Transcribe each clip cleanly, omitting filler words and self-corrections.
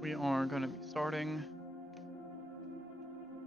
We are going to be starting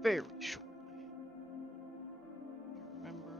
very shortly. Remember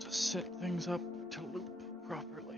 to set things up to loop properly.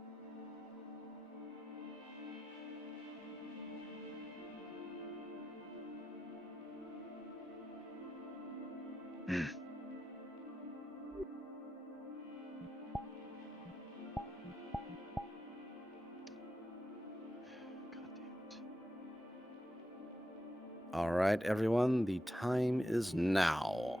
All right, everyone, the time is now.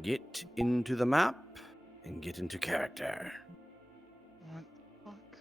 Get into the map and get into character. What the fuck?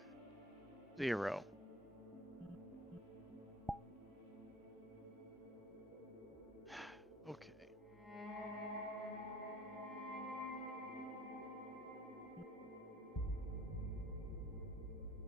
0. Okay.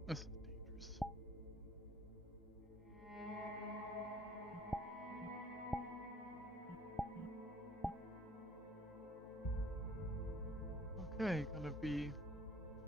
This is dangerous. Okay, gotta be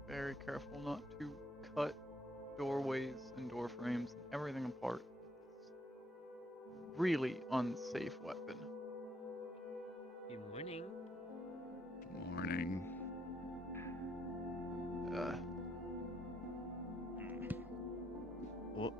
very careful not to cut doorways and door frames and everything apart. Really unsafe weapon. Good morning. Morning. Whoop.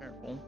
Careful.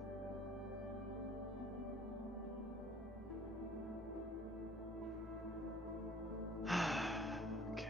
Okay.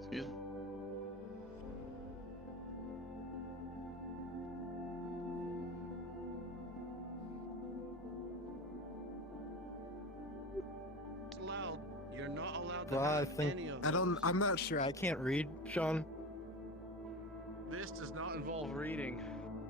Excuse me. It's allowed. You're not allowed Well, I think I'm not sure. I can't read, Sean. This does not involve reading.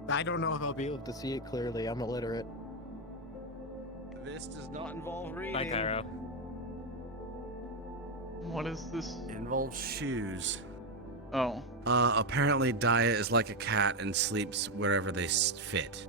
I don't know if I'll be able to see it clearly. I'm illiterate. This does not involve reading. Bye, Cairo. What is this? It involves shoes. Oh. Apparently Daya is like a cat and sleeps wherever they fit.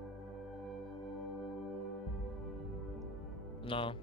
No,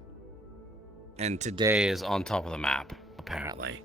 And today is on top of the map, apparently.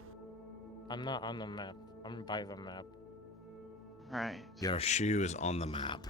I'm not on the map. I'm by the map. Right. Your shoe is on the map.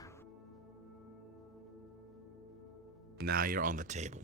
Now you're on the table.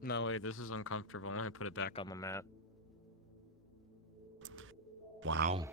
No, wait, this is uncomfortable. I'm gonna put it back on the map. Wow.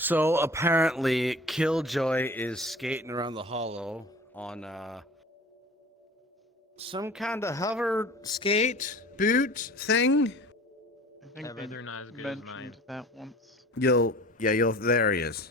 So apparently Killjoy is skating around the hollow on some kind of hover skate boot thing. I think That they weather not as good as mine. mentioned that once. There he is.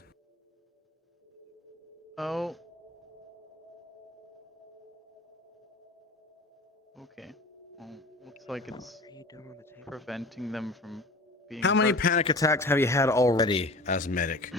Oh. Okay. Well, looks like it's preventing them from being How many hurt. panic attacks have you had already as medic?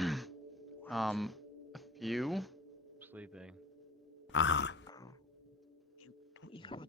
A few. Sleeping. Uh-huh.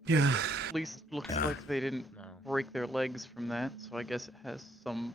Yeah. At least looks Yeah. like they didn't No. break their legs from that, so I guess it has some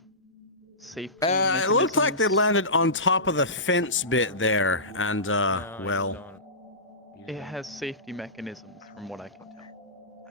safety It looked like they mechanisms. landed on top of the fence bit there, and No, I well, don't. It has safety mechanisms from what I can tell.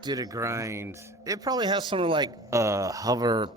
did a grind. It probably has some like hover.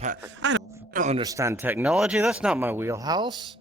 I don't understand technology. That's not my wheelhouse.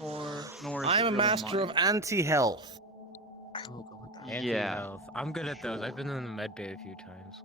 Nor is I'm it a really master mine. of anti-health. I will go with that. Yeah. Anti-health. I'm good at those. I've Sure. been in the med bay a few times.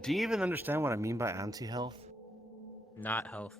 Do you even understand what I mean by anti-health? Not health.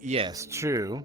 Yes, true.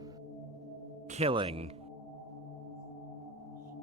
Killing.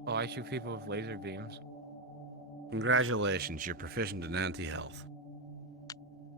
Oh, I shoot people with laser beams. Congratulations, you're proficient in anti-health.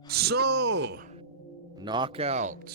So, knockout.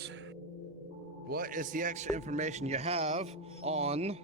What is the extra information you have on,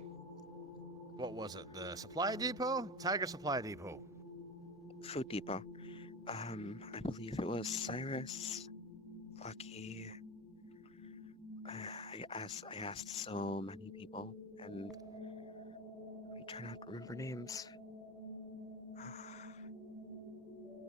what was it, the supply depot? Tiger Supply Depot. Food Depot. I believe it was Cyrus, Lucky. I asked so many people, and I try not to remember names.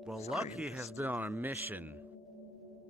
Well, Sorry, I'm Lucky has just- been on a mission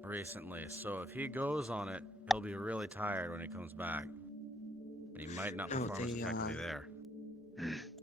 recently, so if he goes on it, he'll be really tired when he comes back. And he might not No, perform as they, effectively there.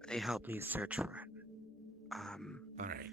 They helped me search for it. Alright.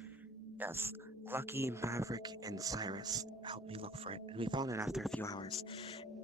Yes. Lucky, Maverick, and Cyrus helped me look for it, and we found it after a few hours.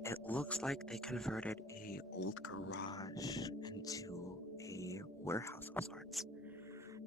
It looks like they converted a old garage into a warehouse of sorts.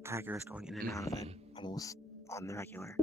Tiger is going in and out of it almost on the regular.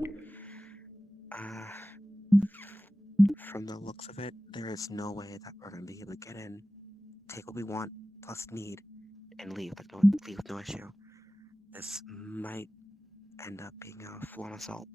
From the looks of it, there is no way that we're gonna be able to get in, take what we want plus need, and leave with no issue. This might end up being a full-on assault,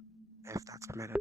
if that's permitted.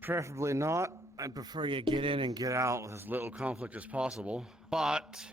Preferably not. I prefer you get in and get out with as little conflict as possible. But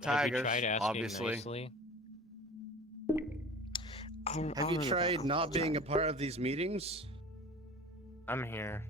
Tigers, Have you tried asking obviously. nicely? Have you tried not being a part of these meetings? I'm here.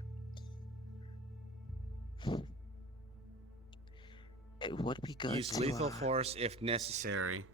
It would be good Use to lethal force if necessary.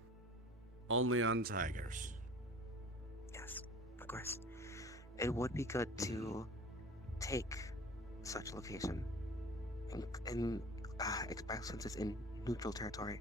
Only on Tigers. Yes, of course. It would be good to take such a location and since it's in neutral territory,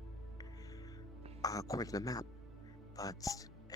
according to the map. But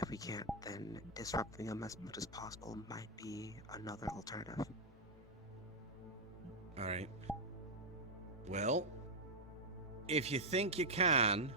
if we can't, then disrupting them as much as possible might be another alternative. Alright. Well, if you think you can,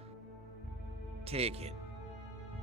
take it.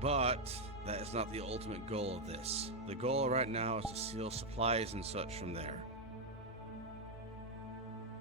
But that is not the ultimate goal of this. The goal right now is to steal supplies and such from there.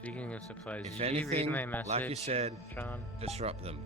Speaking of supplies, If did you read anything, my message, like you said, Sean? disrupt them.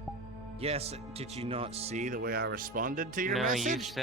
Yes, did you not see the way I responded to your No, message?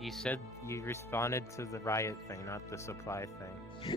you said you responded to the riot thing, not the supply thing.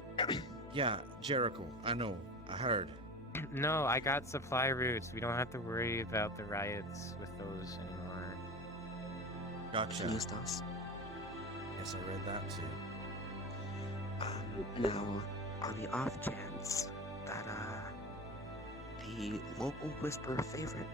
Yeah, Jericho, I know. I heard. No, I got supply routes. We don't have to worry about the riots with those anymore. Gotcha. Use those. Yes, I read that too. Now, on the off chance that the local Whisperer favorite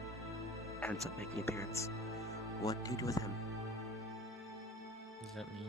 ends up making an appearance, what do you do with him? Is that me?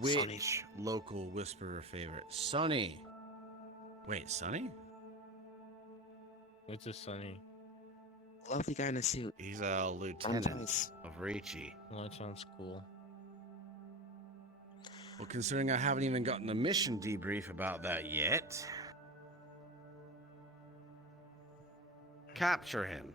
Which Sonny. local Whisperer favorite? Sonny. Wait, Sonny? What's a Sunny? Lovely guy in a suit. He's a On lieutenant choice. of Ricci. Well, that sounds cool. Well, considering I haven't even gotten a mission debrief about that yet. Capture him.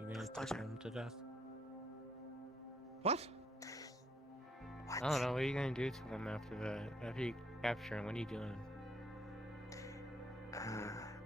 You gonna With put pleasure. him to death? What? What? I don't know. What are you gonna do to him after that? After you capture him, what are you doing?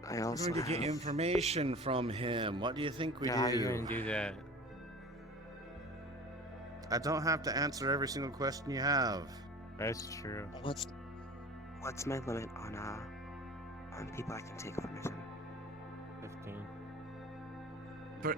I We're also going to get have- information from him. What do you think we How are you do? gonna do that? I don't have to answer every single question you have. That's true. What's my limit on people I can take for mission? 15. But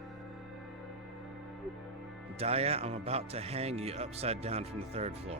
Daya, I'm about to hang you upside down from the 3rd floor.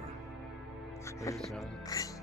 Please don't.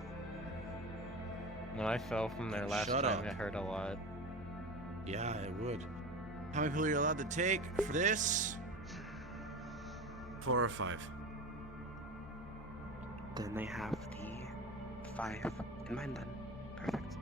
When I fell from there last Shut time, up. it hurt a lot. Yeah, it would. How many people are you allowed to take for this? 4 or 5. Then they have the 5 in mind then. Perfect.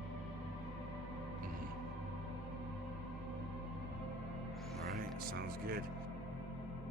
Alright, sounds good.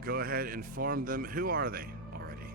Go ahead, inform them. Who are they already?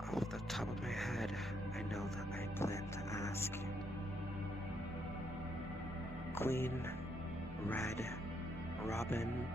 Off the top of my head, I know that I plan to ask Queen, Red, Robin,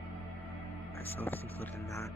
myself is included in that,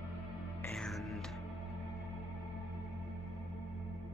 and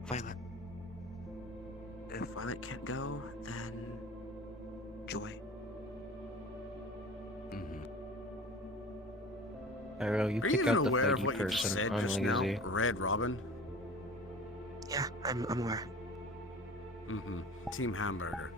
Violet. If Violet can't go, then Joy. Arrow, you Are pick you even out the aware of fighty what you just person. said I'm just lazy. now? Red Robin? Yeah, I'm aware. Team Hamburger.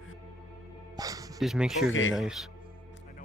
Just make sure Okay. they're nice.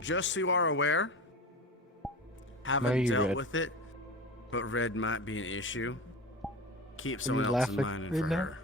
Just so you are aware, Why are haven't you dealt red? with it, but red might be an issue. Keep Are someone you else in laughing mind right for now? her.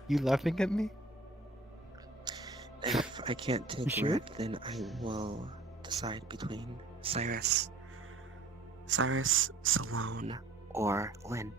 If I can't take sure? red, then I will decide between Cyrus, Salone, or Lynn.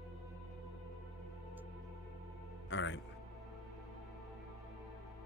Alright.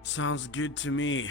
Sounds good to me.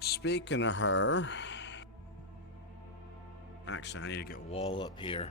Speaking of her... Actually, I need to get Wall up here.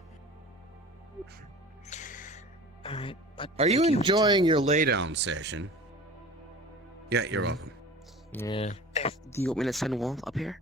Alright, but Are you thank enjoying your laydown session? Yeah, you're welcome. Yeah. Do you want me to send Wolf up here?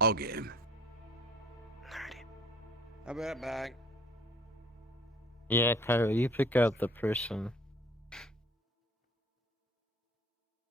I'll get him. Alrighty. I'll be right back. Yeah, Cairo, you pick out the person.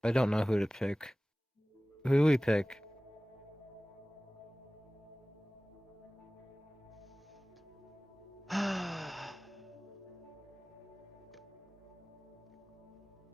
I don't know who to pick. Who do we pick?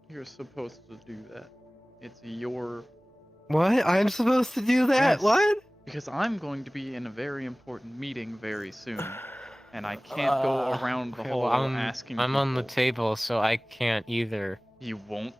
You're supposed to do that. It's your... What? I'm supposed to do that? Yes. What? Because I'm going to be in a very important meeting very soon. And I can't go around the Okay, hall well, I'm asking I'm on the people. table, so I can't either. You won't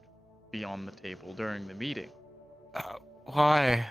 be on the table during the meeting. Why?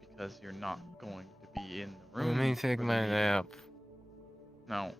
Because you're not going to be in the Let room. me take for the my meeting. nap No.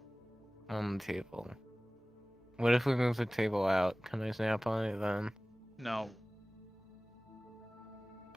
on the table. What if we move the table out? Can I nap on it then? No.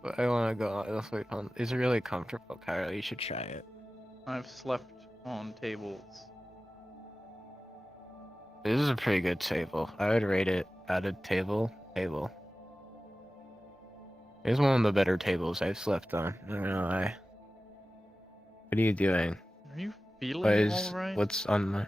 But I want to go. It'll sleep on. It's really comfortable, Cairo. You should try it. I've slept on tables. This is a pretty good table. I would rate it out of table. It's one of the better tables I've slept on. Not gonna lie. What are you doing? Are you feeling Guys, alright? what's on my...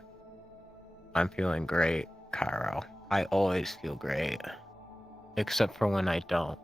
I'm feeling great, Cairo. I always feel great. Except for when I don't.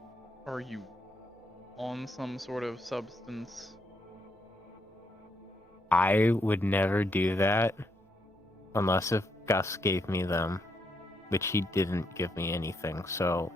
Are you on some sort of substance? I would never do that unless if Gus gave me them, which he didn't give me anything, so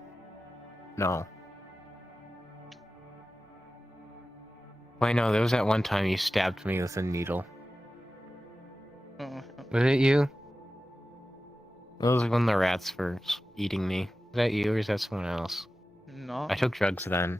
no. Wait, no, there was that one time you stabbed me with a needle. Was it you? That was when the rats were eating me. Is that you or is that someone else? No. I took drugs then.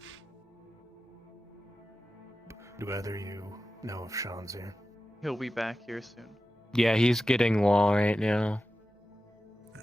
Do either you know if Sean's here? He'll be back here soon. Yeah, he's getting wall right now.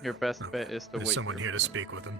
Your best bet is to There's wait. someone here to for him. speak with him.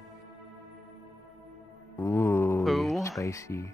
Ooh, Who? spicy.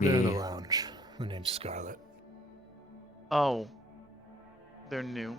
They're in the Me. lounge. Her name's Scarlet. Oh. They're new.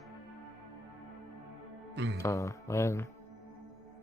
Oh, well.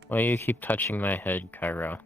Why do you keep touching my head, Cairo?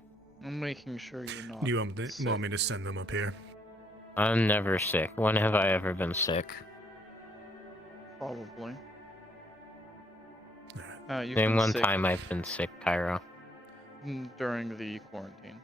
I'm making sure you're not. Do you want sick. me to send them up here? I'm never sick. When have I ever been sick? Probably. You've Name been one sick time I've been sick, Cairo. during the quarantine.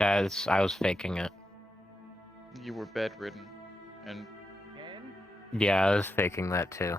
I was faking it. You were bedridden, and Yeah, I was faking that too.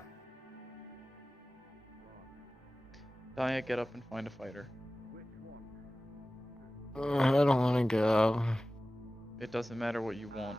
Daya, get up and find a fighter. I don't want to go. It doesn't matter what you want.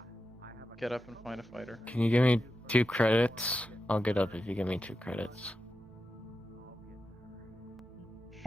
Get up and find a fighter. Can you give me 2 credits? I'll get up if you give me 2 credits.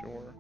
Sure.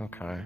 Okay.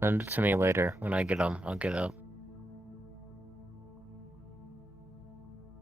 Send it to me later. When I get them, I'll get up.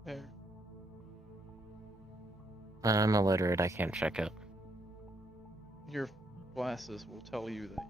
There. I'm illiterate, I can't check it. Your glasses will tell you that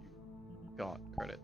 you got credits.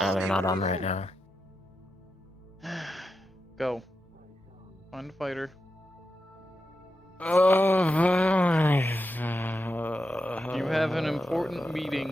Oh, they're not on right now. Go. Find a fighter. You have an important meeting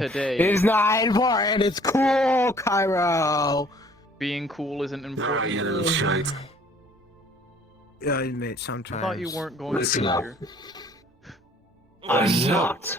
today. It's not important. It's cool, Cairo. Being cool isn't important. You little shite. Yeah, mate. I Sometimes. thought you weren't going to Listen be up. here. I'm not.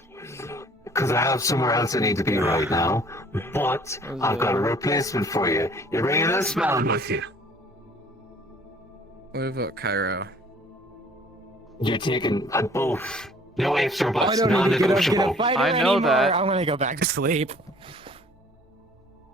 Because I have somewhere else I need to be right now. But I've got a replacement for you. You're bringing this man with you. What about Cairo? You're taking a both. No extra I buts, don't need to get up, get a non-negotiable. fighter I know anymore. that. I'm gonna go back to sleep.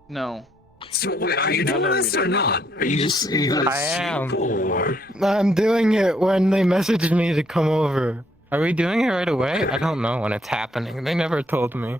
No. So wait, are you doing this or not? Are you just gonna I am. sleep or? I'm doing it when they messaged me to come over. Are we doing it right away? I don't know when it's happening. They never told me.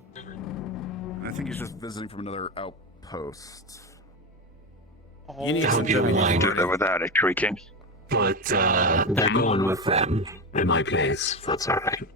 I think he's just visiting from another outpost. All You need That some would be joining wide. party. without it creaking. But they're going with them in my place. If that's all right.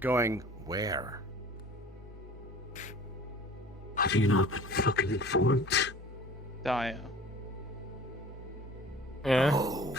Going where? Have you not been fucking informed? Dia. Yeah. Oh,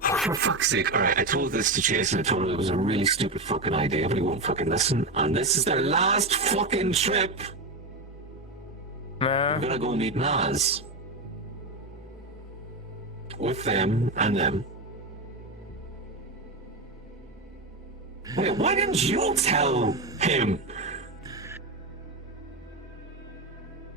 for fuck's sake! All right, I told this to Chase, and I told him it was a really stupid fucking idea, but he won't fucking listen. And this is their last fucking trip. Nah. I'm gonna go meet Naz. With them and them. Wait, why didn't you tell him?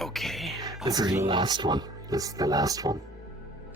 Okay. This is the last one. This is the last one.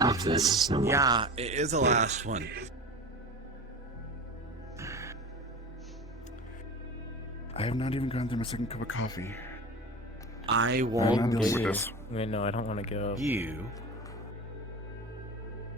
After this is no more. Yeah, it is the last one. I have not even gone through my second cup of coffee. I I'm want not dealing with you. this. Wait, no, I don't want to go. you.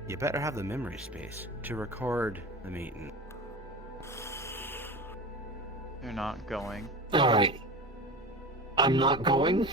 You better have the memory space to record the meeting. You're not going. Alright. I'm not going.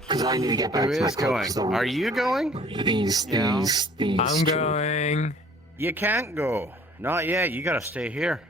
Because I need to get back Who to my is cup, going? 'cause the- Are you going? These. I'm going. You can't go. Not yet. You gotta stay here.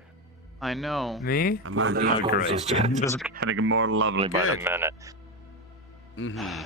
I know. Me? I'm Well, not then I'll go Great. just yet. This is getting more lovely by the Good. minute. Mm-hmm.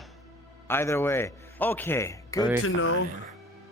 Either way. Okay, good Very to know.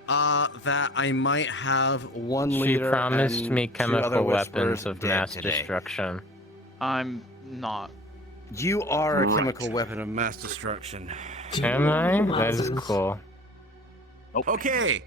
fine. That I might have one She leader. promised and me 2 other chemical Whisperers weapons of dead mass today. destruction. I'm not. You are a Right. chemical weapon of mass destruction. Am I? That is cool. Okay.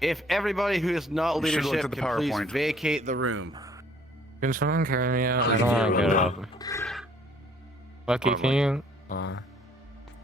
If everybody who is not You should've looked leadership at the can please PowerPoint. vacate the room. Can someone carry me out? I I'll don't give want you to a get rundown. up. Lucky, can you?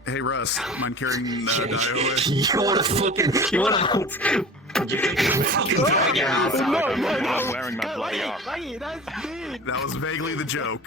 Hey Russ, mind carrying Dio with? You wanna fucking drag your ass out. I'm not wearing my bloody armor. That was vaguely the joke.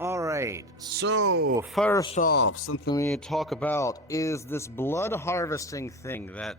Alright, so first off, something we need to talk about is this blood harvesting thing that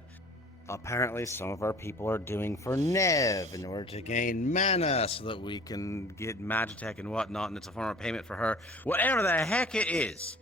apparently some of our people are doing for Nev in order to gain mana so that we can get Magitech and whatnot, and it's a form of payment for her. Whatever the heck it is.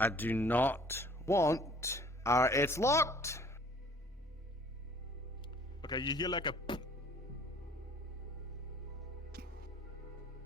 I do not want it's locked. Okay, you hear like a.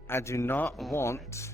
I do not want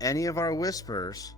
any of our whispers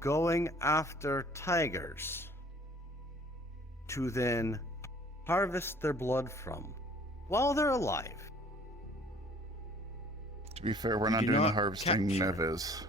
going after tigers to then harvest their blood from while they're alive. To be fair, we're You not do doing the not harvesting. capture. Nev is.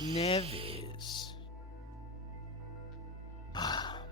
Nevis.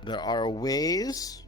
There are ways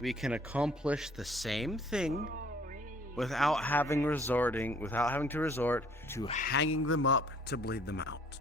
we can accomplish the same thing without having to resort to hanging them up to bleed them out.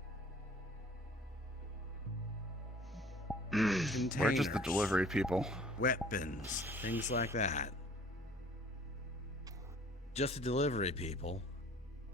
We're just the Containers, delivery people. weapons, things like that. Just the delivery people.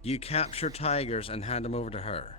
You capture tigers and hand them over to her.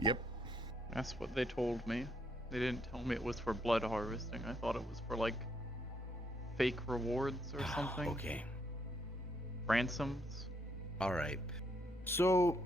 Yep. That's what they told me. They didn't tell me it was for blood harvesting. I thought it was for like fake rewards or something. Okay. Ransoms. All right. So,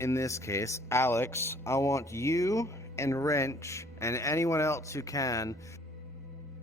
in this case, Alex, I want you and Wrench and anyone else who can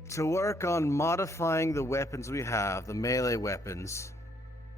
to work on modifying the weapons we have, the melee weapons,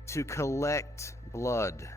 to collect blood.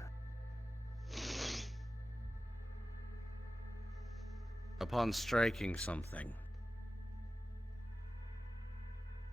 Upon striking something.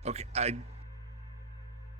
Okay,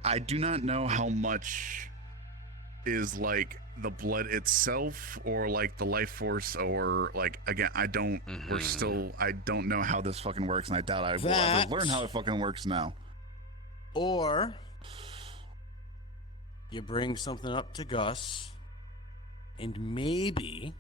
I do not know how much is like the blood itself or like the life force or like again I don't I don't know how this fucking works and I doubt I will ever learn how it fucking works now. Or you bring something up to Gus, and maybe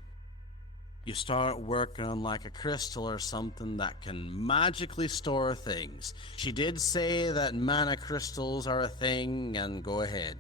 you start working on like a crystal or something that can magically store things. She did say that mana crystals are a thing, and go ahead.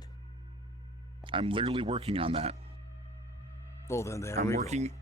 I'm literally working on that. Well, then there I'm we working. go.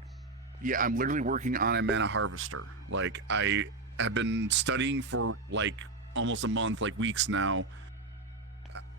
Yeah, I'm literally working on a mana harvester. Like, I have been studying for like almost a month, like weeks now.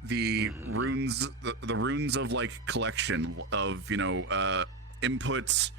The runes, the runes of like collection of, you know, inputs,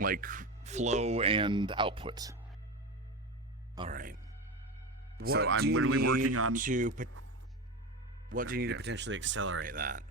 like flow and output. All right. So What I'm do you literally need working on. What do you need Yeah. to potentially accelerate that?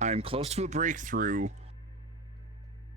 I'm close to a breakthrough.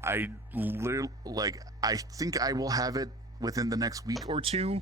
I literally, like, I think I will have it within the next week or two.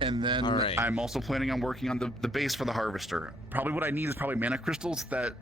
And then All right. I'm also planning on working on the base for the harvester. Probably what I need is probably mana crystals, that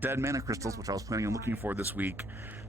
dead mana crystals, which I was planning on looking for this week,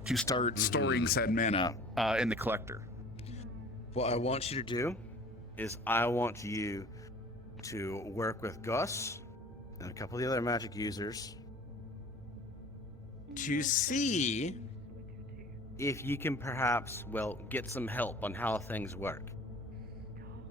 to start storing said mana in the collector. What I want you to do is I want you to work with Gus and a couple of the other magic users to see if you can perhaps, well, get some help on how things work.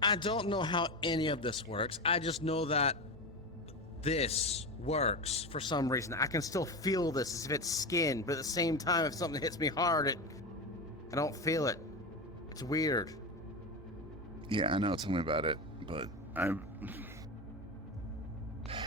I don't know how any of this works. I just know that this works for some reason. I can still feel this as if it's skin, but at the same time, if something hits me hard, I don't feel it. It's weird. Yeah, I know. Tell me about it, but I'm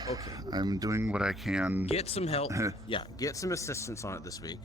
Okay. I'm doing what I can. Get some help. Yeah, get some assistance on it this week.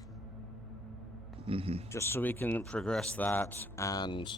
Just so we can progress that. And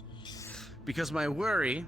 because my worry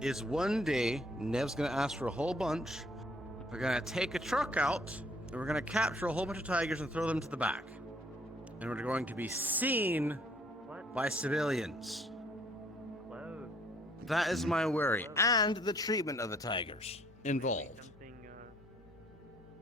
is one day Nev's going to ask for a whole bunch. We're going to take a truck out and we're going to capture a whole bunch of tigers and throw them to the back. And we're going to be seen by civilians. That is my worry. And the treatment of the tigers involved.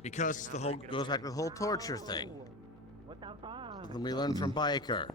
Because the whole goes back to the whole torture thing. And we learned from Biker.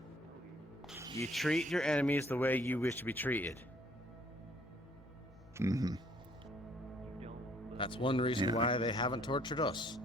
You treat your enemies the way you wish to be treated. That's one reason why they haven't tortured us.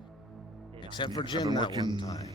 Except for Jin that one time.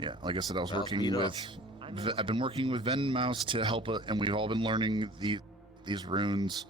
Yeah, like I said, I was That was beat working up. with. I've been working with Ven Mouse to help, and we've all been learning these runes.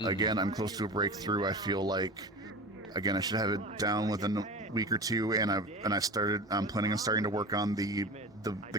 Again, I'm close to a breakthrough. I feel like, again, I should have it down within a week or two, and I'm planning on starting to work on the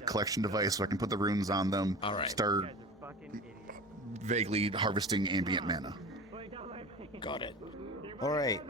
collection device so I can put the runes on them. All right. Start vaguely harvesting ambient mana. Got it. All right.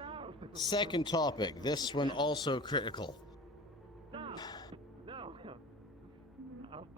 Second topic. This one also critical.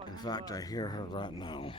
In fact, I hear her right now.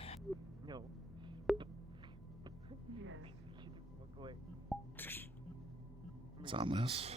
It's ominous.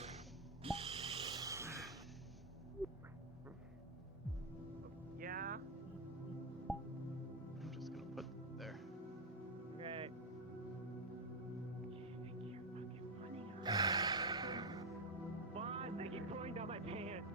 I'm just gonna put there. Okay. Boss, they keep pulling down my pants.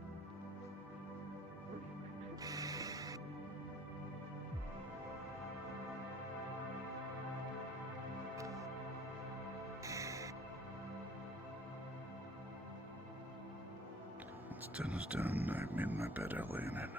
It's done is done. I've made my bed. I'll lay in it.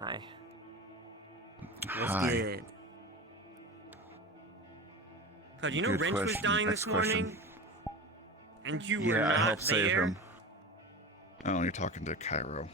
Hi. Hi. Good. God, you know Good Wrench was question. dying this Next question. morning? And you were Yeah, I not helped save there? him. Oh, you're talking to Cairo.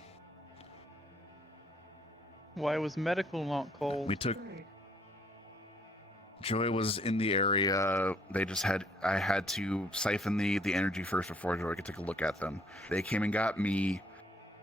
Why was medical not called? We took. Joy was in the area. I had to siphon the energy first before Joy could take a look at them. They came and got me,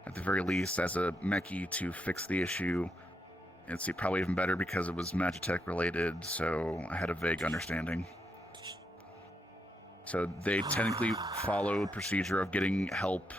at the very least, as a mechie to fix the issue. It's probably even better because it was Magitech related, so I had a vague understanding. So they technically followed procedure of getting help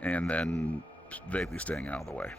and then vaguely staying out of the way.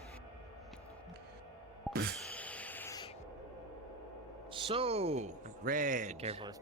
So, Red. Careful, his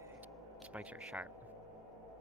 spikes are sharp.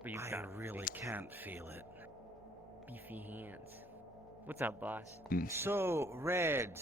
But you've I got really can't feel it. beefy hands. What's up, boss? So, Red.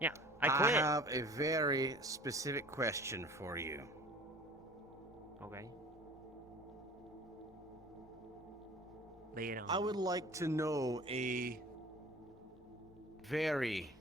Yeah. I quit. have a very specific question for you. Okay. Lay it on. I would like to know a very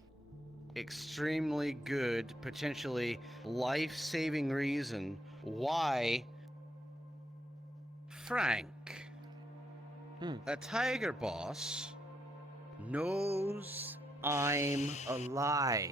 extremely good, potentially life-saving reason why Frank, a tiger boss, knows I'm alive.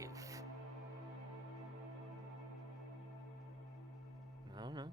I don't know.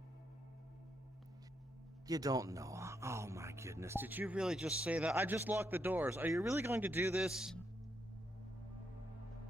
You don't know. Oh my goodness. Did you really just say that? I just locked the doors. Are you really going to do this?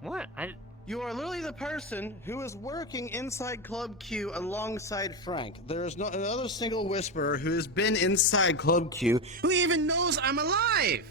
What? You are literally the person who is working inside Club Q alongside Frank. There is not another single whisperer who has been inside Club Q who even knows I'm alive.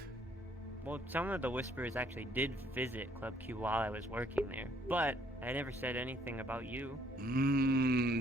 Well, some of the whisperers actually did visit Club Q while I was working there, but I never said anything about you.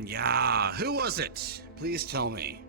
Yeah. Who was it? Please tell me.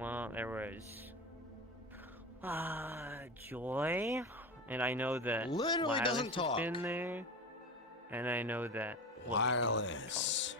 Well, there was Joy, and I know that Literally Wireless doesn't has talk. been there, and I know that Wireless.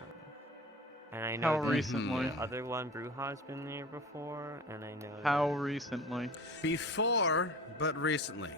And I know How that recently? the other one, Bruja's been there before, and I know How that... recently? Before, but recently.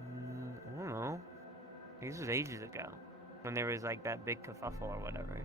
I don't know. This was ages ago, when there was like that big kerfuffle or whatever.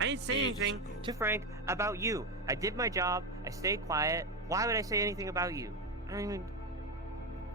I didn't say anything to Frank about you. I did my job. I stayed quiet. Why would I say anything about you? I mean,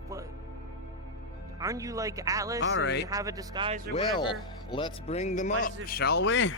what? Aren't you like Atlas All right. and have a disguise or Well, whatever? let's bring them Why up, does it- shall we? Okay.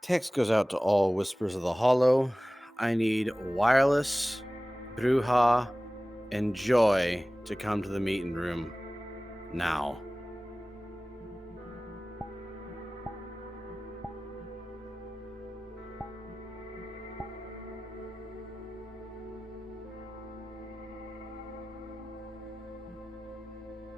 Text goes out to all Whispers of the Hollow. I need Wireless, Bruja, and Joy to come to the meeting room now.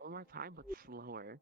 One more time, but slower.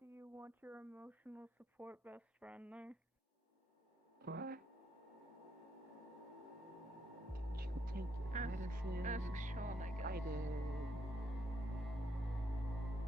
Do you want your emotional support best friend there? What? Did you take medicine? Ask Sean, I guess. I did.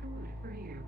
Good for you.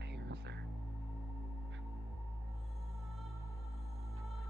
Hey, Arthur.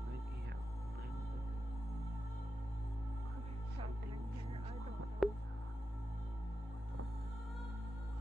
Might be a little bit. What's happening here? I don't know.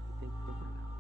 He thinks different now.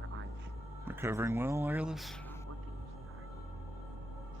Their eyes. Recovering well, Wireless? What they usually are.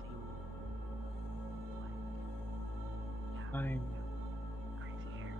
Seem like. Yeah. Fine. Crazy hair.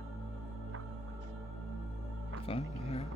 Fine, alright.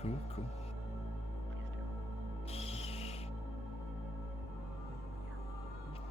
Cool, cool.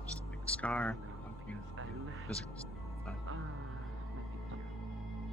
Just a big scar. Physical.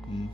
Mm.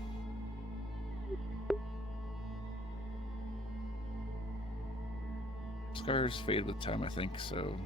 Scars fade with time, I think, so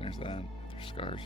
there's that. There's scars.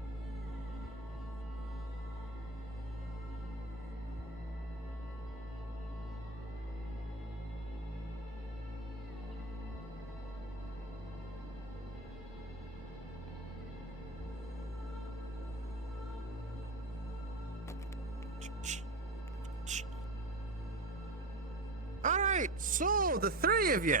right, so the three of you.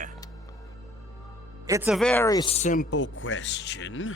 It's a very simple question.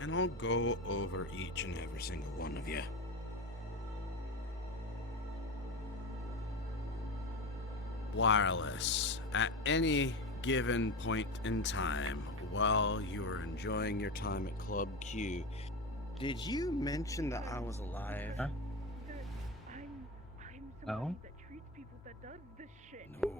And I'll go over each and every single one of you. Wireless. At any given point in time, while you were enjoying your time at Club Q, did you mention that I was alive? Huh? I'm No? somebody that treats people that does this shit. No.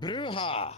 Bruja!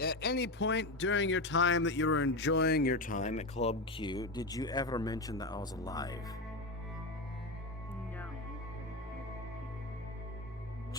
At any point during your time that you were enjoying your time at Club Q, did you ever mention that I was alive?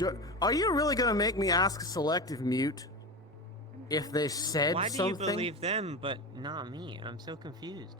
No. Are you really gonna make me ask selective mute if they said Why do something? you believe them but not me? I'm so confused.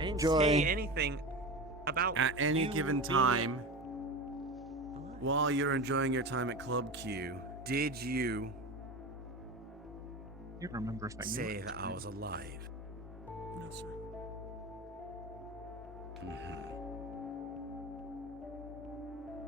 I didn't Joy, say anything about at any you given being- time, What? while you're enjoying your time at Club Q, did you You remember if I knew say it. that I was alive? No, sir.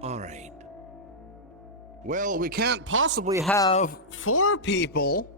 All right. Well, we can't possibly have 4 people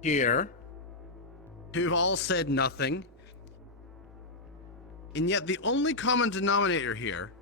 here who've all said nothing. And yet the only common denominator here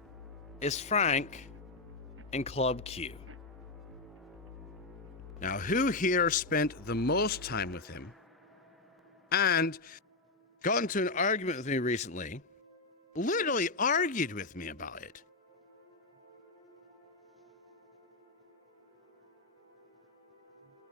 is Frank and Club Q. Now, who here spent the most time with him and got into an argument with me recently, literally argued with me about it?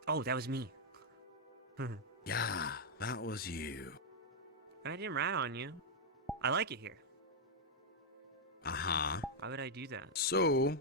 Oh, that was me. Yeah, that was you. I didn't rat on you. I like it here. Uh-huh. Why would I do that? So,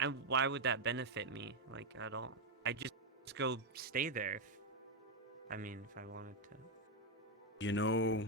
And why would that benefit me, like, at all? I just go stay there. If I wanted to. you know,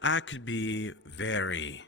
I could be very,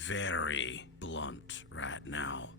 very blunt right now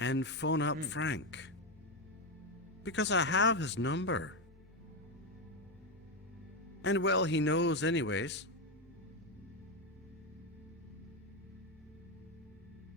and phone up Frank. Because I have his number. And well, he knows anyways.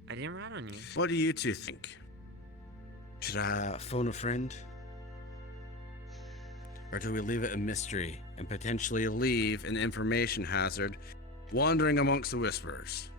I didn't rat on you. What do you two think? Should I phone a friend? Or do we leave it a mystery and potentially leave an information hazard wandering amongst the whispers?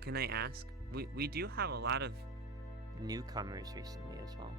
Can I ask? We do have a lot of newcomers recently as well.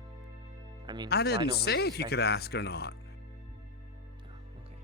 I mean, I why didn't don't we say if you expect- could ask or not. Oh, okay.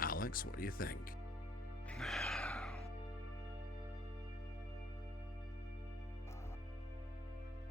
Alex, what do you think?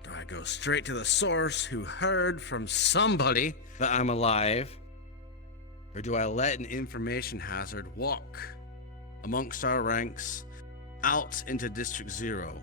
Do I go straight to the source who heard from somebody that I'm alive? Or do I let an information hazard walk amongst our ranks out into District 0?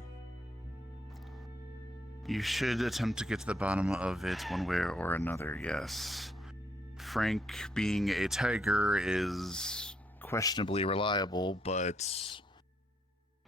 You should attempt to get to the bottom of it one way or another, yes. Frank being a tiger is questionably reliable, but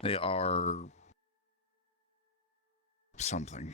they are something.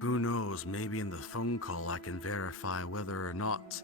Who knows, maybe in the phone call I can verify whether or not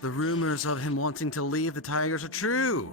the rumors of him wanting to leave the Tigers are true.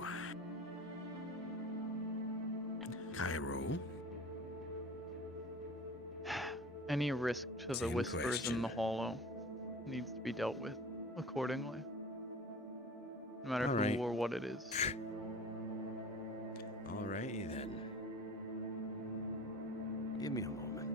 Cairo? Any risk to the Same whispers question. in the hollow needs to be dealt with accordingly. No matter All who right. or what it is. Alrighty then. Give me a moment.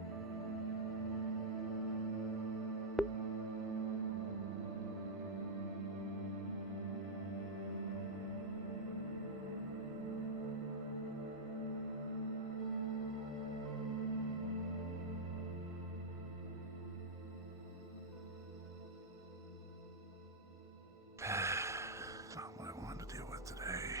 Not what I wanted to deal with today.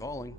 Calling.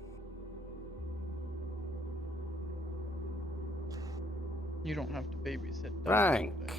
You don't have to babysit. Doug Frank. all day.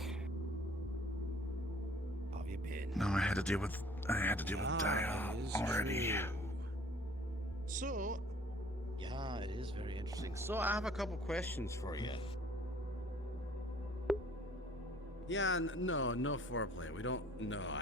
How have you been? No, I had to deal with I had to deal with That is already. true. So, yeah, it is very interesting. So, I have a couple questions for you. Yeah, no foreplay. I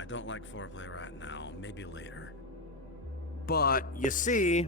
don't like foreplay right now. Maybe later. But, you see,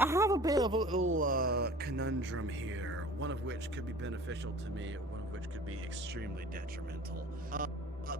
I have a bit of a little conundrum here. One of which could be beneficial to me, one of which could be extremely detrimental.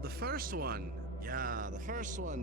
The first one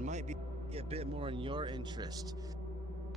might be a bit more in your interest.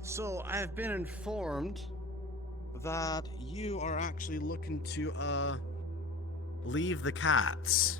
So, I've been informed that you are actually looking to, leave the cats.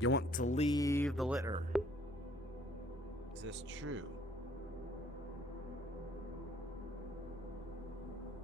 You want to leave the litter. Is this true?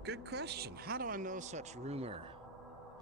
Good question. How do I know such rumor?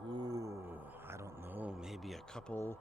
Ooh, I don't know. Maybe a couple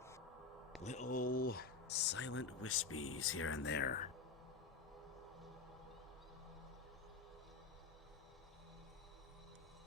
little silent wispies here and there.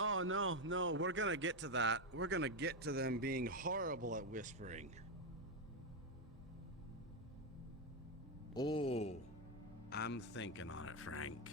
Oh, no, we're gonna get to that. We're gonna get to them being horrible at whispering. Oh, I'm thinking on it, Frank.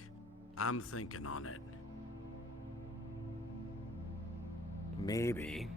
I'm thinking on it. Maybe.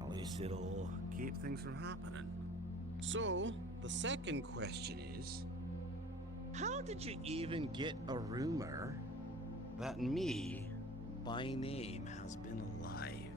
At least it'll keep things from happening. So, the second question is, how did you even get a rumor that me, by name, has been alive?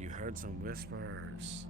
You heard some whispers.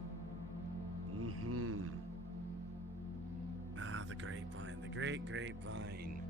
Ah, the grapevine, the great grapevine.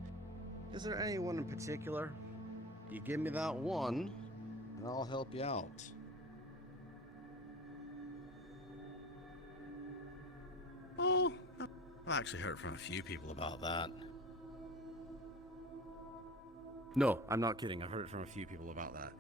Is there anyone in particular? You give me that one, and I'll help you out. Oh, I've actually heard from a few people about that. No, I'm not kidding. I've heard from a few people about that.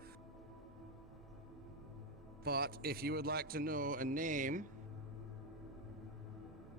But if you would like to know a name...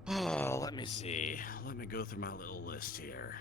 Oh, let me see. Let me go through my little list here.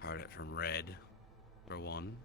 Heard it from Red, for one.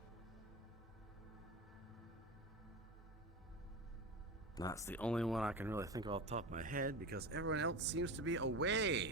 That's the only one I can really think of off the top of my head because everyone else seems to be away.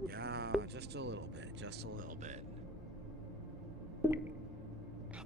Yeah, just a little bit, just a little bit.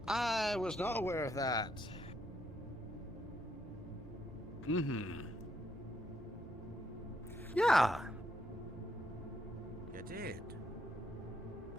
I was not aware of that. Yeah. You did.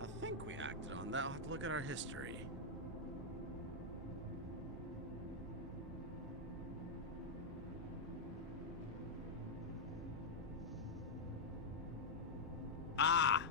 I think we acted on that. I'll have to look at our history. Ah!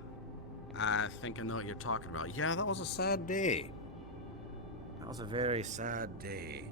I think I know what you're talking about. Yeah, that was a sad day. That was a very sad day.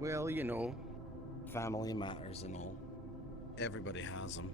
Well, you know, family matters and all. Everybody has them.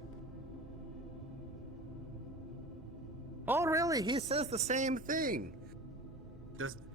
Oh, really? He says the same thing.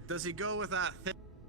Does he go with that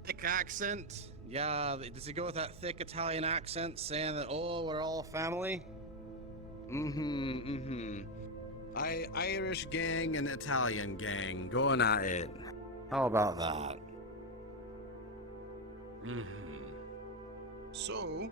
thick accent? Yeah, does he go with that thick Italian accent saying that, oh, we're all family? Irish gang and Italian gang going at it. How about that? So,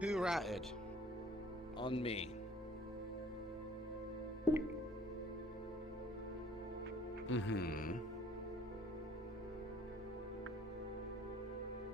who ratted on me?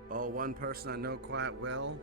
Oh, one person I know quite well.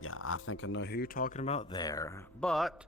Yeah, I think I know who you're talking about there. But,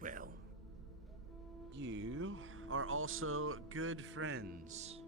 well, you are also good friends.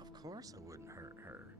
Of course I wouldn't hurt her.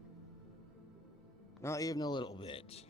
Not even a little bit.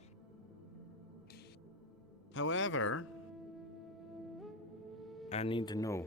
However, I need to know.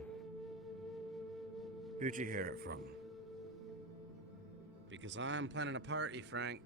Who'd you hear it from? because I'm planning a party, Frank.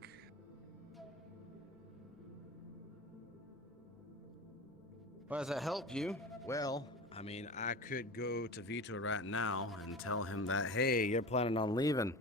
Well, does that help you? Well, I mean, I could go to Vito right now and tell him that, hey, you're planning on leaving.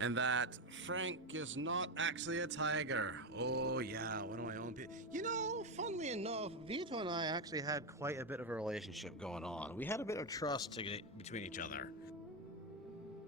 And that Frank is not actually a tiger. Oh, yeah, one of my own people. You know, funnily enough, Vito and I actually had quite a bit of a relationship going on. We had a bit of trust between each other.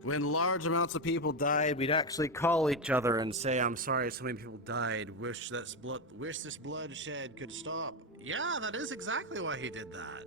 When large amounts of people died, we'd actually call each other and say, I'm sorry so many people died. Wish this bloodshed could stop. Yeah, that is exactly why he did that.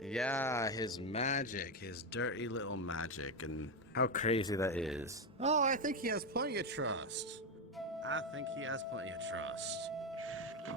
Yeah, his magic, his dirty little magic, and how crazy that is. Oh, I think he has plenty of trust.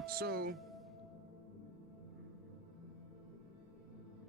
So,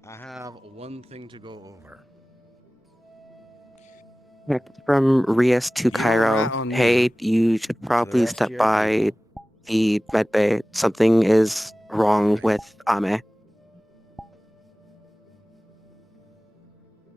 I have one thing to go over. From Rias to You Cairo. rat on me Hey, you should to the probably rest of step your by people. the med bay. Something is wrong Right. with Ame.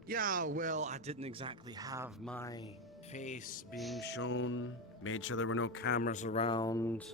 Yeah, well, I didn't exactly have my face being shown. Made sure there were no cameras around.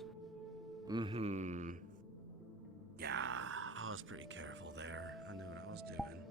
Yeah, I was pretty careful there. I knew what I was doing.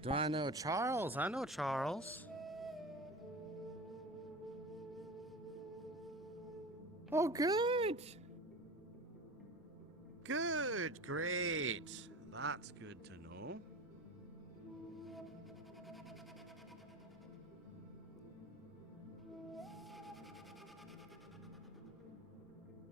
Do I know Charles? I know Charles. Oh, good. Good, great. That's good to know.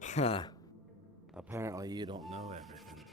Huh. Apparently you don't know everything.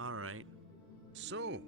Alright. So,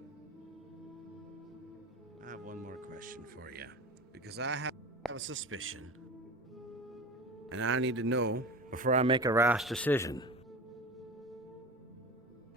I have one more question for you. Because I have a suspicion. And I need to know before I make a rash decision.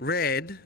Red,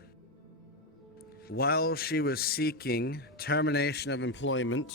while she was seeking termination of employment.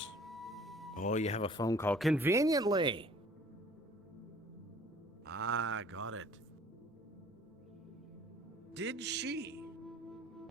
Oh, you have a phone call. Conveniently! Ah, got it. Did she,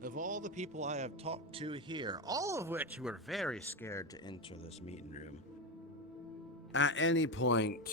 of all the people I have talked to here, all of which were very scared to enter this meeting room, at any point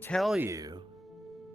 tell you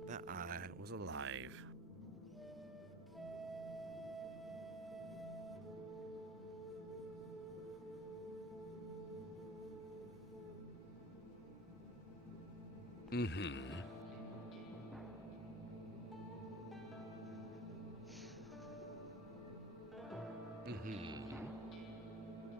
that I was alive?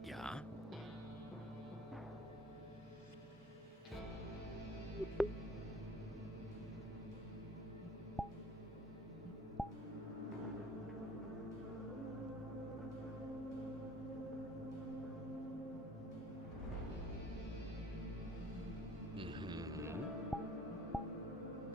Yeah?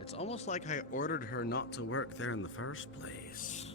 It's almost like I ordered her not to work there in the first place.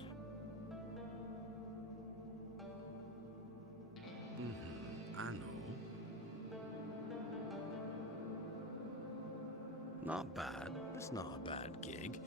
I know. Not bad. It's not a bad gig.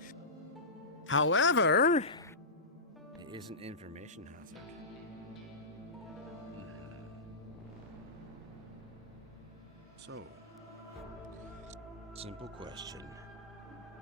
However, it is an information hazard. So, simple question.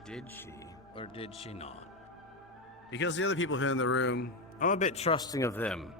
Did she or did she not? Because the other people here in the room, I'm a bit trusting of them.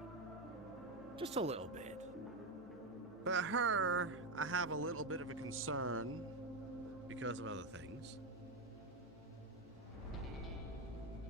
Just a little bit. But her, I have a little bit of a concern because of other things.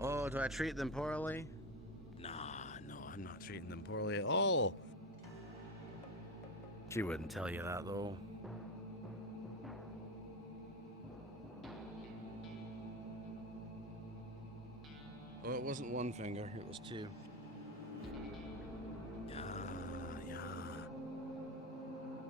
Oh, do I treat them poorly? Nah, no, I'm not treating them poorly at all. She wouldn't tell you that, though. Oh, it wasn't one finger, it was two. Yeah.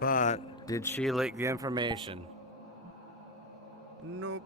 But, did she leak the information? Nope.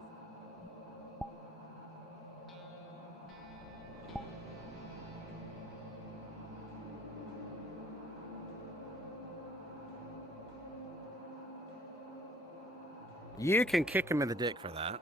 You can kick him in the dick for that.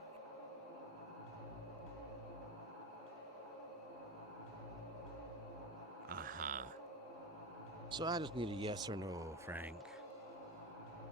So I just need a yes or no, Frank.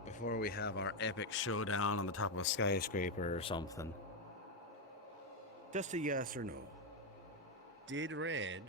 Before we have our epic showdown on the top of a skyscraper or something. Just a yes or no. Did Red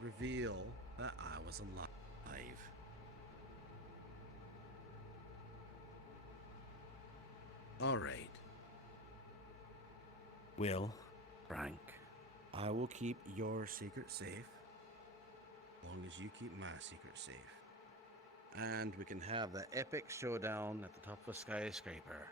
reveal that I was alive? All right. Will, Frank, I will keep your secret safe as long as you keep my secret safe. And we can have the epic showdown at the top of a skyscraper.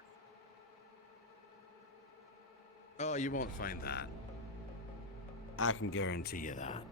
Oh, you won't find that. I can guarantee you that.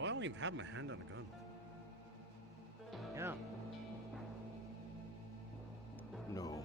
Oh, I don't even have my hand on a gun. Yeah. No.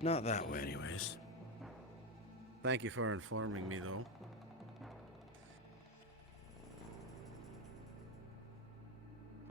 Not that way, anyways. Thank you for informing me, though.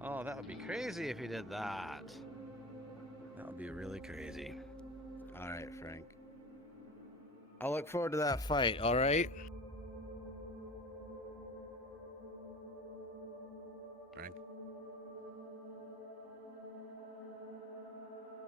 Oh, that would be crazy if you did that. That would be really crazy. Alright, Frank. I'll look forward to that fight, alright? Frank?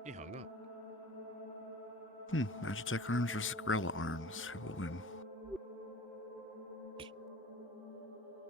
He hung up. Magitech arms versus gorilla arms. Who will win?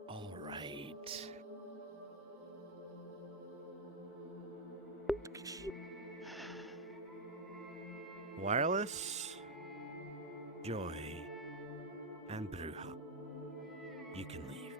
Alright. Wireless, Joy, and Bruja. You can leave.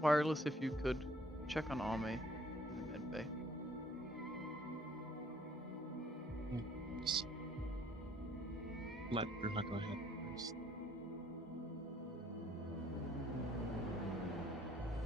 Wireless, if you could check on Ame in the med bay. Just let Bruja go ahead first.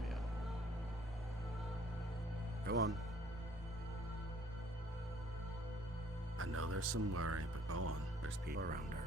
Yeah. Go on. I know there's some worry, but go on. There's people around her.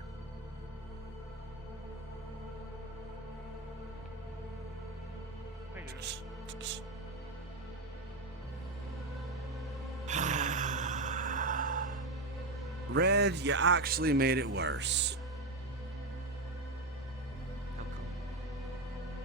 Red, you actually made it worse.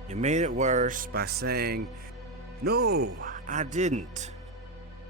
You made it worse by saying, no, I didn't.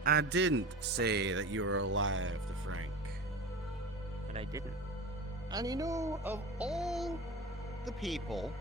I didn't say that you were alive to Frank. But I didn't. And you know, of all the people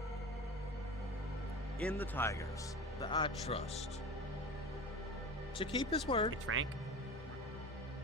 in the Tigers that I trust to keep his word It's Frank.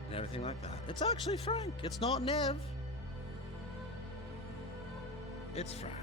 and everything like that, it's actually Frank. It's not Nev. It's Frank.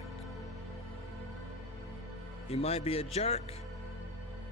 He might be a jerk.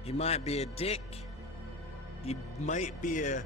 He might be a dick. He might be a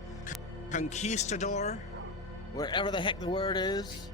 conquistador, wherever the heck the word is.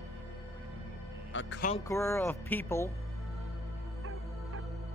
A conqueror of people.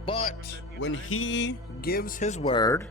But when he gives his word,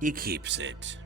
he keeps it.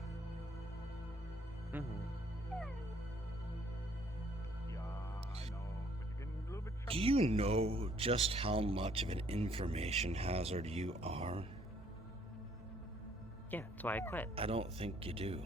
Do you know just how much of an information hazard you are? Yeah, that's why I quit. I don't think you do.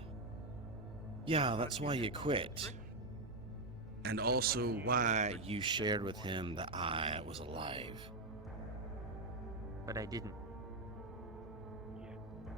Yeah, that's why you quit. And also why you shared with him that I was alive. But I didn't.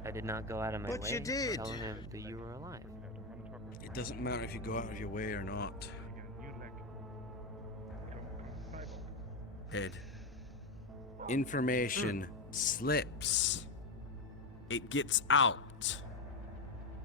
I did not go out of my But way you did. telling him that you were alive. It doesn't matter if you go out of your way or not. Ed. Information slips. It gets out.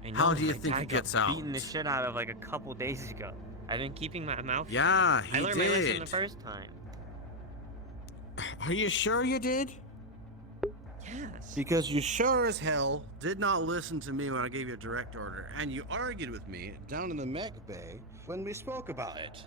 I know, How do you my think dad it got gets out? beaten the shit out of like a couple days ago. I've been keeping my mouth shut. Yeah, he I learned my lesson did. the first time. Are you sure you did? Yes. Because you sure as hell did not listen to me when I gave you a direct order, and you argued with me down in the mech bay when we spoke about it.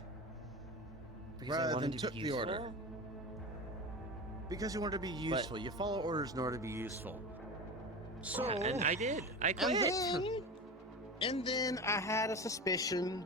Because I rather wanted than to took be the order. useful? Because you wanted to be useful. You follow orders in order to be useful. So, Yeah, and I did. I quit. And then I had a suspicion,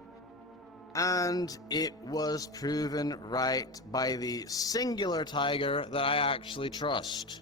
and it was proven right by the singular tiger that I actually trust.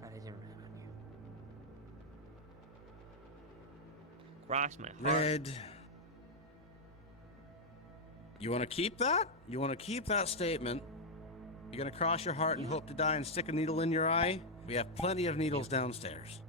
But I didn't rat on you. Cross my heart. Red. You want to keep that? You want to keep that statement? You're going to cross your heart and hope to die and stick a needle in your eye? We have plenty of needles downstairs.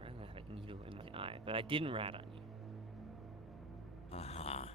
I have a needle in my eye, but I didn't rat on you. Uh-huh.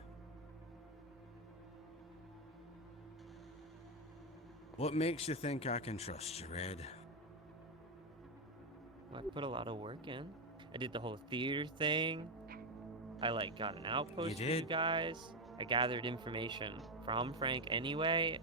What makes you think I can trust you, Red? I put a lot of work in. I did the whole theater thing. I got an outpost for you guys. I gathered information from Frank anyway.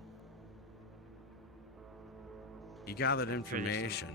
You gathered information.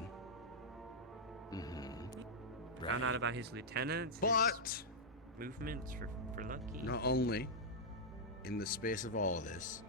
Right. Found out about his lieutenants. But his movements for Lucky. not only in the space of all of this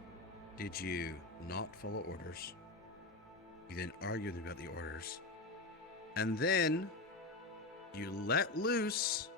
did you not follow orders, you then argued about the orders, and then you let loose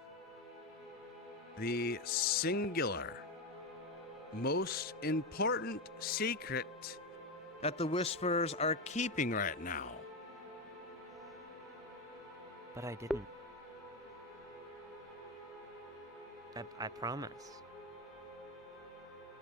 the singular, most important secret that the Whisperers are keeping right now. But I didn't. I promise.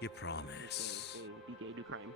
You promise. Be gay, do crime.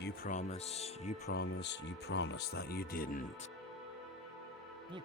You promise, you promise, you promise that you didn't. Yeah.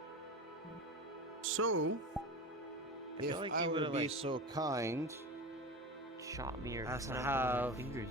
So, I feel if like I you would would've, be so kind shot me or as to snapped have... my fingers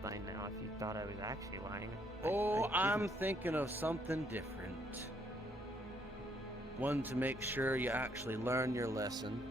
by now if you thought I was actually lying. Oh, I'm didn't. thinking of something different. One to make sure you actually learn your lesson.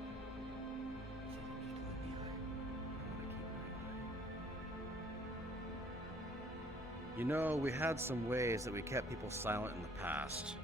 You know, we had some ways that we kept people silent in the past.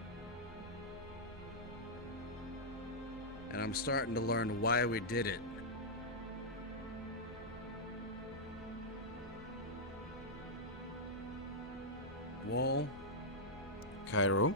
And I'm starting to learn why we did it. Well, Cairo,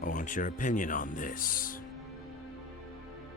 I want your opinion on this.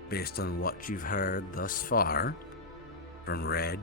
Based on what you've heard thus far from Red,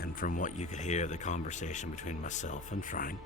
and from what you could hear the conversation between myself and Frank,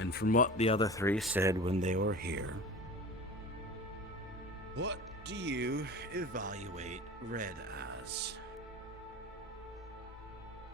and from what the other three said when they were here, what do you evaluate Red as?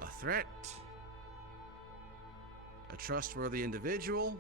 A threat? A trustworthy individual?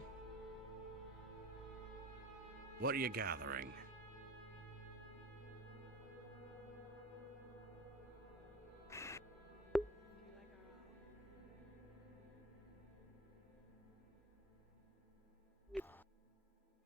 What are you gathering?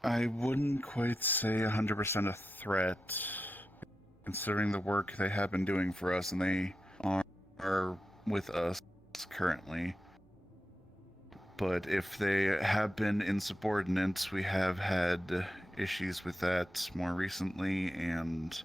I wouldn't quite say 100% a threat, considering the work they have been doing for us, and they are with us currently. But if they have been insubordinate, we have had issues with that more recently, and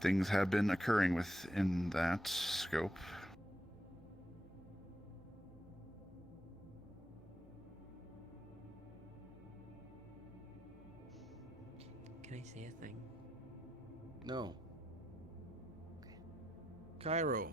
things have been occurring within that scope. Can I say a thing? No. Cairo.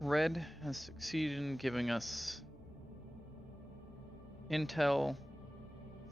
Red has succeeded in giving us intel,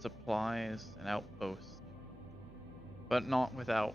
supplies, and outposts, but not without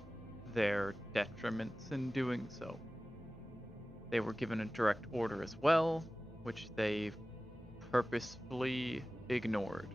their detriments in doing so. They were given a direct order as well, which they purposefully ignored.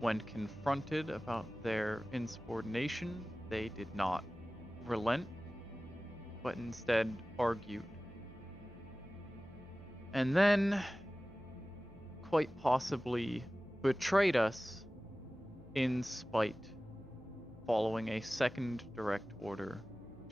When confronted about their insubordination, they did not relent, but instead argued. And then, quite possibly, betrayed us in spite, following a second direct order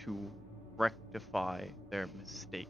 to rectify their mistake.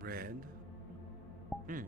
Red? You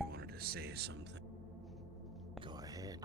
wanted to say something. Go ahead.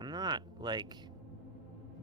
I'm not,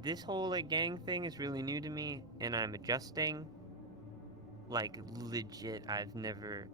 this whole, gang thing is really new to me, and I'm adjusting. Legit, I've never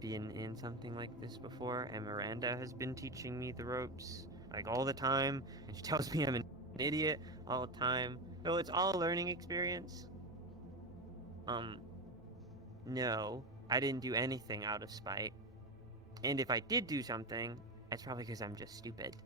been in something like this before, and Miranda has been teaching me the ropes, all the time, and she tells me I'm an idiot all the time, So it's all a learning experience. No, I didn't do anything out of spite. And if I did do something, it's probably because I'm just stupid.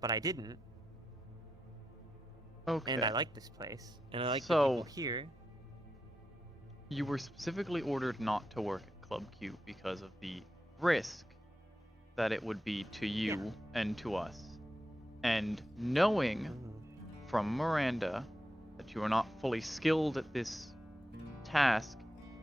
But I didn't. Okay. And I like this place. And I like the people here. You were specifically ordered not to work at Club Q because of the risk that it would be to you and to us. And knowing from Miranda that you are not fully skilled at this task,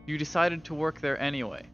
you decided to work there anyway.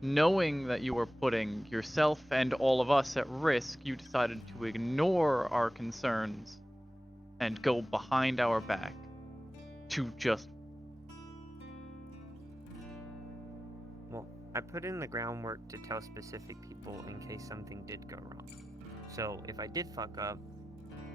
Knowing that you were putting yourself and all of us at risk, you decided to ignore our concerns and go behind our back to just... Well, I put in the groundwork to tell specific people in case something did go wrong. So if I did fuck up,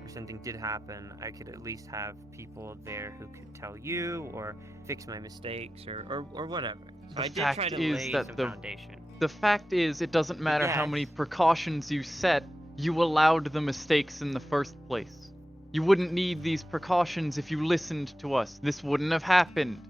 or something did happen, I could at least have people there who could tell you, or fix my mistakes, or whatever. So I did try to lay some foundation. The fact is, it doesn't matter how many precautions you set, you allowed the mistakes in the first place. You wouldn't need these precautions if you listened to us. This wouldn't have happened.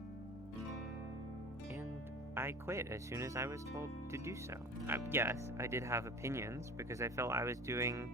And I quit as soon as I was told to do so. Yes, I did have opinions because I felt I was doing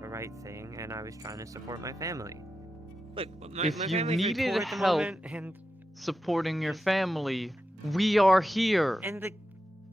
the right thing and I was trying to support my family. Look, my if you family's needed poor at the help moment, and supporting your family, we are here. And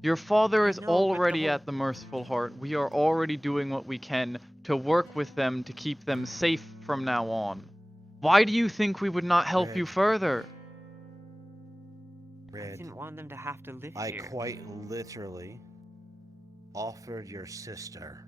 your father is already at the Merciful Heart. We are already doing what we can to work with them to keep them safe from now on. Why do you think we would not help you further? Red, I didn't want them to have to live I here. quite literally offered your sister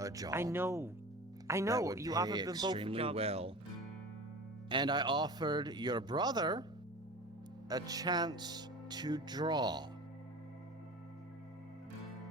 a job. I know. That would You pay offered them both a extremely job. well. And I offered your brother a chance to draw.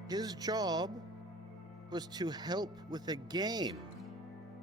His job was to help with a game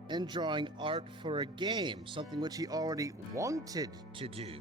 and drawing art for a game, something which he already wanted to do.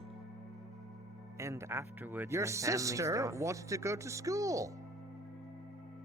And afterwards, Your my family sister still... wanted to go to school.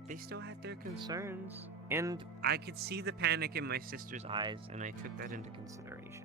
They still had their concerns. And I could see the panic in my sister's eyes, and I took that into consideration.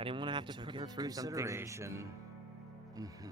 I didn't want to have to put her through something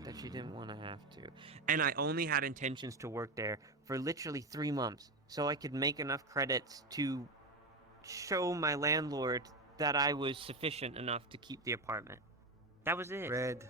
that she didn't want to have to. And I only had intentions to work there for literally 3 months, so I could make enough credits to show my landlord that I was sufficient enough to keep the apartment. That was it. Red.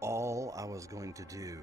All I was going to do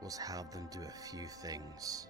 was have them do a few things,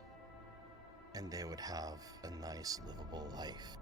and they would have a nice, livable life.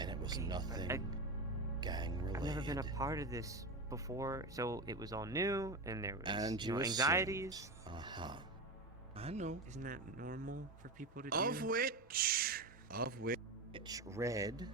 And it was nothing gang-related. I've never been a part of this before, so it was all new, and there was anxieties. I know. Isn't that normal for people to do? Of which, Red,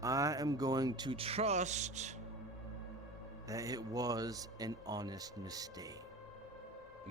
I am going to trust that it was an honest mistake.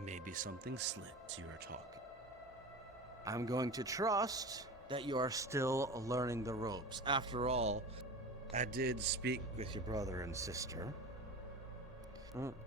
Maybe something slipped, you are talking. I'm going to trust that you are still learning the ropes. After all, I did speak with your brother and sister.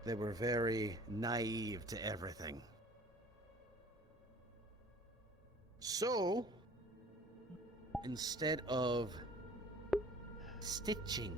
They were very naive to everything. So, instead of stitching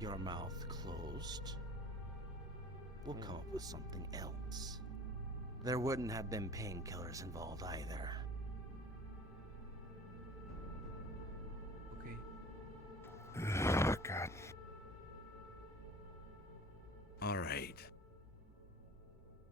your mouth closed, we'll come up with something else. There wouldn't have been painkillers involved either. Oh, God. All right.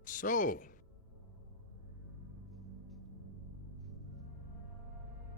So,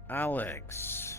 Alex.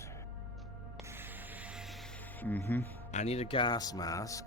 I need a gas mask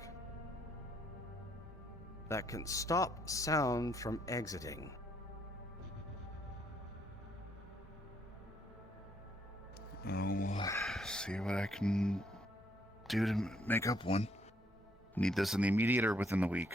that can stop sound from exiting. I'll see what I can do to make up one. Need this in the immediate or within the week?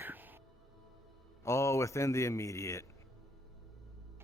Oh, within the immediate.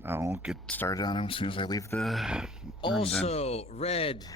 I'll get started on him as soon as I leave the room. Also, Red,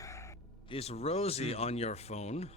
is Rosie on your phone?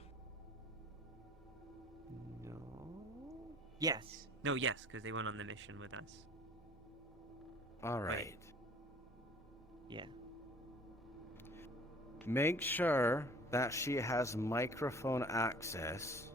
No. Yes. No, yes, because they went on the mission with us. All right. Yeah. Make sure that she has microphone access,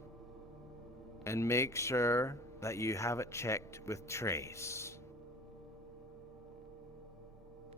and make sure that you have it checked with Trace.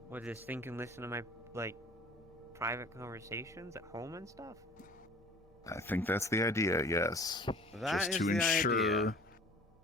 What, just think and listen to my, like, private conversations at home and stuff? I think that's the idea, yes. That Just is to the ensure idea.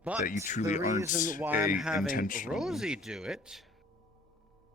But that you truly the reason aren't why I'm having intentional. Rosie do it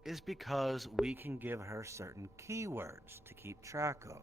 is because we can give her certain keywords to keep track of.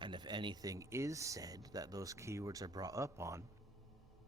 And if anything is said that those keywords are brought up on,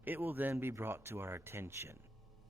it will then be brought to our attention,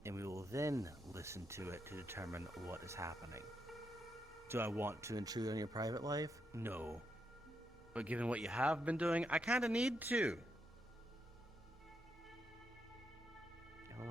and we will then listen to it to determine what is happening. Do I want to intrude on your private life? No. But given what you have been doing, I kind of need to.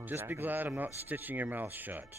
Just be glad I'm not stitching your mouth shut.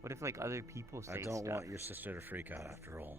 What if, like, other people say I don't stuff? want your sister to freak out after all.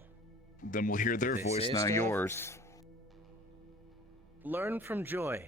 Then we'll hear their They voice, say not stuff? yours. Learn from Joy.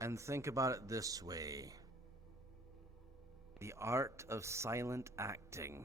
And think about it this way. The art of silent acting.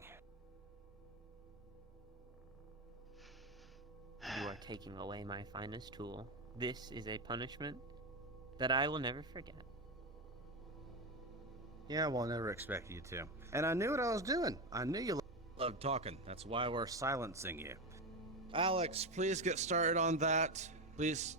You are taking away my finest tool. This is a punishment that I will never forget. Yeah, well, I never expected you to. And I knew what I was doing. I knew you loved talking. That's why we're silencing you. Alex, please get started on that. Please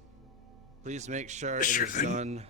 make sure Sure it is thing. done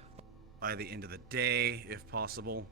by the end of the day, if possible.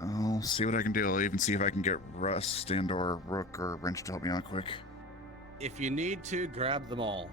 I'll see what I can do. I'll even see if I can get Rust and or Rook or Wrench to help me out quick. If you need to, grab them all.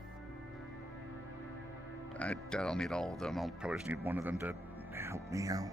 I doubt I'll need all of them. I'll probably just need one of them to help me out.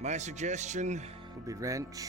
My suggestion would be Wrench,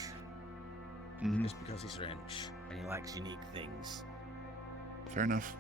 Mhm. just because he's Wrench, and he likes unique things. Fair enough.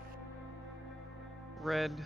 Red,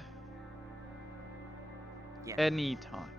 Yeah. anytime,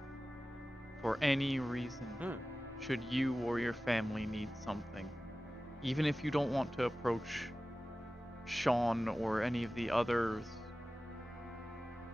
for any reason, Hmm. should you or your family need something, even if you don't want to approach Sean or any of the others,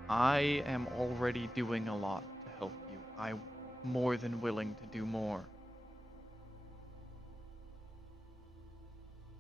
I am already doing a lot to help you. I'm more than willing to do more.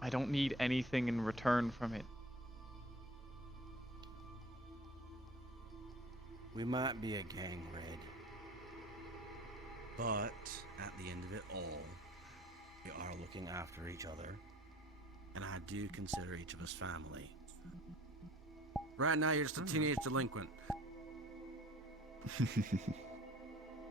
I don't need anything in return from it. We might be a gang, Red. But at the end of it all, we are looking after each other. And I do consider each of us family. Right now, you're just a teenage delinquent.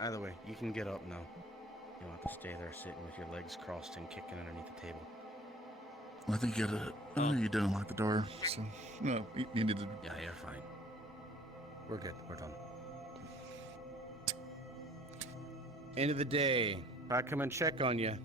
Either way, you can get up now. You don't have to stay there sitting with your legs crossed and kicking underneath the table. I think you gotta. You didn't lock the door, so no, you need to. Yeah, you're fine. We're good. We're done. End of the day, if I come and check on you,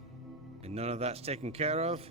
and none of that's taken care of,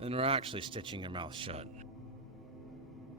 then we're actually stitching your mouth shut.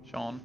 Sean?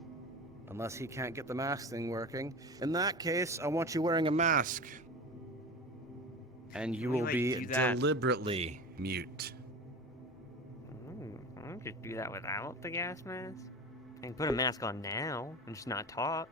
Unless he can't get the mask thing working. In that case, I want you wearing a mask. And you will be deliberately mute. I could do that without the gas mask. I can put a mask on now and just not talk.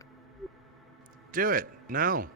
Do it. No.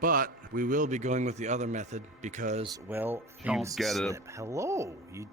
But we will be going with the other method because, well, things get it. slip. Hello. You.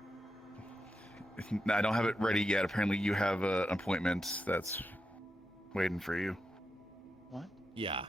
I don't have it ready yet. Apparently, you have an appointment that's waiting for you. What? Yeah.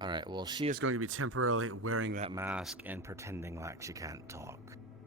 All right. Well, she is going to be temporarily wearing that mask and pretending like she can't talk.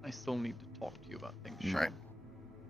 I still need to talk to you about things, Sean. Right.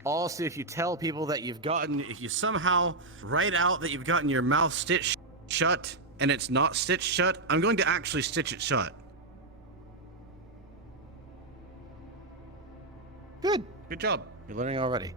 Also, if you tell people that if you somehow write out that you've gotten your mouth stitched shut and it's not stitched shut, I'm going to actually stitch it shut. Good. Good job. You're learning already.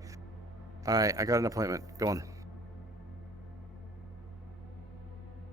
All right, I got an appointment. Go on.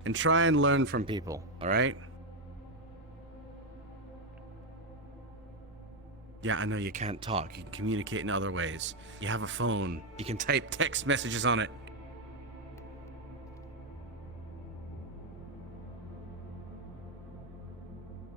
And try and learn from people, all right? Yeah, I know you can't talk. You can communicate in other ways. You have a phone. You can type text messages on it.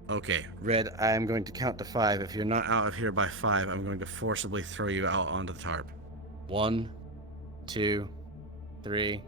Okay, Red, I am going to count to 5. If you're not out of here by 5, I'm going to forcibly throw you out onto the tarp. 1, 2, 3.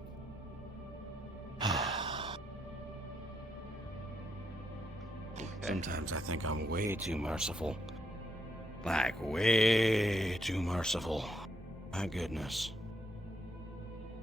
Sometimes I think I'm way too merciful. Like, way too merciful. My goodness.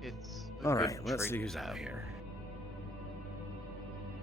It's a All good right, let's trait see to who's out have. here.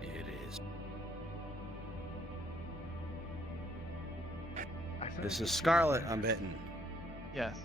It is. This is Scarlet, I'm betting. Yes.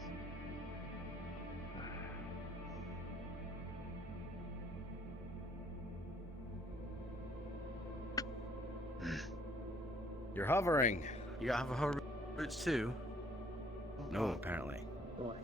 You're hovering. You have a hover boots too. Oh, No, God. apparently.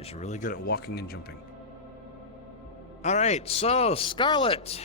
You're really good at walking and jumping. All right, so Scarlet,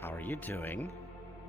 how are you doing?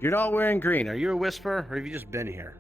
You're not wearing green. Are you a whisper, or have you just been here?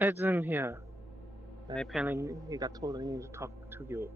It's in here. I apparently got told I need to talk to you.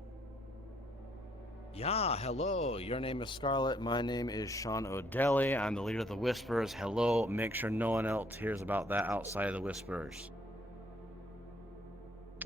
Yeah, hello. Your name is Scarlet. My name is Sean O'Delly. I'm the leader of the Whisperers. Hello. Make sure no one else hears about that outside of the Whisperers.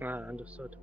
Understood.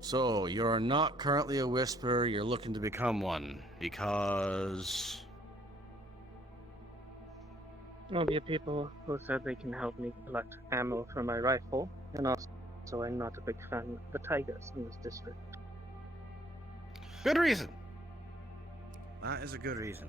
So, you're not currently a Whisperer. You're looking to become one because... Well, the people who said they can help me collect ammo for my rifle, and also I'm not a big fan of the tigers in this district. Good reason. That is a good reason.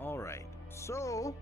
All right. So,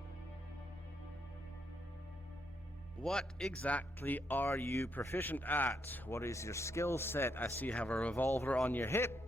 what exactly are you proficient at? What is your skill set? I see you have a revolver on your hip.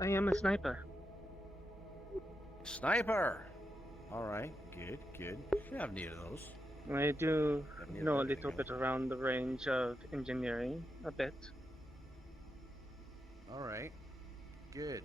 I am a sniper. Sniper. All right. Good, good. You have need of those. I do Have need know a of little bit around the range of engineering, a bit. All right. Good.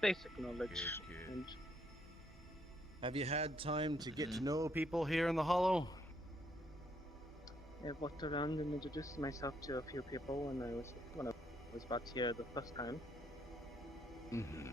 Basic knowledge. Good, good. And Have you had time to get to know people here in the Hollow? I walked around and introduced myself to a few people when I was brought here the first time. Mm-hmm.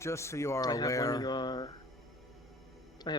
Just so you are I have aware.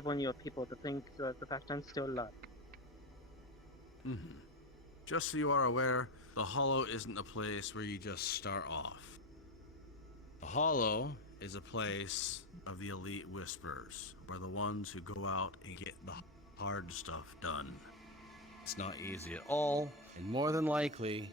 one of your people to thank the fact I'm still alive. Mm-hmm. Just so you are aware, the Hollow isn't a place where you just start off. The Hollow is a place of the elite Whisperers, where the ones who go out and get the hard stuff done. It's not easy at all, and more than likely,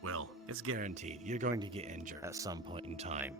well, it's guaranteed, you're going to get injured at some point in time.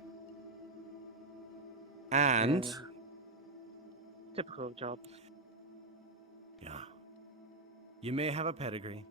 And... typical job. Yeah. You may have a pedigree.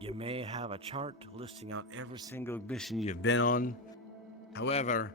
You may have a chart listing out every single mission you've been on. However,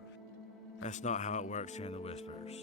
that's not how it works here in the Whispers.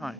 Hi.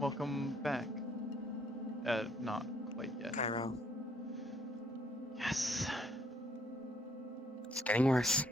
Welcome back. Not quite yet. Cairo, Yes. it's getting worse.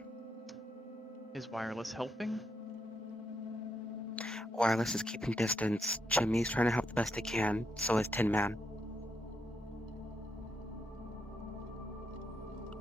Is wireless helping? Wireless is keeping distance. Jimmy's trying to help the best he can, so is Tin Man.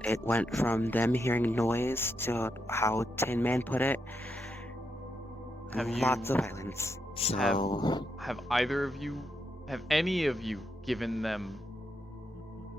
It went from them hearing noise to how Tin Man put it. Lots of violence. So Have any of you given them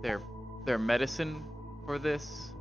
their medicine for this?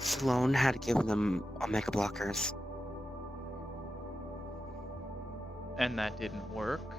Sloan had given them omega blockers. And that didn't work?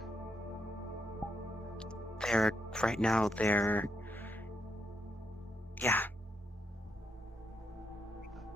Right now, yeah.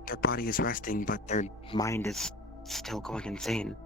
Their body is resting, but their mind is still going insane.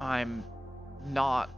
I'm not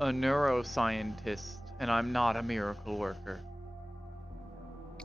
a neuroscientist, and I'm not a miracle worker.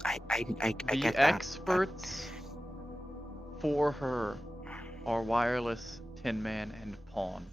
I The get that. experts for her are Wireless, Tin Man, and Pawn.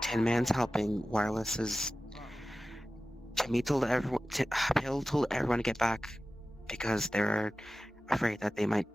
Tin Man's helping. Wireless is. Jimmy told everyone. Hill told everyone to get back because they're afraid that they might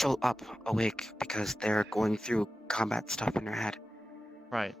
jolt up awake because they're going through combat stuff in their head. Right.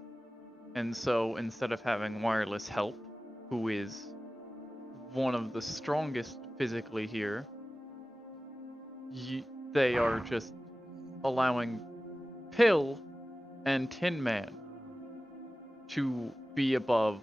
And so instead of having wireless help, who is one of the strongest physically here, they are just allowing Pill and Tin Man to be above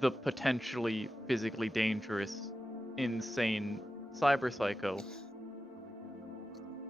the potentially physically dangerous, insane cyber psycho.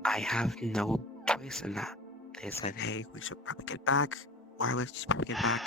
I have no choice in that. They said, hey, we should probably get back. Wireless should probably get back.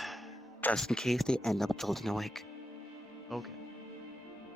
Just in case they end up jolting awake. Okay.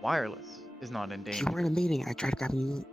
Wireless is not in danger. You were in a meeting. I tried grabbing you.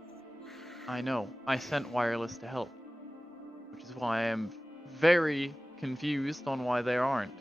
I know. I sent Wireless to help. Which is why I am very confused on why they aren't.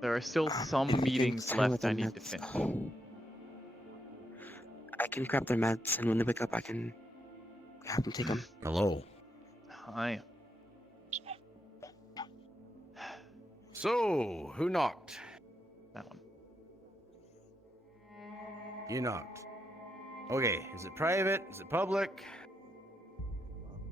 There are still some meetings left I need to finish. I can grab their meds, and when they wake up, I can have them take them. Hello. Hi. So, who knocked? That one. You knocked. Okay, is it private? Is it public?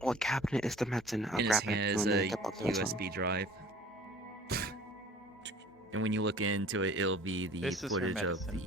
What cabinet is the meds in? I'll In his grab hand it is when they a get back to this one. USB drive. And when you look into it, it'll be the This is her footage of medicine.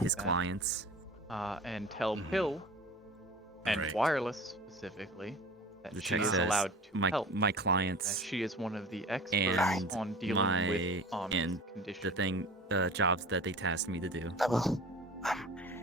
his That. clients. And tell Pill, and Right. Wireless specifically, that The she text is says, allowed to help. my clients That she is one of the experts and on dealing with and conditions. the jobs that they tasked me to do.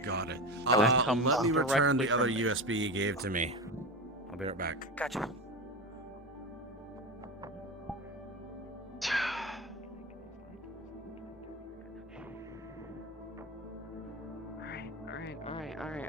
Got it. That comes Let me return directly the other from there. USB you gave to me. I'll be right back. Gotcha.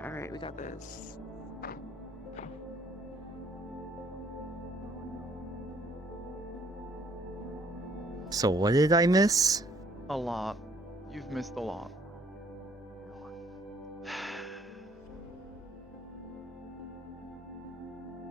Alright, we got this. So what did I miss? A lot. You've missed a lot.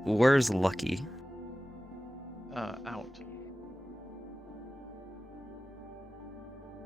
Where's Lucky? Out.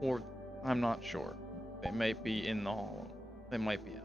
Or, I'm not sure. They might be in the hall. They might be out.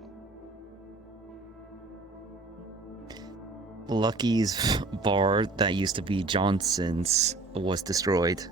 Lucky's bar that used to be Johnson's was destroyed.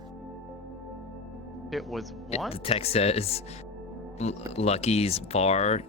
It was what? The text says Lucky's bar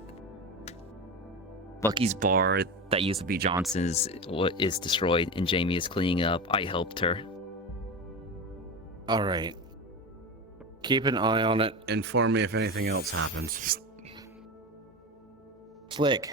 that used to be Johnson's is destroyed, and Jamie is cleaning up. I helped her. All right. Keep an eye on it. Inform me if anything else happens. Slick.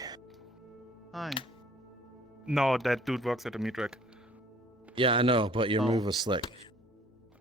Hi. No, that dude works at the meat rack. Yeah, I know, but your move was slick.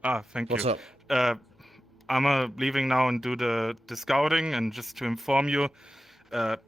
Ah, thank What's you. up? I'm leaving now and do the scouting, and just to inform you,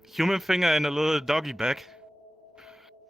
human finger in a little doggy bag.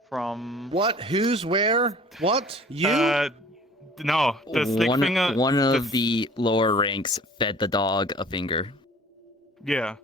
From what? Who's where? What? You? No, the slick finger. One of the lower ranks fed the dog a finger. Yeah.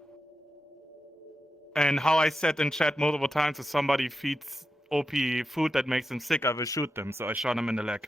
And how I said in chat multiple times, if somebody feeds OP food that makes them sick, I will shoot them. So I shot him in the leg.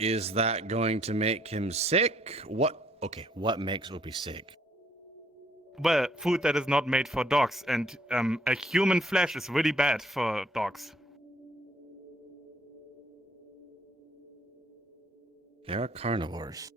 Is that going to make him sick? What? Okay, what makes Opie sick? Well, food that is not made for dogs, and a human flesh is really bad for dogs. They are carnivores.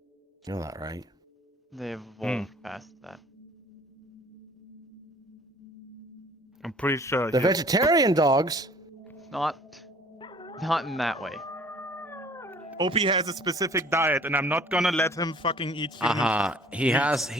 You know that, right? They evolved past that. I'm pretty sure. The vegetarian dogs? Not in that way. OP has a specific diet, and I'm not gonna let him fucking eat human. He has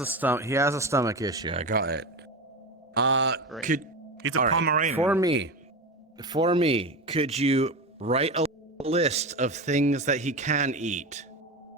a stomach issue. I got it. Could He's a all right, Pomeranian. For me, could you write a list of things that he can eat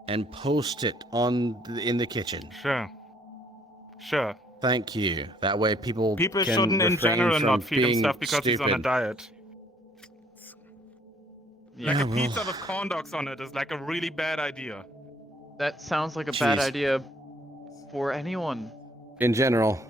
and post it in the kitchen? Sure. Thank you. That way people can shouldn't in refrain general from not feed him being stuff because he's on a stupid. diet. Yeah, Like a well. pizza with corn dogs on it is like a really bad idea. That sounds like a bad Jeez. idea for anyone. In general.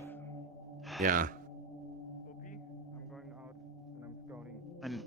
Yeah. And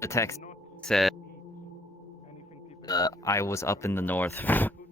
The text said I was up in the north.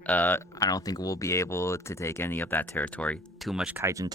I don't think we'll be able to take any of that territory. Too much Kaijin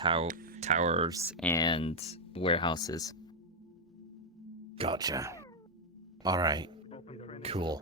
towers and warehouses. Gotcha. All right. Cool.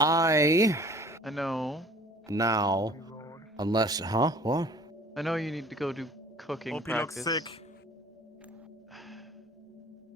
I know. Now, unless, what? I know you need to go do cooking Hope he looks practice. sick.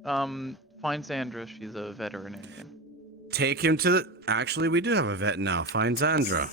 Find Sandra. She's a veterinarian. Take him to the. Actually, we do have a vet now. Find Sandra.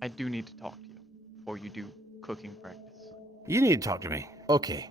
I do need to talk to you before you do cooking practice. You need to talk to me. Okay.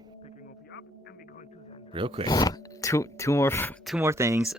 Real quick. Two more things.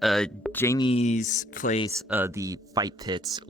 Jamie's place, the fight pits,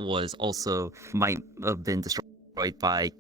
might have been destroyed by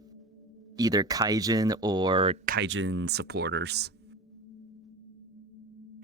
either Kaijin or Kaijin supporters.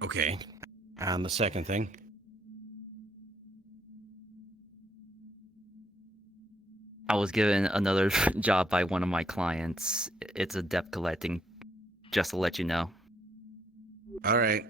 Okay. And the second thing. I was given another job by one of my clients. It's a debt collecting, just to let you know. All right.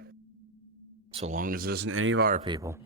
So long as it isn't any of our people.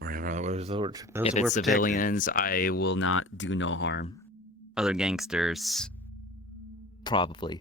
If it's civilians, I will not do no harm. Other gangsters, probably.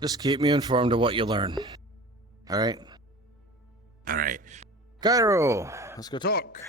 Just keep me informed of what you learn. All right? All right. Cairo, let's go talk.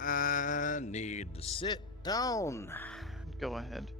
I need to sit down. Go ahead.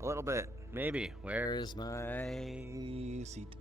A little bit, maybe. Where is my seat?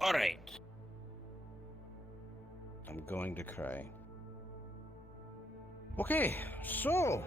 All right. I'm going to cry. Okay, so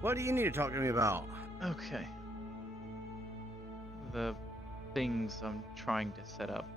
what do you need to talk to me about? Okay. The things I'm trying to set up.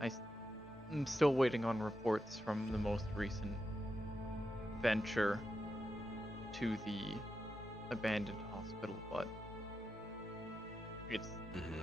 I'm still waiting on reports from the most recent venture to the abandoned hospital, but it's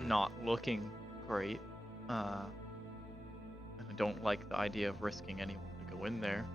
not looking great. And I don't like the idea of risking anyone to go in there.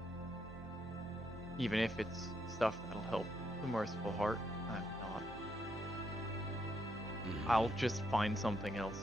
Even if it's stuff that'll help the Merciful Heart, I'm not. I'll just find something else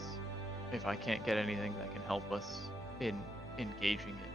if I can't get anything that can help us in engaging it.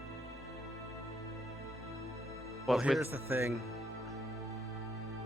Well, here's the thing.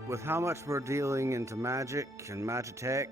With how much we're dealing into magic and magitech,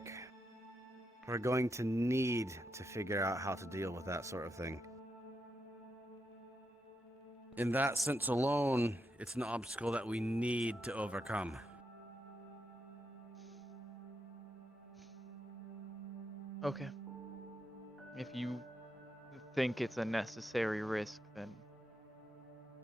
we're going to need to figure out how to deal with that sort of thing. In that sense alone, it's an obstacle that we need to overcome. Okay. If you think it's a necessary risk, then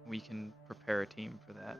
we can prepare a team for that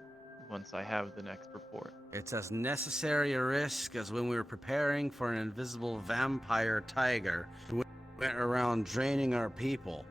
once I have the next report. It's as necessary a risk as when we were preparing for an invisible vampire tiger who went around draining our people.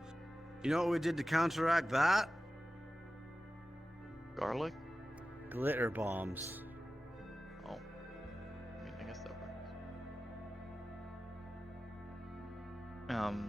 You know what we did to counteract that? Garlic? Glitter bombs. Oh. I mean, I guess that works.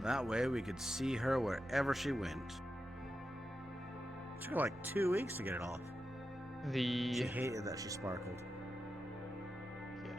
That way we could see her wherever she went. It took her like 2 weeks to get it off. She hated that she sparkled. Yeah.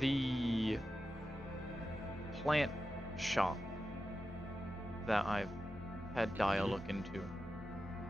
The plant shop that I've had Dia look into,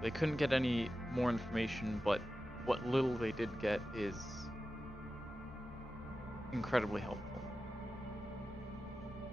they couldn't get any more information, but what little they did get is incredibly helpful.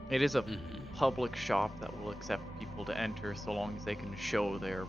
It is a public shop that will accept people to enter so long as they can show their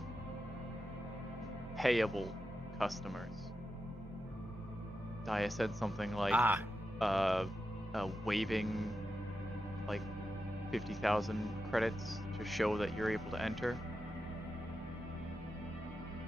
payable customers. Dia said something like waiving like 50,000 credits to show that you're able to enter.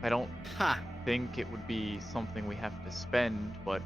I don't think it would be something we have to spend, but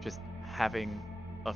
just having a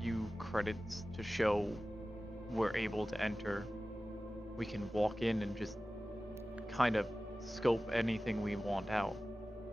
few credits to show we're able to enter, we can walk in and just kind of scope anything we want out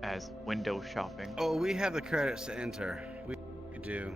as window shopping. Oh, we have the credits to enter. We do.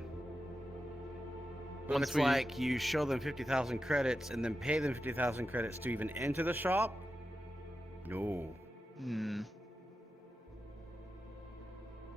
But Once it's we- like you show them 50,000 credits and then pay them 50,000 credits to even enter the shop. No. Hmm.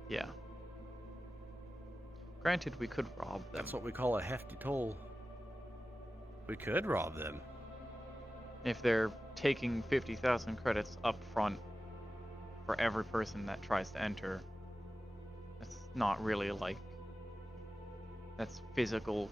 Yeah. Granted, we could rob them. That's what we call a hefty toll. We could rob them. If they're taking 50,000 credits up front for every person that tries to enter, that's not really like... That's physical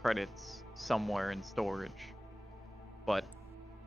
credits somewhere in storage. But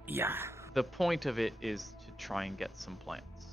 yeah, the point of it is to try and get some plants.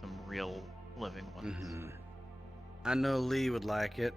Some real living ones. Mm-hmm. I know Lee would like it.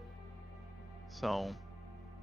So,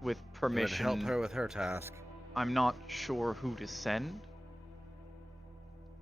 with It would permission... help her with her task. I'm not sure who to send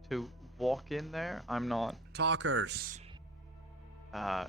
to walk in there. I'm not... Talkers.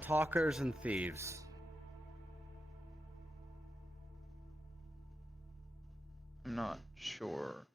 Talkers and thieves. I'm not sure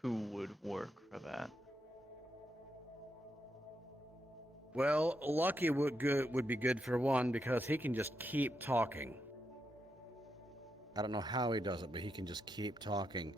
who would work for that. Well, Lucky would be good for one because he can just keep talking. I don't know how he does it, but he can just keep talking.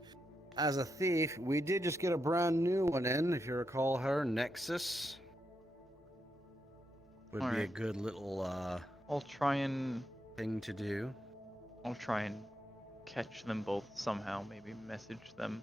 As a thief, we did just get a brand new one in, if you recall her, Nexus. Would be a Alright. good little I'll try and... thing to do. I'll try and catch them both somehow. Maybe message them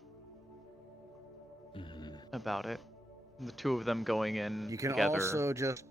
about it. The two of them going in You can together, also just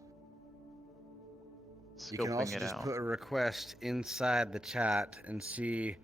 scoping it out. put a request inside the chat and see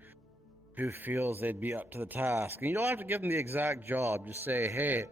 who feels they'd be up to the task. And you don't have to give them the exact job. Just say, hey,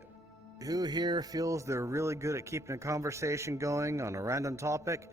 who here feels they're really good at keeping a conversation going on a random topic,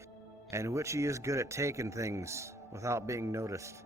and which he is good at taking things without being noticed?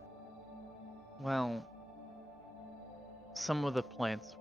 Well, some of the plants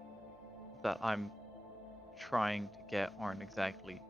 that I'm trying to get aren't exactly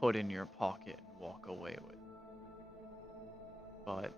put in your pocket and walk away with. But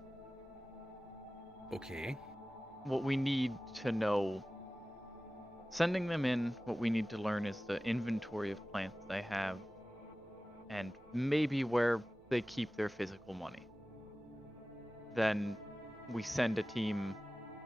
okay, what we need to know, sending them in, what we need to learn is the inventory of plants they have and maybe where they keep their physical money. Then we send a team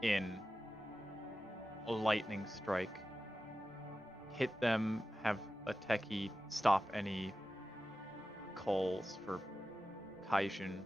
in, a lightning strike, hit them, have a techie stop any calls for Kaijin,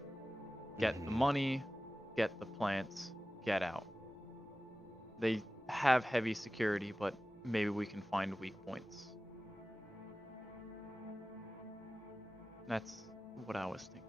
get the money, get the plants, get out. They have heavy security, but maybe we can find weak points. That's what I was thinking.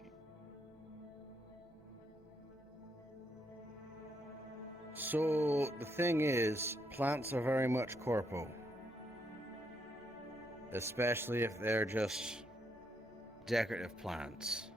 So the thing is, plants are very much corpo. Especially if they're just decorative plants.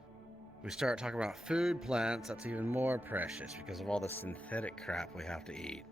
We start talking about food plants, that's even more precious because of all the synthetic crap we have to eat.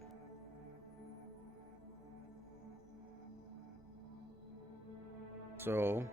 So,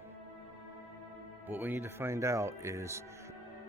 what we need to find out is,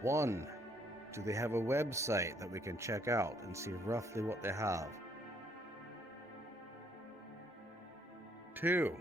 one, do they have a website that we can check out and see roughly what they have? Two,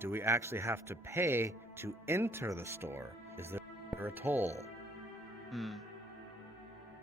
do we actually have to pay to enter the store? Is there a toll?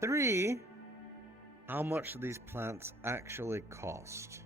Three, how much do these plants actually cost?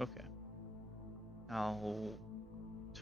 Okay. I'll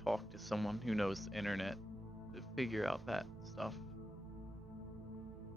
talk to someone who knows the internet to figure out that stuff.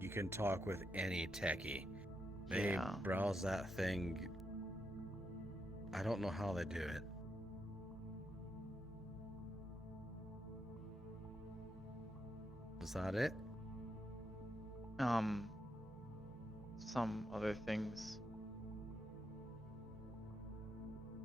You can talk with any techie. They Yeah. browse that thing. I don't know how they do it. Is that it? Some other things.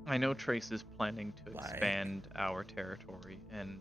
I know Trace is planning to expand our territory, and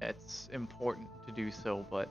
it's important to do so, but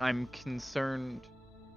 I'm concerned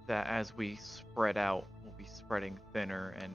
that as we spread out, we'll be spreading thinner, and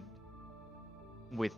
with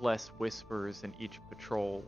less whispers in each patrol,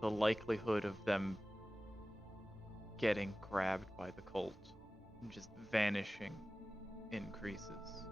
the likelihood of them getting grabbed by the cult and just vanishing increases.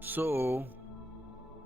So,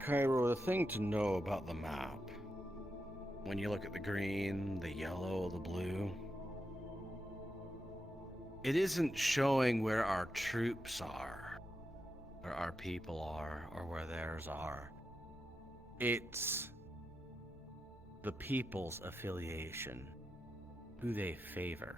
Cairo, the thing to know about the map when you look at the green, the yellow, the blue, it isn't showing where our troops are, where our people are, or where theirs are. It's the people's affiliation, who they favor.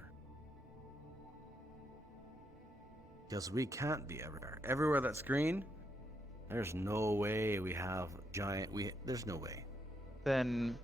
Because we can't be everywhere. Everywhere that's green, there's no way we have there's no way. Then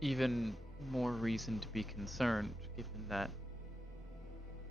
even more reason to be concerned, given that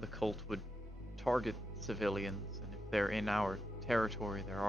the cult would target civilians, and if they're in our territory, there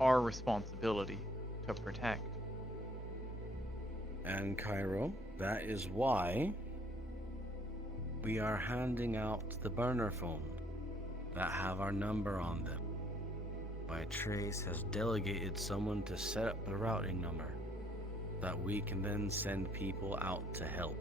our responsibility to protect. And Cairo, that is why we are handing out the burner phones that have our number on them. My Trace has delegated someone to set up the routing number that we can then send people out to help.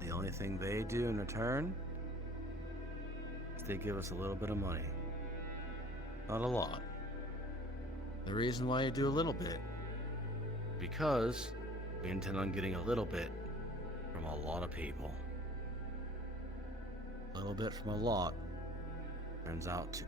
The only thing they do in return is they give us a little bit of money. Not a lot. The reason why you do a little bit, because we intend on getting a little bit from a lot of people. A little bit from a lot turns out to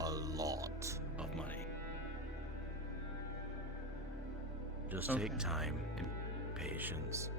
a lot of money. Just take time and patience.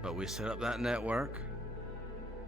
But we set up that network.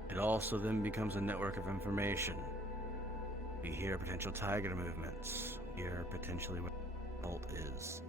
It also then becomes a network of information. We hear potential tiger movements. We hear potentially where the cult is.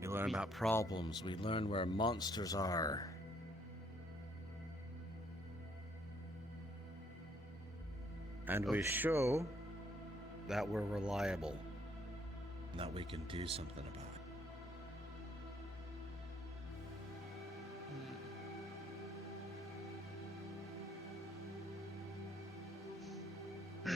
We learn about problems. We learn where monsters are. And we show that we're reliable. And that we can do something about it.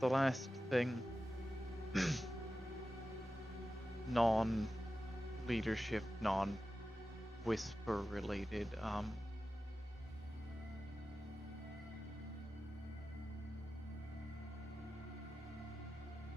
The last thing, non-leadership, non-whisper related,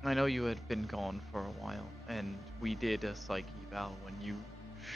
I know you had been gone for a while, and we did a psych eval when you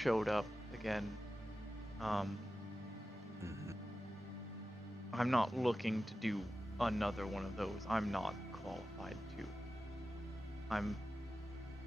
showed up again. I'm not looking to do another one of those. I'm not qualified to. I'm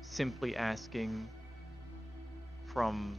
simply asking from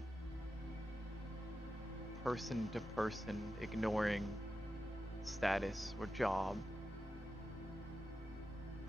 person to person, ignoring status or job.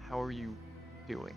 How are you doing?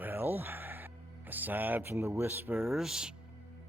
Well, aside from the whispers,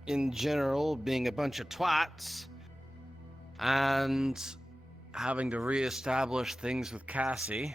in general being a bunch of twats, and having to reestablish things with Cassie,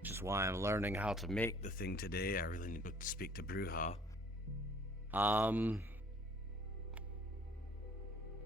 which is why I'm learning how to make the thing today. I really need to speak to Bruja.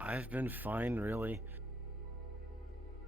I've been fine, really.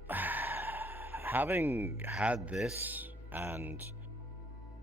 Having had this, and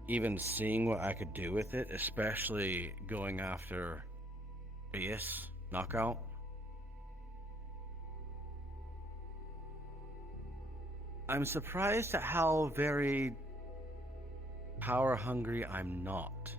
even seeing what I could do with it, especially going after base knockout, I'm surprised at how very power hungry I'm not.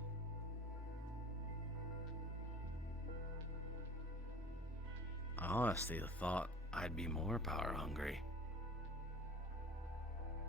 I honestly thought I'd be more power hungry.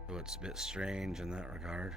So it's a bit strange in that regard.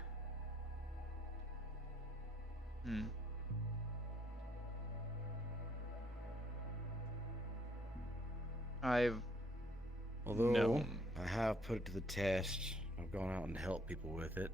Although I have put it to the test, I've gone out and helped people with it.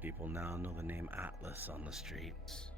People now know the name Atlas on the streets.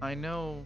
I know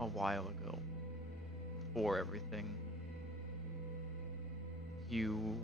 a while ago, before everything, you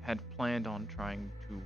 had planned on trying to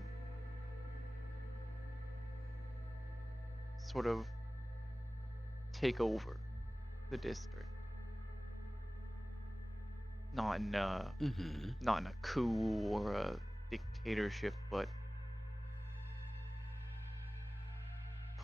sort of take over the district. Not in a coup or a dictatorship, but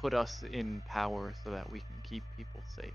put us in power so that we can keep people safe.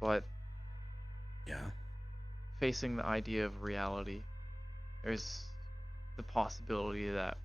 But Yeah. facing the idea of reality, there's the possibility that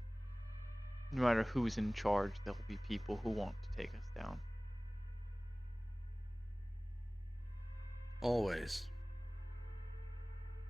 no matter who's in charge, there will be people who want to take us down. Always.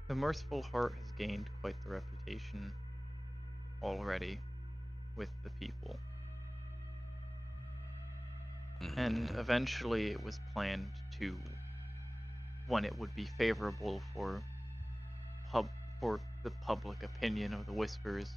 The Merciful Heart has gained quite the reputation already with the people. And eventually it was planned to, when it would be favorable for the public opinion of the Whispers,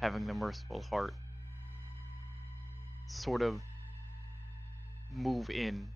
having the Merciful Heart sort of move in,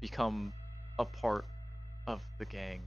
become a part of the gang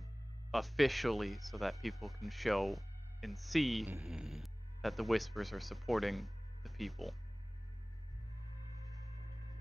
officially, so that people can show and see that the Whispers are supporting the people.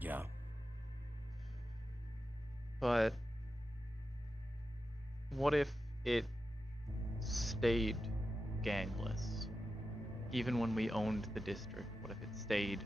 Yeah. But what if it stayed gangless? Even when we owned the district, what if it stayed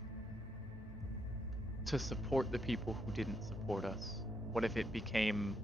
to support the people who didn't support us? What if it became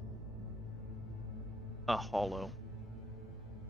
a hollow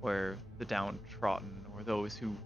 where the downtrodden or those who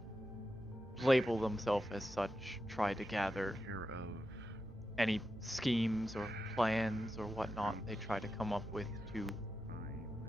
label themselves as such try to gather any schemes or plans or whatnot they try to come up with to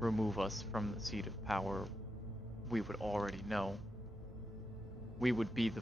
remove us from the seat of power? We would already know. We would be the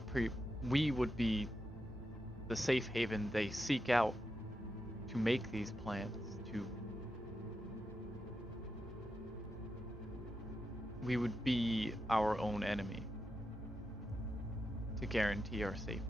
safe haven they seek out to make these plans, we would be our own enemy to guarantee our safety.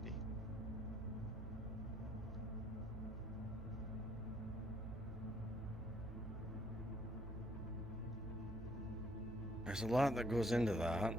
There's a lot that goes into that.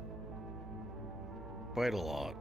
Quite a lot.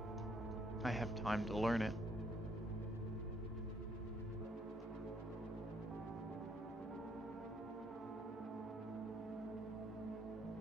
I have time to learn it.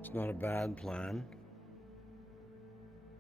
It's not a bad plan.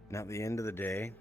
And at the end of the day,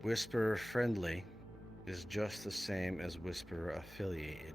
Whisperer friendly is just the same as Whisperer affiliated.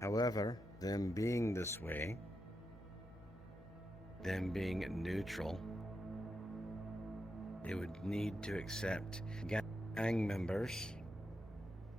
However, them being this way, them being neutral, they would need to accept gang members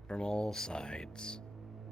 from all sides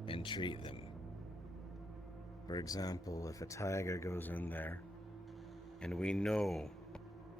and treat them. For example, if a tiger goes in there and we know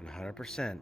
100%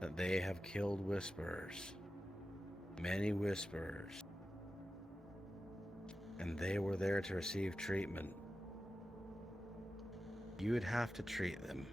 that they have killed Whisperers, many Whisperers, and they were there to receive treatment, you would have to treat them.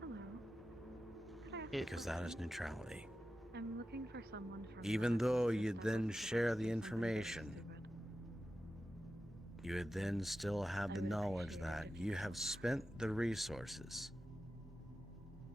Hello. Because that is neutrality. I'm looking for someone from Even though you'd then share the information, you would then still have the knowledge that you have spent the resources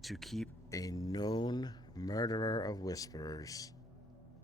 to keep a known murderer of Whisperers,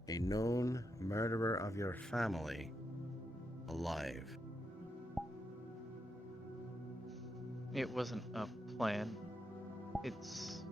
a known murderer of your family, alive. It wasn't a plan. It's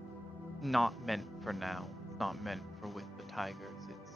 not meant for now. It's not meant for with the Tigers. It's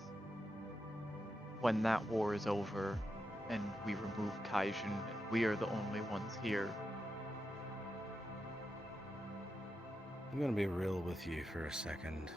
when that war is over and we remove Kaijin and we are the only ones here. I'm gonna be real with you for a second.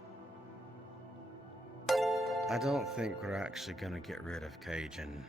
I don't think we're actually gonna get rid of Kaijin.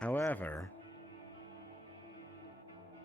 However,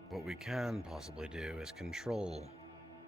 what we can possibly do is control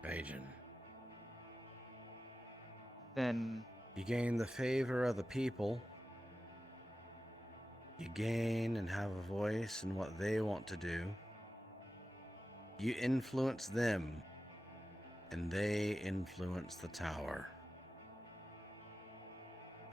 Kaijin. Then you gain the favor of the people. You gain and have a voice in what they want to do. You influence them, and they influence the tower.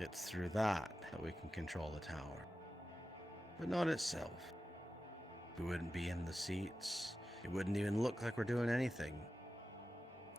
It's through that we can control the tower, but not itself. We wouldn't be in the seats. It wouldn't even look like we're doing anything.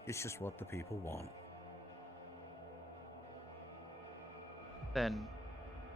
It's just what the people want. Then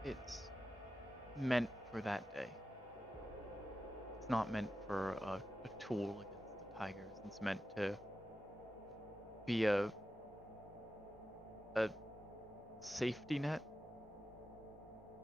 it's meant for that day. It's not meant for a tool against the Tigers. It's meant to be a safety net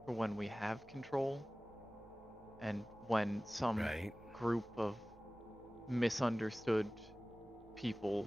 for when we have control and when some group of misunderstood people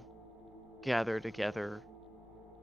gather together,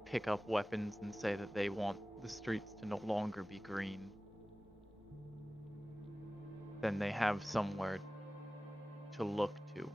pick up weapons, and say that they want the streets to no longer be green, then they have somewhere to look to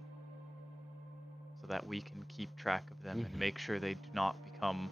so that we can keep track of them and make sure they do not become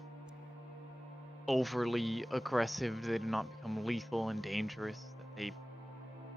overly aggressive, they do not become lethal and dangerous, that they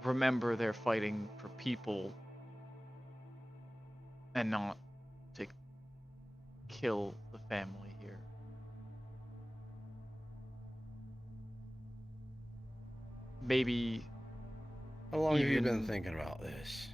remember they're fighting for people and not to kill the family here. Maybe. How long have you been thinking about this?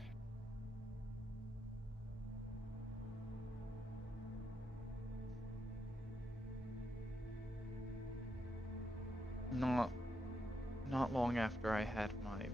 Not long after I had my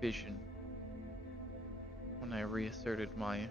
vision, when I reasserted my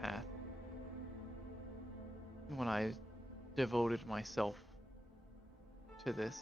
path, when I devoted myself to this.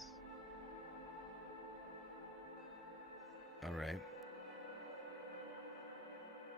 All right.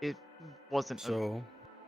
It wasn't so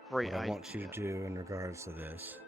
a great what I idea. want you to do in regards to this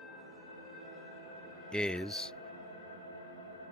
is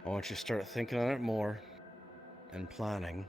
I want you to start thinking on it more and planning.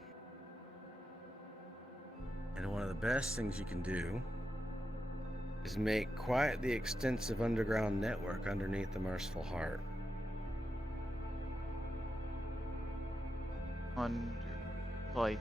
And one of the best things you can do is make quite the extensive underground network underneath the Merciful Heart. Like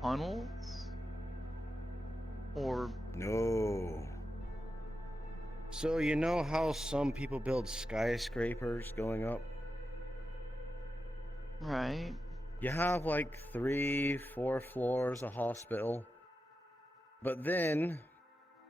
tunnels? Or no. So you know how some people build skyscrapers going up? Right. You have like 3-4 floors, a hospital. But then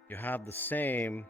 you have the same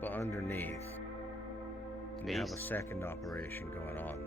but underneath. And you have a second operation going on.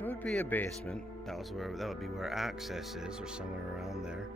It would be a basement. That would be where access is, or somewhere around there.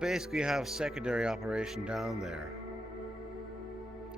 Basically, you have a secondary operation down there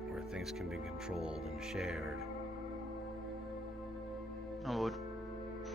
where things can be controlled and shared. I would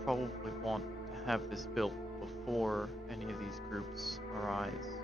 probably want to have this built before any of these groups arise.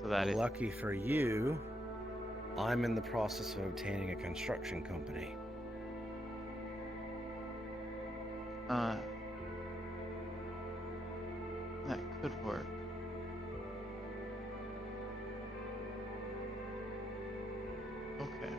So that lucky for you, I'm in the process of obtaining a construction company. That could work. Okay.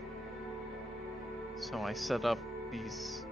So I set up these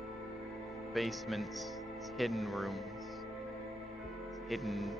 basements, these hidden rooms, hidden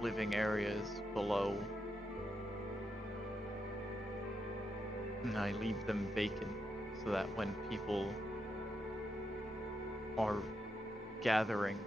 living areas below. And I leave them vacant so that when people are gathering,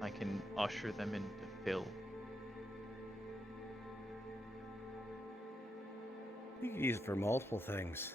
I can usher them into Phil. You can use it for multiple things.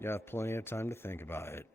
You have plenty of time to think about it.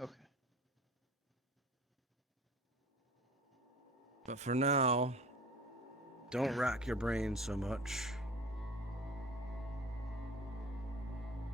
Okay. But for now, don't rack your brain so much.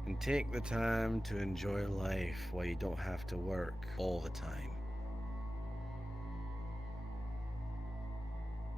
And take the time to enjoy life while you don't have to work all the time.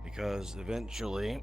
Because eventually,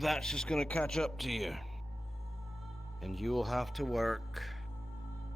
that's just gonna catch up to you. And you will have to work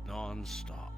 non-stop.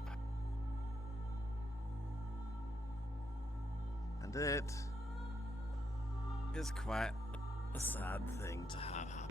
And it is quite a sad thing to have happen.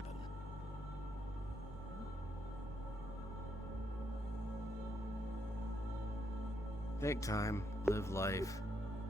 Take time, live life,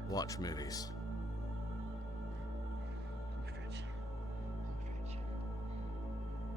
watch movies.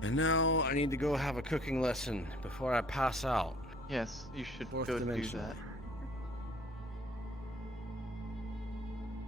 And now I need to go have a cooking lesson before I pass out. Yes, you should Fourth go dimension. do that.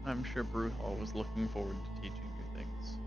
I'm sure Bruhal was looking forward to teaching you things.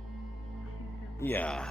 Yeah.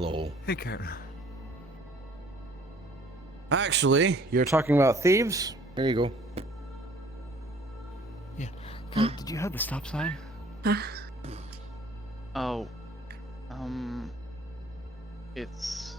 Hello. Hey, Cairo. Actually, you're talking about thieves? There you go. Yeah. Cairo, did you have the stop sign? Oh, it's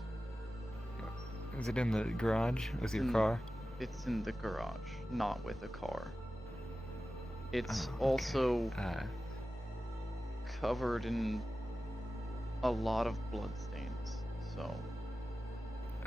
Is it in the garage with your in- car? it's in the garage, not with a car. It's Oh, okay. also covered in a lot of bloodstains, so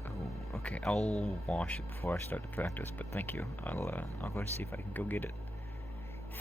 Oh, okay. I'll wash it before I start the practice, but thank you. I'll go to see if I can go get it.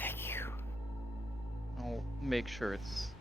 Thank you. I'll make sure it's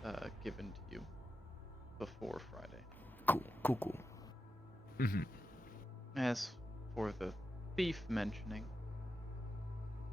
given to you before Friday. Cool. Mm-hmm. As for the thief mentioning,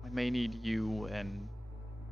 I may need you and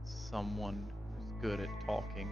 someone who's good at talking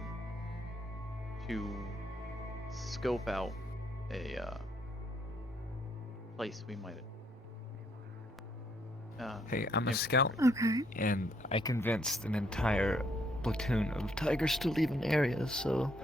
to scope out a place we might Hey, I'm a scout. Okay. And I convinced an entire platoon of tigers to leave an area, so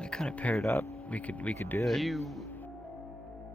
I kind of paired up. We could do it. You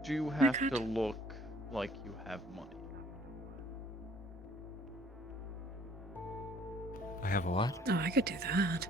do have to look like you have money. I have a what? Oh, I could do that.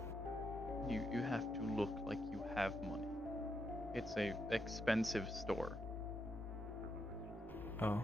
You have to look like you have money. It's a expensive store. Oh.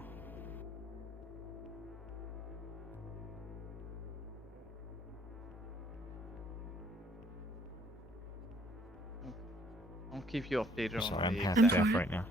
I'll keep you updated on Sorry, I'm the half exact. deaf right now.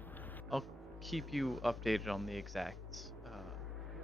I'll keep you updated on the exacts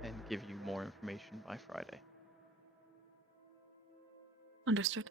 and give you more information by Friday. Understood.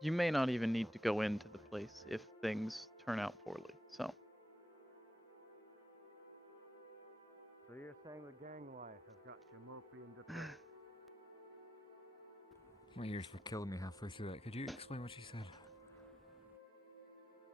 You may not even need to go into the place if things turn out poorly. So. So you're saying the gang life has got you mopey and depressed? My ears were killing me halfway through that. Could you explain what she said?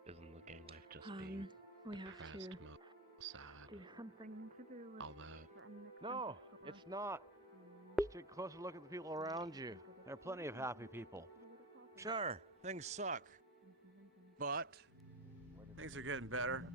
Isn't the gang life just being We have depressed, to sad, do something to do with all that? No, it's not. Just take a closer look at the people around you. There are plenty of happy people. Sure, things suck. But things are getting better.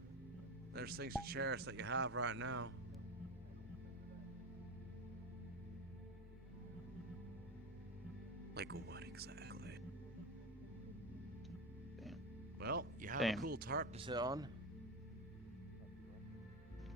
There's things to cherish that you have right now. Like what exactly? Damn. Well, you have Damn. a cool tarp to sit on.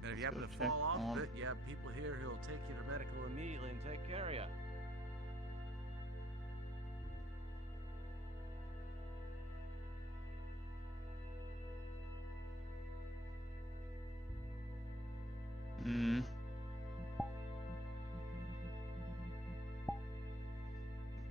And if you happen to check fall off on- of it, you have people here who'll take you to medical immediately and take care of you.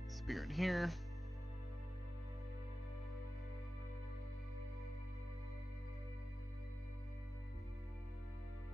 Spirit here.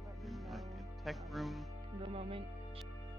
Let me Back know in tech room. the moment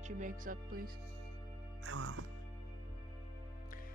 she wakes up, please. I will.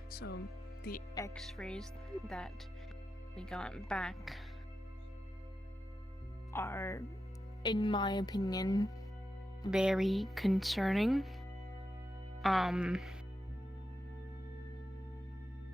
So, the x-rays that we got back are, in my opinion, very concerning.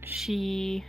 She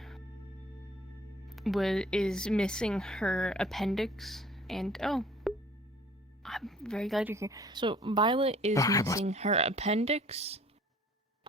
is missing her appendix, and I'm very glad you're here. So Violet is missing her appendix,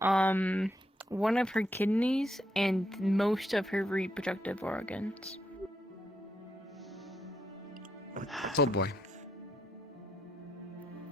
one of her kidneys, and most of her reproductive organs. Oh boy.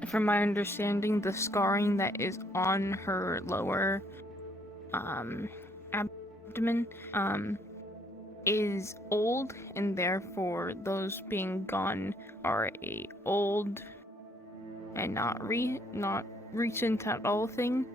From my understanding, the scarring that is on her lower abdomen is old, and therefore those being gone are a old and not recent at all thing.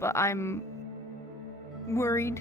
But I'm worried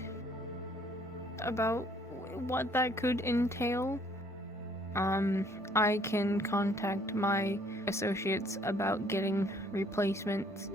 about what that could entail. I can contact my associates about getting replacements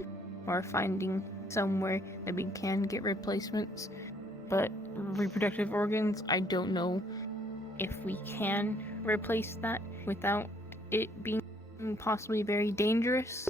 or finding somewhere that we can get replacements. But reproductive organs, I don't know if we can replace that without it being possibly very dangerous.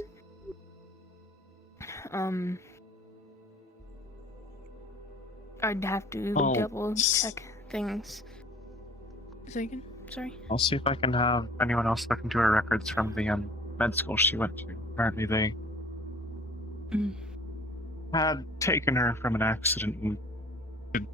I'd have to Oh, double check things. Second, sorry. I'll see if I can have anyone else look into her records from the med school she went to. Apparently they had taken her from an accident and did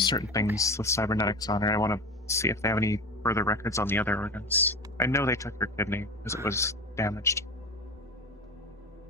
certain things with cybernetics on her. I want to see if they have any further records on the other organs. I know they took her kidney because it was damaged.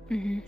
Right.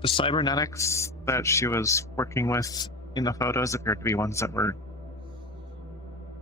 The cybernetics that she was working with in the photos appeared to be ones that were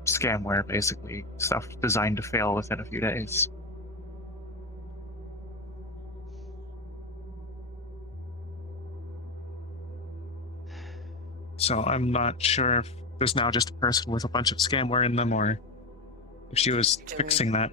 scamware, basically. Stuff designed to fail within a few days. So I'm not sure if there's now just a person with a bunch of scamware in them, or if she was fixing that.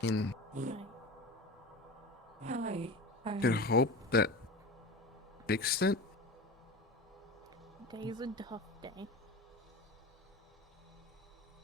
Can hope that fixed it. Today's a tough day.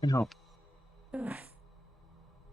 Can hope.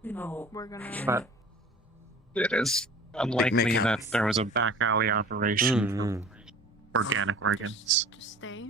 No. We're gonna. But it is unlikely that there was a back alley operation for organic organs. Just stay.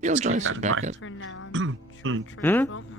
You'll Just join keep that us in back mind. For now. Won't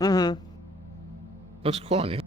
mind. Looks cool on you.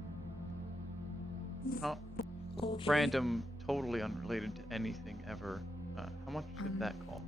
Oh, random, totally unrelated to anything ever. How much did that cost?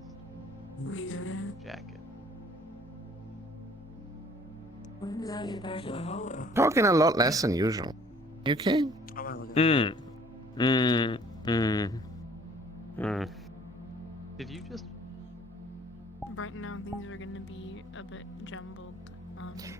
Jacket. When did I get back to the hollow? Talking a lot less than usual. You okay? Did you just? Right now, things are gonna be a bit jumbled.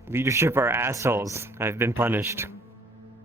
Leadership are assholes. I've been punished.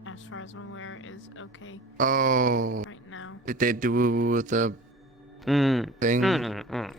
As far as I'm aware, is okay. Oh. Right now. Did they do the thing? No,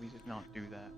we did not do that.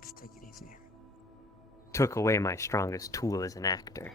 Just take it easy. Took away my strongest tool as an actor.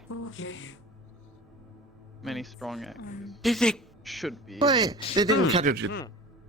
Many strong actors Did they? should be. Wait, they didn't cut it.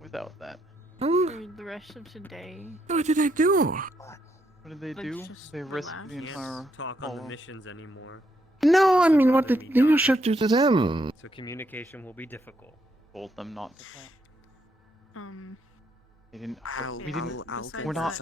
Without that. For the rest of today. What did they do? What did they do? just They risked the relax. entire Talk on the hollow. missions anymore. No, I mean, what did leadership do to them? So communication will be difficult. Told them not to talk. They didn't. We didn't. We're not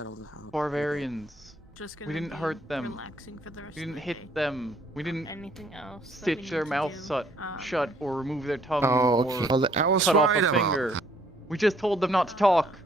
barbarians. Just We gonna didn't be hurt them. relaxing for the rest We didn't of the hit day. them. We didn't Anything else that we stitch need their to mouths do? shut or remove their tongue Oh, or okay. Well, I was cut off worried a about finger. that. We just told them not to talk.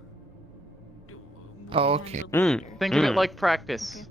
Oh, okay. Think of it like practice.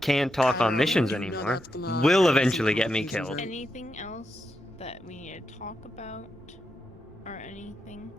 Can't talk on missions anymore. Will eventually get me killed. Anything else that we need to talk about, or anything?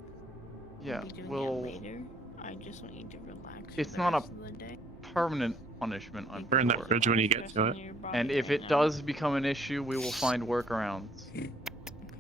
Yeah, We'll be doing we'll. it later. I just want you to relax. for It's the not a rest of the day. permanent punishment. I'm Burn that sure. bridge when you get to it. And if it does become an issue, we will find workarounds.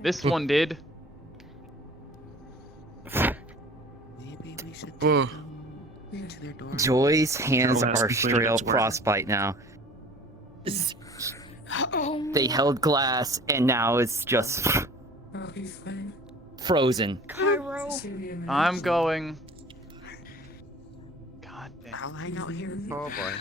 This one did. Maybe we should take them to their dorm. Joy's hands Girl has are completed straight up its work. frostbite now. They held glass and now it's just frozen. Cairo. I'm going. God damn. I'll hang out here. Oh boy.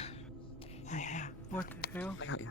What the hell? I got you.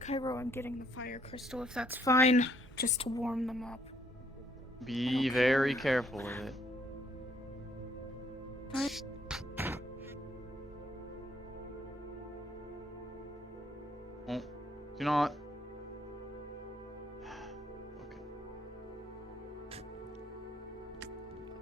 Cairo, I'm getting the fire crystal if that's fine, just to warm them up. Be very careful with it. Oh, do not. Okay.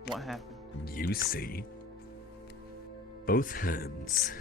What happened? You see, both hands,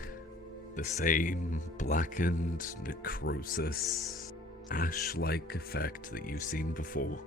the same blackened necrosis, ash-like effect that you've seen before.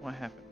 What happened?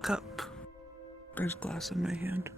Cup. There's glass in my hand.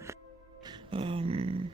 I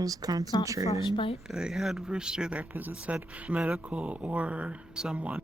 was concentrating. frostbite. I had Rooster there because it said medical or someone.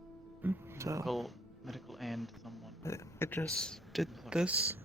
So Medical and someone. It just did this.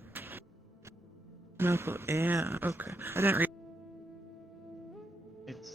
Medical. Yeah. Okay. I didn't read. It's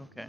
okay.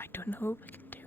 I don't know what we can do.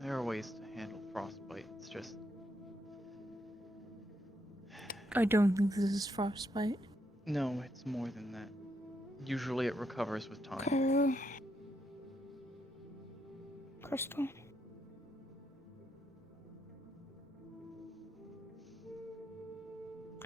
There are ways to handle frostbite. It's just I don't think this is frostbite. no, it's more than that. Usually it recovers with time. Okay. Crystal.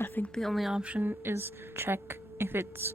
I think the only option is check if it's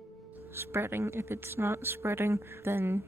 spreading. If it's not spreading, then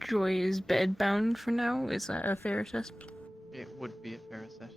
Joy is bedbound for now. Is that a fair assessment? It would be a fair assessment.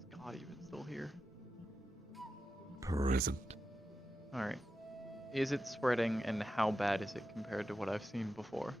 Is God even still here? Present. Alright. Is it spreading, and how bad is it compared to what I've seen before?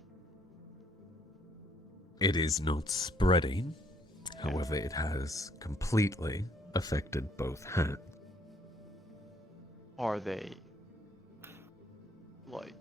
It is not spreading. However, it has completely affected both hands. Are they like?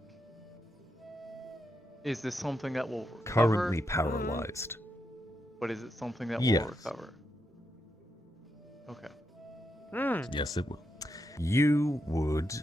Is this something that will recover? Currently paralyzed. But is it something that Yes. will recover? Okay. Yes, it will. You would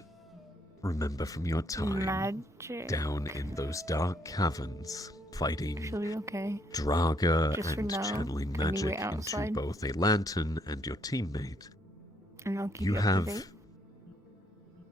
remember from your time Magic. down in those dark caverns, fighting Actually, okay. Draga Just for and now, channeling can you wait magic into outside? both a lantern and your teammate. And I'll keep You you up to have, date.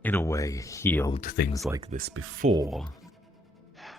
in a way, healed things like this before,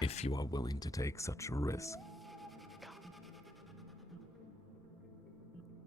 if you are willing to take such a risk.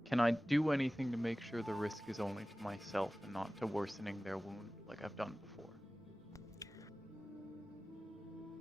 Can I do anything to make sure the risk is only to myself and not to worsening their wound like I've done before?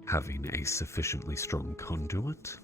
Having a sufficiently strong conduit?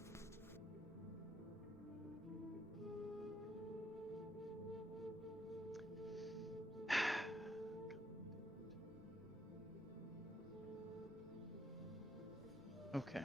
Okay.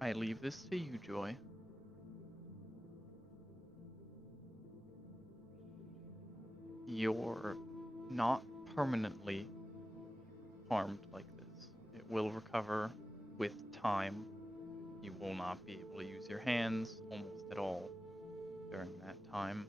I leave this to you, Joy. You're not permanently harmed like this. It will recover with time. You will not be able to use your hands almost at all during that time.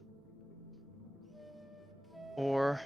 Or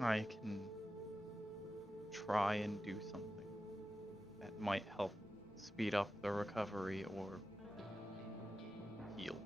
I can try and do something that might help speed up the recovery or heal.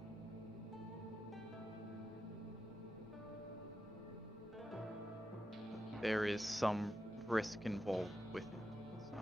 There is some risk involved with it, so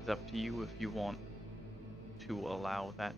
it's up to you if you want to allow that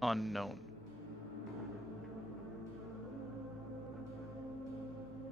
unknown.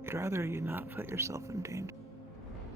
I'd rather you not put yourself in danger.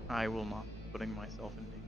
I will not be putting myself in danger.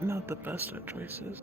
Not the best of choices.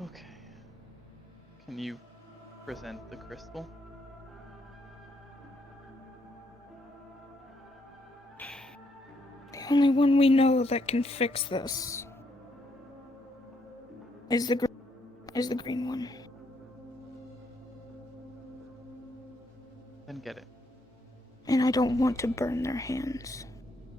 Okay. Can you present the crystal? The only one we know that can fix this is the green one. Then get it. And I don't want to burn their hands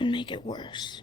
and make it worse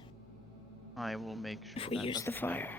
I will make sure if we that use the doesn't happen. fire.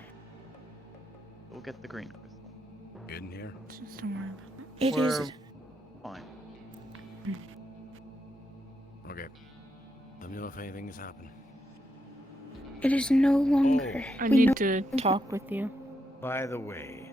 We'll get the green crystal. Good in here? Just don't worry about it. It We're is. fine. Okay. Let me know if anything has happened. It is no longer. Oh. I need to talk with you. By the way,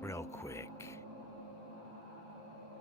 real quick,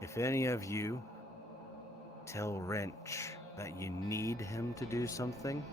if any of you tell Wrench that you need him to do something,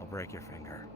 I'll break your finger.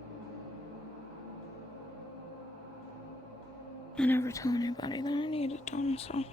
I never tell anybody that I need it done, so.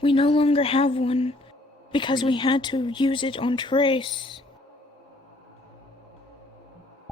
We no longer have one because we had to use it on Trace.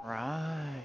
Right.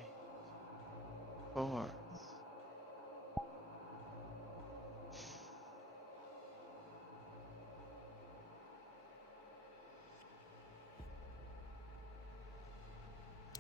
Of course.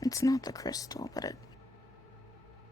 It's not the crystal, but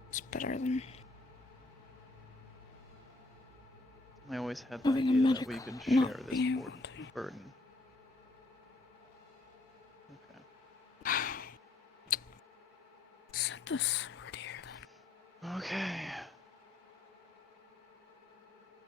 it's better than I always had the having a idea that medic we could not share this be able to. burden. Okay. Set this right here then.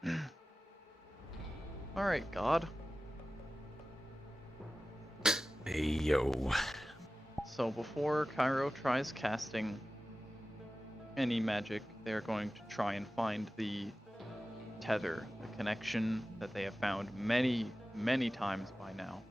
Okay. Alright, God. Hey, yo. So before Cairo tries casting any magic, they're going to try and find the tether, the connection that they have found many, many times by now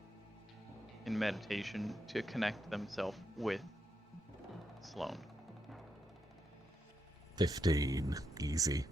in meditation to connect themselves with Sloane. 15. Easy.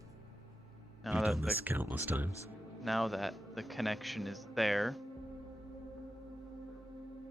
Now You've that done this countless times. Now that the connection is there,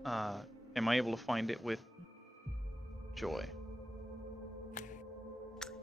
am I able to find it with Joy?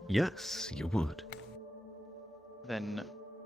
Yes, you would. Then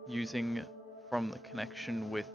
using from the connection with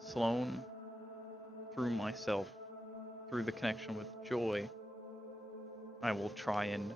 Sloane through myself, through the connection with Joy, I will try and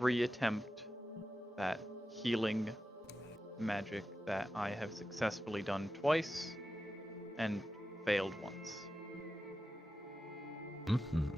reattempt that healing magic that I have successfully done twice and failed once. Mm-hmm.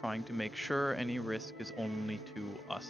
Trying to make sure any risk is only to us.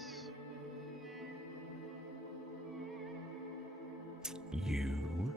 You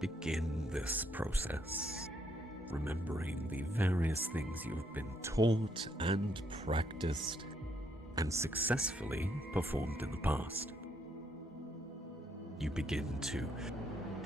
begin this process, remembering the various things you've been taught and practiced and successfully performed in the past. You begin to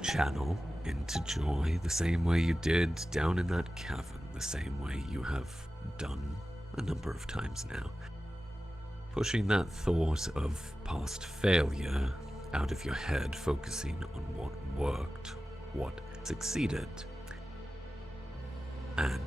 channel into Joy the same way you did down in that cavern, the same way you have done a number of times now. Pushing that thought of past failure out of your head, focusing on what worked, what succeeded. And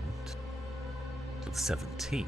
with 17,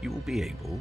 you will be able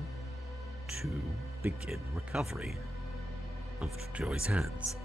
to begin recovery of Joy's hands.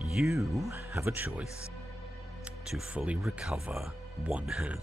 You have a choice to fully recover one hand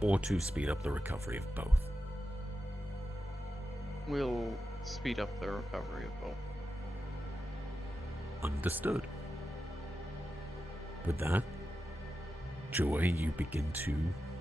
or to speed up the recovery of both. We'll speed up the recovery of both. Understood. With that, Joy, you begin to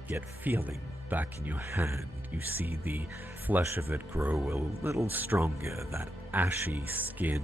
get feeling back in your hand. You see the flesh of it grow a little stronger, that ashy skin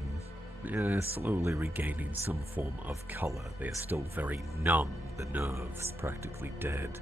slowly regaining some form of color. They are still very numb, the nerves practically dead,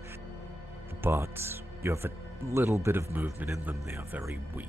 but you have a little bit of movement in them. They are very weak.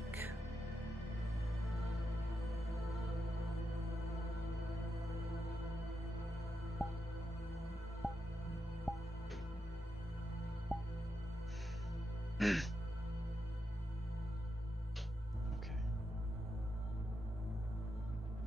Okay.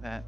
That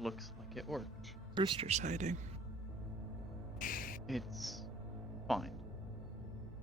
looks like it worked. Rooster's hiding. It's fine.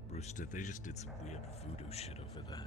Rooster, they just did some weird voodoo shit over there.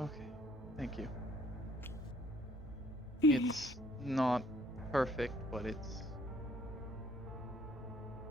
Okay, thank you. It's not perfect, but it's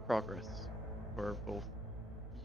progress for both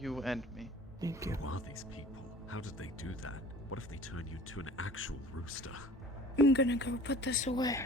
you and me. Thank you. Who are these people? How did they do that? What if they turn you into an actual rooster? I'm gonna go put this away.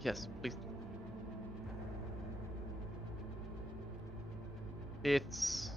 Yes, please. It's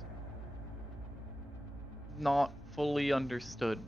not fully understood,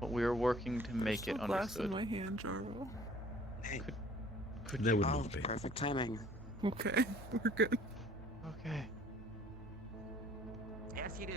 but we are working to make it Crystal glass in understood. my hand, Jarvo. Hey. Could There you? would Oh, not be. perfect timing. Okay, we're good. Okay. Yes, you do.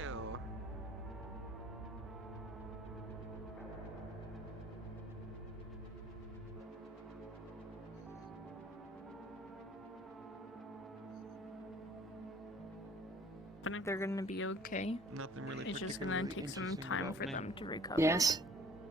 they're gonna be okay. Nothing really It's just gonna take some particularly time interesting for about them me. to recover. Yes.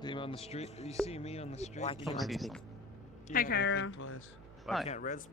See him on the street. You see me on the street. Why you can't know, I speak? you're Hi, not gonna Cairo. think twice. Hi. Why can't Reds?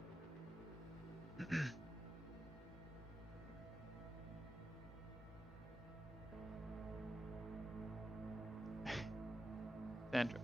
Sandra.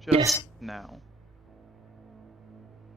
Just Yes. now,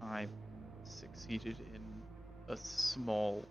I succeeded in a small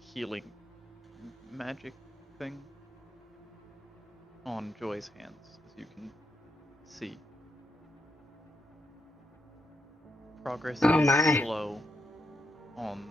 healing magic thing on Joy's hands, as you can see. Progress Oh is my. slow on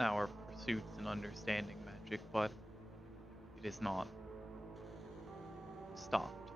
our pursuits and understanding magic, but it is not stopped.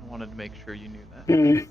I wanted to make sure you knew that.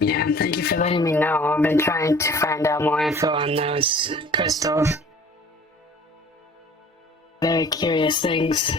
Yeah, thank you for letting me know. I've been trying to find out more info on those crystals. Very curious things.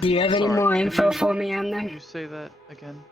Do you have any Sorry, more could info you- for me on Could them? you say that again?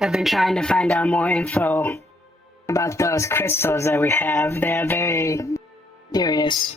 I've been trying to find out more info about those crystals that we have. They are very curious.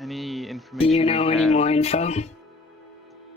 Any Do information you know we any have more info?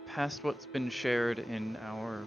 past what's been shared in our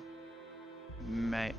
mage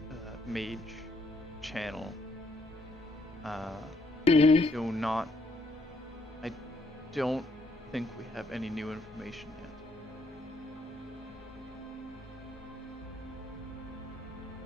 channel? Do not. I don't think we have any new information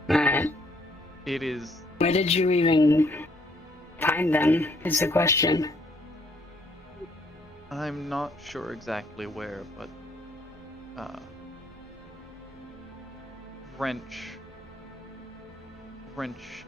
yet. Alright. It is. Where did you even find them, is the question. I'm not sure exactly where, but Wrench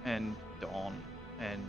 and Dawn and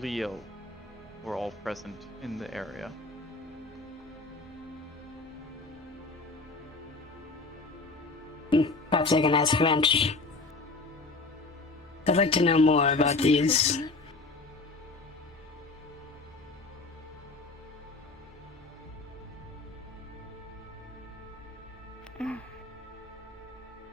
Leo were all present in the area. Perhaps I can ask Wrench. I'd like to know more about these.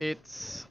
It's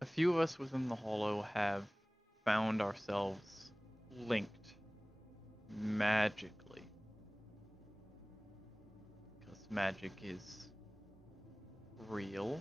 a few of us within the Hollow have found ourselves linked magically, because magic is real.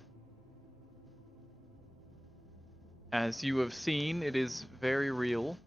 As you have seen, it is very real,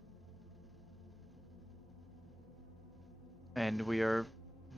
and we are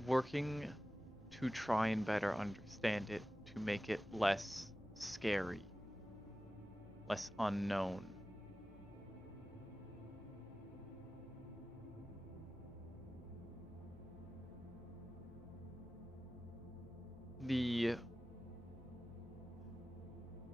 working to try and better understand it, to make it less scary, less unknown.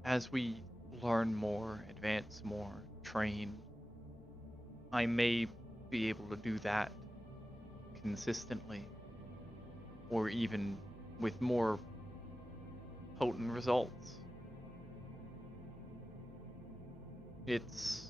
As we learn more, advance more, train, I may be able to do that consistently, or even with more potent results. It's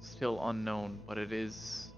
still unknown, but it is.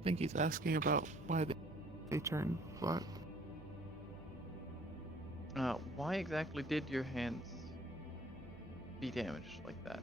I think he's asking about why they turned black. Why exactly did your hands be damaged like that?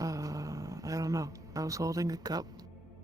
I don't know. I was holding a cup,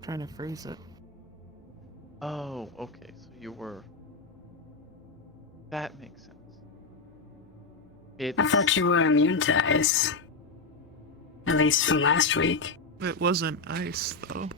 trying to freeze it. Oh, okay, so you were. That makes sense. I thought you were immune to ice. At least from last week. It wasn't ice, though.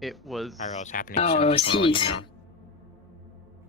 It was. Pyro, it's happening Oh, soon. it was Just wanna let heat. you know.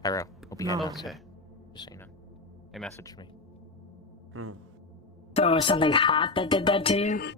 Pyro, hope you No. have that Okay. just so you know. They messaged me. So it was something hot that did that to you?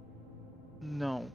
No.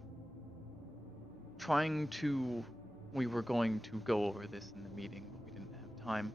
Trying to we were going to go over this in the meeting, but we didn't have time.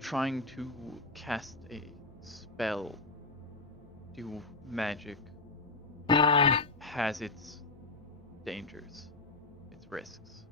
Trying to cast a spell, do magic, has its dangers, its risks.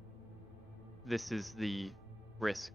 This is the risk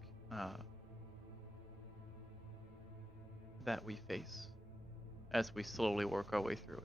that we face as we slowly work our way through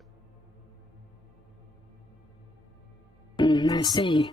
it. I see.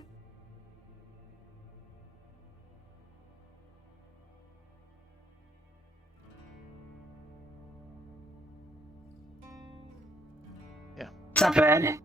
Yeah. What's up, Ed?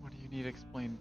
What do you need explained?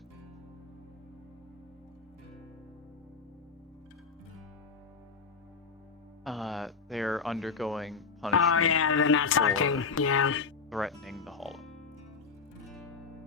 They're undergoing punishment. Oh yeah, they're not talking. Yeah. Threatening the Hollow.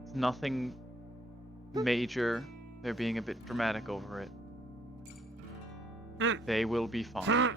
It's nothing major. They're being a bit dramatic over it. They will be fine.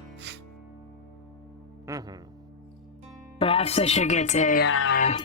Perhaps I should get a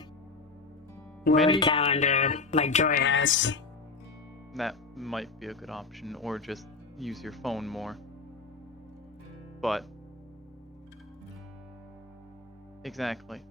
word calendar like Joy has. That might be a good option, or just use your phone more. But exactly.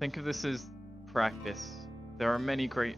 Think of this as practice. There are many great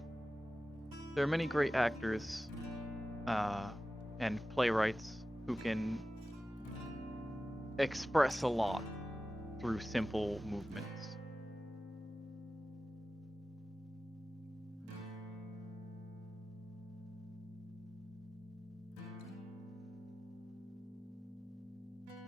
actors and playwrights who can express a lot through simple movements.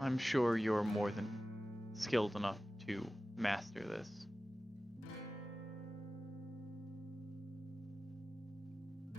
I'm sure you're more than skilled enough to master this.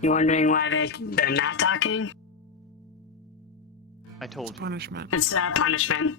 You wondering why they're not talking? I told you. Punishment. It's punishment.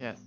Yes.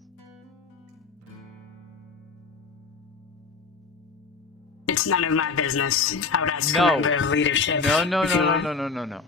It's none of my business. I would ask a No. member of leadership. No. if you want. No.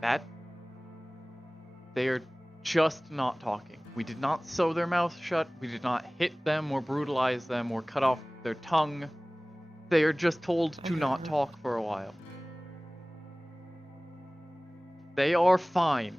That they are just not talking. We did not sew their mouths shut. We did not hit them or brutalize them or cut off their tongue. They are just told to not talk for a while. They are fine.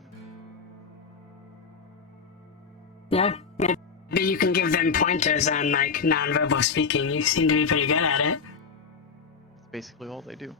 Yeah, maybe you can give them pointers on like nonverbal speaking. You seem to be pretty good at it. That's basically all they do.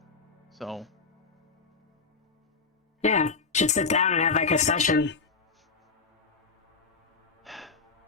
So Yeah, should sit down and have like a session.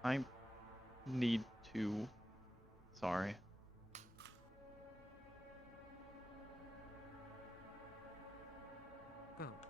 I need to. Sorry.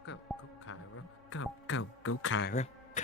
Go, Cairo. Go, Cairo. Go.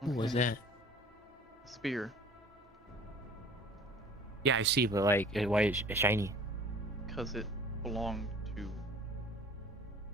What was that? Spear. Yeah, I see, but like, why is it shiny? Because it belonged to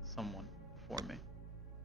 someone before me.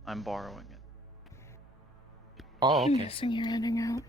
I'm borrowing it. Oh, I'm okay. guessing you're heading out.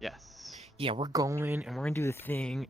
Yes. Yeah, we're going, and we're gonna do the thing.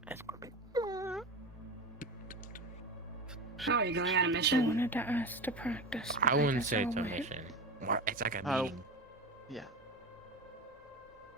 Oh, you're going on a I mission? wanted to ask to practice. but I wouldn't guess say it's I'll a wait. mission. It's like a Oh. meeting. Yeah.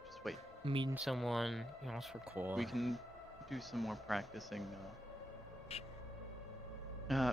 Just wait. Meeting someone, you know, it's for cool. We can do some more practicing.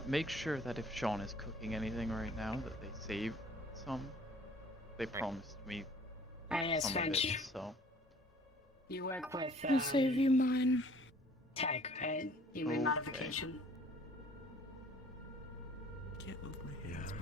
Make sure that if Sean is cooking anything right now, that they save some. They promised me Yes, some of it, Finch. so. You work with I'll save you mine. tech, right? You made Okay. modification. Can't move my hands.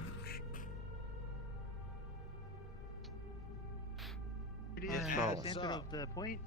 It is Oh. the center of the point.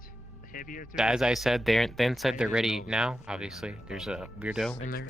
Heavier to As I said, they're ready now. Obviously, there's a weirdo in there.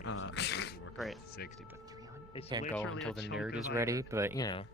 Great. 60, but 300. It's Can't go literally until a the chunk nerd of is iron. ready, but you know.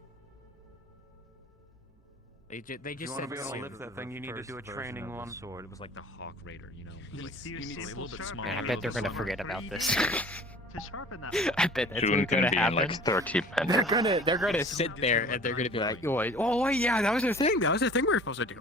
They just you said want to be able to same lift that thing, you need to do a training one. Sword. It was like the Hawk Raider, you know. Like, do you need see a little bit sharp smaller. Man, I a bet little they're bit gonna smaller. forget about this. To sharpen that. I bet that's Soon what's gonna can be in happen. like 30 minutes. They're gonna sit there and they're gonna be like, oh yeah, that was the thing. That was the thing we were supposed to do.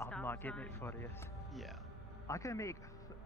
I'm not getting it for you. Yeah. I can make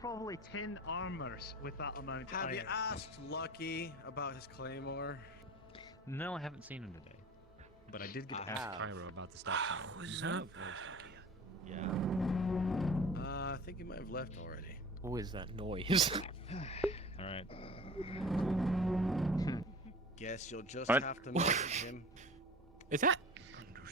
probably 10 armors with that amount of Have iron. you asked Lucky about his claymore? No, I haven't seen him today. But I did get to ask Cairo about the stop sign. What's up? Yeah. I think he might have left already. What is that noise? Alright. Guess you'll just What? have to message him. Is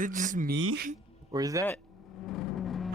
it just me? Or is that...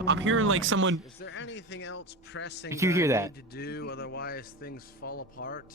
I'm hearing like someone... Is there anything else pressing Did you hear I that? need to do, otherwise things fall apart?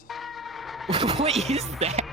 What is that?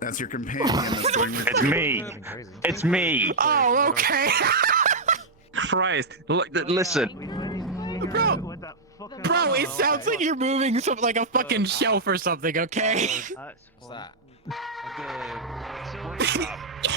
That's your companion that's going with It's you. me. It's me. Oh, okay. Christ. Look, listen. Bro, it sounds like you're moving something like a fucking shelf or something, okay? What's that?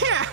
Yeah.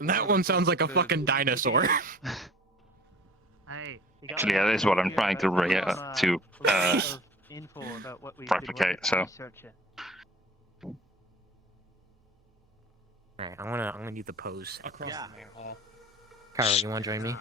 And that one sounds like a fucking dinosaur. Actually, yeah, this is what I'm trying to replicate. So. Alright, I'm gonna do the pose. Across the main hall. Cairo, you wanna join me?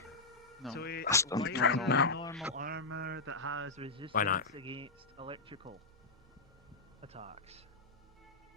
No. So we That's not like right a now. normal armor that has resistance Why not? against electrical attacks.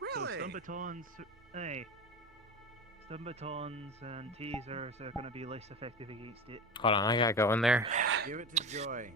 Really? So stun batons, hey, stun batons and tasers are going to be less effective against it. Hold on, I gotta go in there. Give it to Joy.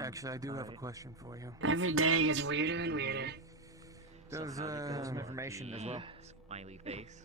Actually, I do have a question for you. Every day gets weirder and weirder. Does Some information as well. Smiley face.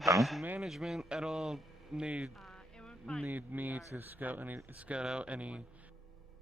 Huh? does management at all need me to scout out any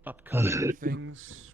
upcoming things?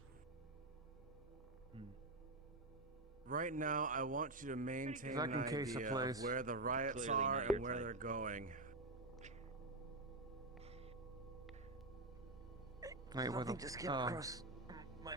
Right now, I want you to maintain I an can case a idea place. of where the riots Clearly are not your and where type. they're going. Wait, where the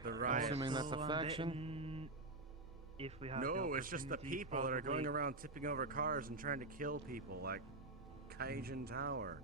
The riots. assuming that's So a I'm faction? betting if we have the No, it's just the opportunity, people that are going probably- around tipping over cars and trying to kill people, like Kaijin Tower.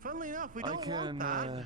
Funnily enough, we I don't can, want that.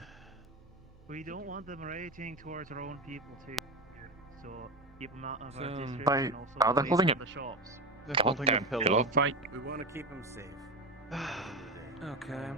We don't want them rioting towards our own people too. So keep them out of our So, district by- and also Oh, they're away holding from it. the shops. They're holding a Goddamn pillow. pillow fight. We want to keep them safe. Okay.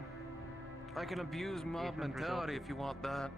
I can abuse mob If I'm mentality if you want that.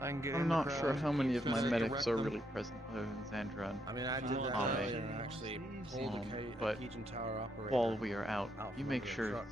I can get in I'm the not sure crowd, how many of my just medics direct are them. really present other than Xandra and I mean, I did that Ame. earlier and actually pulled a But Kaijin Tower operator. while we are out, out you from make under a sure truck.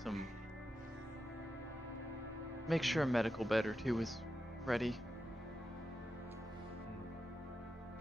make sure a medical bed or two is ready.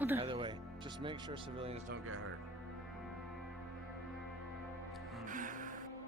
Either way, just make sure civilians don't get hurt.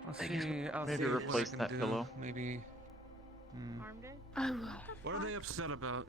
I'll see. I'll Maybe see what I replace can that do. pillow. Maybe. What are they upset about?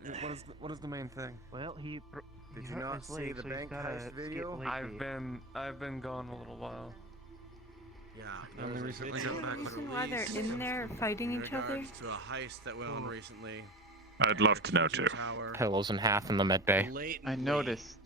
What is the main thing? Well, Did you not see the bank heist video? I've been gone a little while. Yeah. I only recently got back. Reason why they're in there fighting in each other? regards to a heist that went on recently. I'd love to know too. Tower, Pillows in half in the med bay. I blatantly noticed.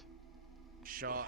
shot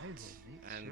and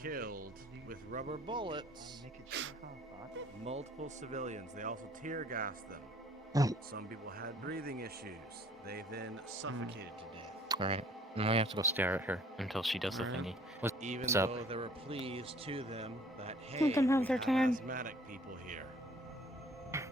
killed with rubber bullets multiple civilians. They also tear gassed them. Some people had breathing issues. They then suffocated to death. Alright, and we have to go stare at her until she does the Alright. thingy. Even What's though up? they were pleased to them that Let hey, them have we their have time. asthmatic people here.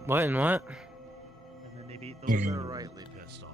What and what? And then they beat Those those. are rightly pissed off.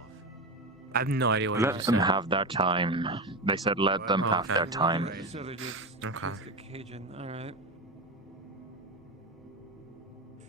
I have no idea what you Let just them said. have their time. They said let them Oh, have okay. their time. So they just Okay. get Cajun. All right.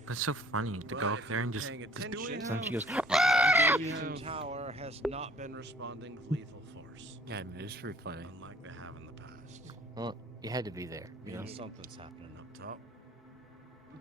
It's so funny to But go up if there you're and just paying then attention, she goes. Kaijin Tower has not been responding with lethal force, Yeah, man, it's pretty funny. unlike they have in the past. Well, you had to be there, you know. Means something's happening up top.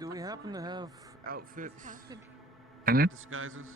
Do we happen to have outfits, Hmm? disguises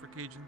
for Cajun?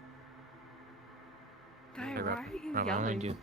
Guy, Hey, why Rob, are you Rob, I yelling? wanna do.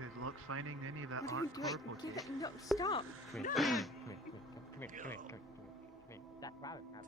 Good luck finding any of that What are you art doing? corporal Get kit. it. No, stop. Come here, come here, come here, come here, come here.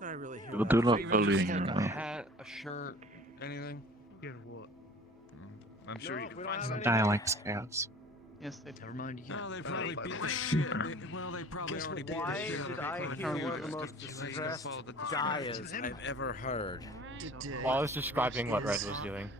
Did I really hear People that? do love Even just bullying. like a hat, a shirt, anything? Here what? I'm sure you can find something. Dialects chaos. Yes, they do. Never mind you. No, they probably beat the shit. Well, they probably Guess already what? beat Why the shit out of did I people. hear one of the Just most just gotta distressed follow the Gaias I've ever heard? Well, I was describing what Red was doing.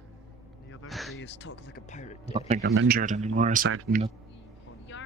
The other Please talk like a pirate. I don't think I'm injured anymore aside from the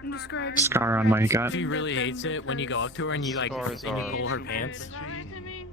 I'm describing. scar on my gut. She really hates it when you go up to her and you like Scars and you are- pull her pants.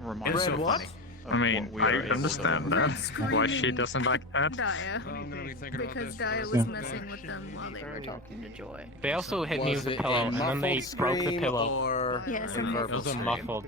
Remind It's so Red what? funny. I mean, we I are able to understand that. Why she doesn't like that? Daya. Because Daya was messing with them while they were talking to Joy. They also hit me Was with a it pillow, a and then they muffled broke the scream pillow. or Yes, a a verbal It was a scream? muffled.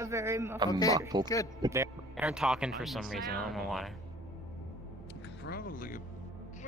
A very A muffled. muffled. Good. They aren't talking for some reason. I don't know why. Probably.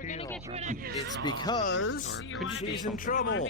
It's because she's in trouble,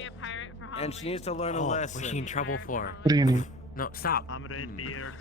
and she needs to learn a lesson. What's she in trouble for? What do you need? No, stop. I'm Redbeard.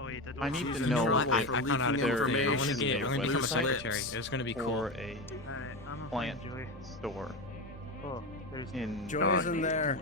Oh wait, I need She's to in know trouble if for there leaking is information. a I'm gonna become a website secretary. It's gonna be cool. or a I'm a plant Joy. store Oh, there's in Joy's in there.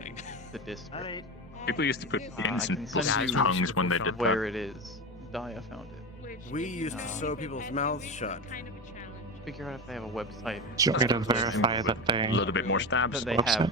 the district. People used to put pins I in can people's send you tongues when they did where that. it is. Daya found it. We used to sew people's mouths shut. Figure out if they have a website. Do you want me to verify that they... A little bit more stabs. That they have.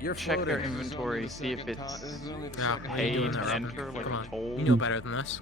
You're Check their floating. inventory, see if it's Yeah, pay doing to that. enter like Come a on. toll. You know better than this.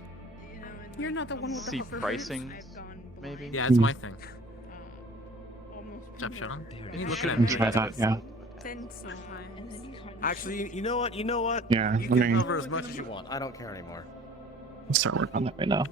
You're not the one with the See hover pricing, maybe. Yeah, it's my thing. What's up, Sean? You're looking at me. Try that, yeah. Then sometimes. Actually, you know what? You know what? Yeah, You let can me- cover as much as you want. I don't care anymore. Let's start working on that right now.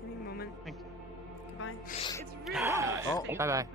Give me a moment. Thank you. Bye. It's really Oh, Bye bye.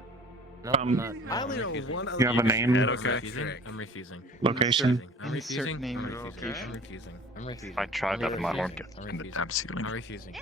No, Um, I only know one other. You have a name? I'm Okay. refusing. I'm refusing. Location? I'm refusing. Insert name I'm and refusing. location. I'm refusing. I'm refusing. If I try that, my horn refusing. gets I'm in the refusing. damn ceiling. I'm refusing.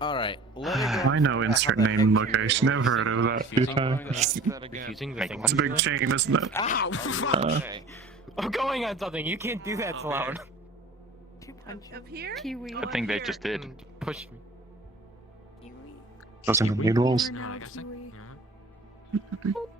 All right. Let me go. I know insert name and location. I've heard of that a few times. Refusing the thing. It's a big chain, isn't it? Ow! I'm going on something. You can't do that, Sloan. Up here? Kiwi. I think they just did. Push me. Kiwi. Those are the lead rolls. No, I guess I. You know what?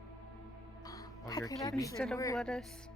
Oh, you're Pick it a up kiwi. instead of lettuce.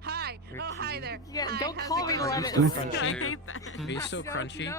Hi. Oh, hi there. Yeah, Hi, don't how's call it me going? lettuce. Are you It's so fine. crunchy? Are you so crunchy?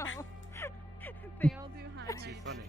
They all do hi.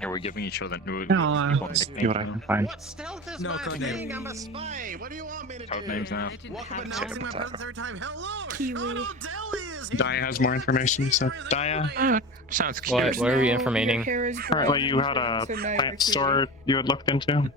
Yeah, we're giving each other new No, see what I can find. What stealth is No, my code thing? name. I'm a spy. What do you want me to Code do? names now. Walk up Potato, announcing my potato. presence every time. Hello. Kiwi. Total Deli is here. Daya has more information, you said. Daya? Sounds cute. What are we Now informating? your hair is Apparently you had brown, a so now you're plant Kiwi. store you had looked into.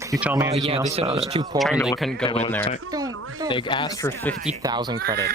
Can you tell me anything Yeah, they else said it about was it? too poor Trying and to they look couldn't at go the in there. website. Don't They asked for 50,000 credits.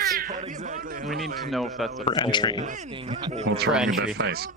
We need to know if that's a For entry. toll What's or wrong with entry. that face?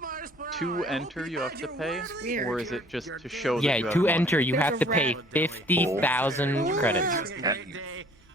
to enter you have to pay, Weird. or is it just to show that Yeah, you have to money? enter you There's have a to pay rat. 50,000 credits.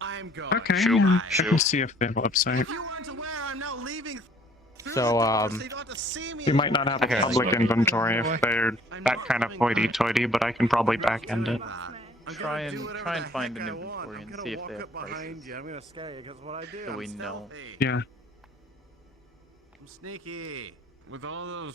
I'm going. Okay, Shoot, I shoot. can see if they have a website. If you weren't aware, I'm now leaving through So, the door, um, so you don't have to see me You might not have a Okay. public inventory if they're that kind of hoity-toity, but I can probably back-end it. Try and find an inventory and see if they have prices. behind you. I'm gonna scare you because what I do. So I'm we know. stealthy. Yeah. I'm sneaky. With all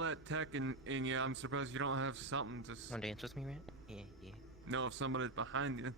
that tech in you, I'm surprised you don't have something to Want to dance with me, man? Yeah, yeah. know if somebody's behind you.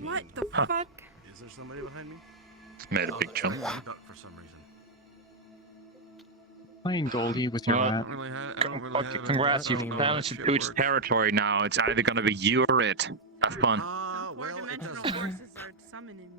What the fuck? Is there somebody behind me? Made a big jump. I ducked for some reason. Playing Goldie with your Well, rat. Okay, congrats, you've balanced a huge territory now. It's either gonna be you or it. Have fun.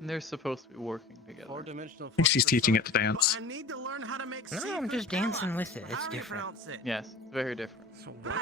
And they're supposed to be working together. Four-dimensional. I think she's teaching it to dance. I need to learn how to make No, I'm just dancing with it. It's different. Yes, it's very different.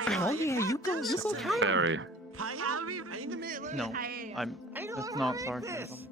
Oh yeah, you go tell me. Very. No, that's not sarcasm.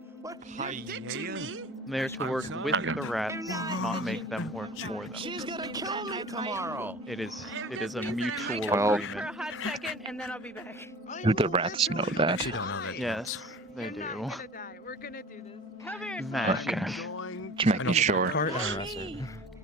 They're to work with the rats, not make them work for them. She's gonna kill me tomorrow. It is a mutual Well- agreement. For a hot second, and then I'll be back. Do the rats know that? Actually, don't know that. Yes, they We're do. not gonna die. We're gonna do this. Come here. Magic. Okay. Going Just making sure.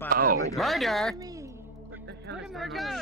Oh. Murder!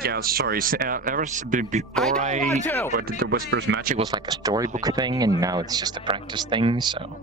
Yeah, sorry. Before I don't want to! but the Whisper's Magic was like a storybook thing, and now it's just a practice thing, so.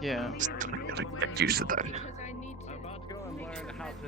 Yeah. Just gotta get used to that.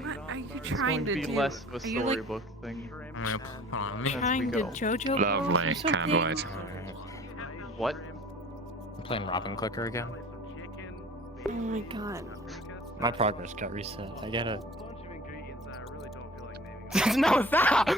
What are you It's trying going to to be do? less of a Are you like storybook thing. Yep. Hold on, let me. As we Trying to go. JoJo balls Lovely, or something? can't wait. What? I'm playing Robin Clicker again. Oh my god. My progress got reset. I gotta. No, stop! Do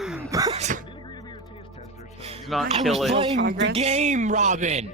not I kill was it. playing the game, Robin!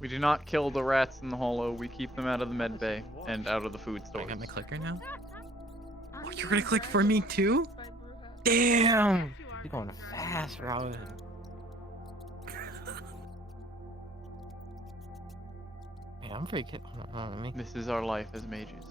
We do not kill the rats in the hollow. We keep them out of the med bay and out of the food I stores. got my clicker now. Oh, you're gonna click for me too? Damn! You're going fast, Robin. Yeah, I'm pretty good. Hold on, let me. This is our life as mages.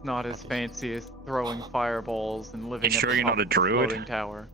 It's not as fancy as throwing fireballs and living You at sure the you're top not a of the druid? floating tower.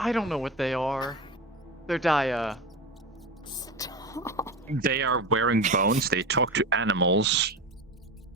I don't know what they are. They're Dia. They are wearing bones. They talk to animals.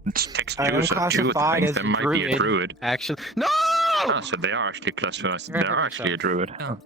It takes I am Jews up too. I classified think as there a might be a druid. druid. Actually, no! Oh, so they are actually classified. They are actually a druid. Oh.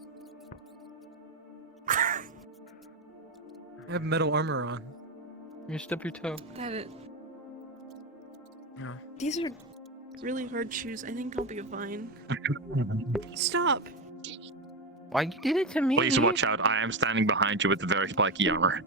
I have metal armor on. You stub your toe. That it. Yeah. These are really hard shoes. I think I'll be fine. Stop. Why you did it to me? Please watch out. I am standing behind you with the very spiky armor.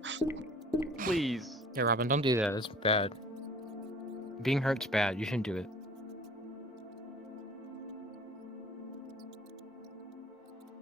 Please. Yeah, Robin, don't do that. That's bad. Being hurt's bad. You shouldn't do it.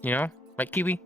You know? Right, Kiwi?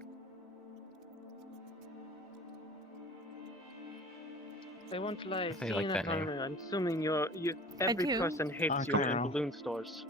I won't lie. I like that name. I'm assuming every do. person hates you in Cairo. balloon stores.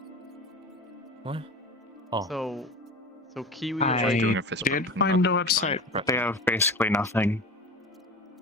What? Oh. So Kiwi. I doing a fist did bump. find a website, but they have basically nothing.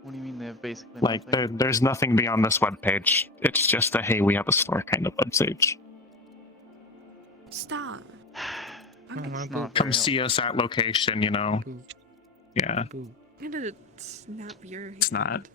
What do you mean they have basically Like, nothing? there's nothing beyond this webpage. It's just a hey, we have a store kind of website. Stop. It's not Come very see us at location, you know. Yeah, I'm gonna snap your. it's not.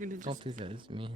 I'm gonna Don't just. do that. It's me.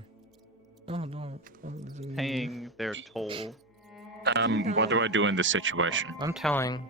No, don't. This is me. paying their toll. What do I do in this situation? I'm telling.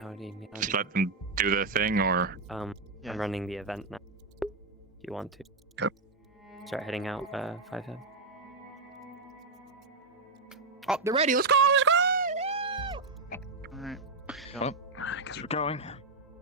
How do you mean? Just let them do their thing, or Yeah. I'm running the event now. Do you want to? Go. Start heading out 5-5. Oh, they're ready. Let's go. Let's go. Alright. well, I guess we're going.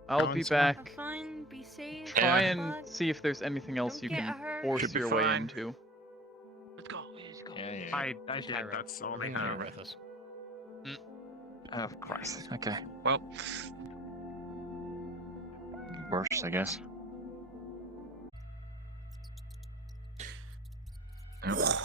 I'll Going be somewhere? back. Have fun. Be safe. Try Yeah. and see if there's anything else Don't you get can hurt. force Should be your way fine. into. Let's go. Let's go. Yeah. I did. That's all they Bring her have. with us. Oh, Christ. Okay. Well. Worse, I guess.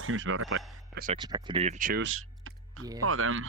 Seems about a place I expected you to choose. Yeah. Oh, them.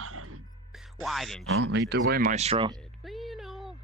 Well, I didn't. Well, choose lead the this, way, I Maestro. did, But you know.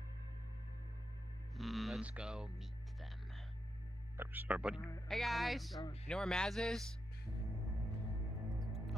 Hmm. Let's go meet them. Sorry, buddy. Hey guys, you know where Maz is?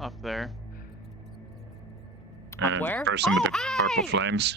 Up there. And where? the person with the Oh, purple hey! flames.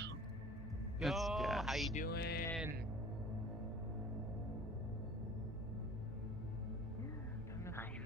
Yo, That's gas. how you doing?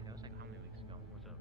That was like how many weeks ago? What's up?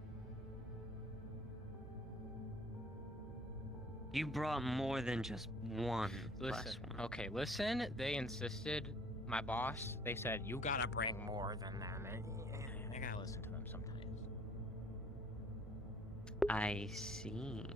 You brought more than just one. Listen, plus one. okay, listen. They insisted. My boss. They said you gotta bring more than them, and I gotta listen to them sometimes. I see.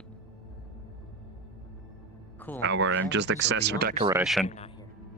Cool. Our I'm just accessory decoration.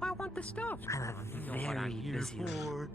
I want the stuff. I have a very busy life.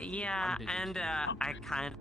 Yeah, and I kind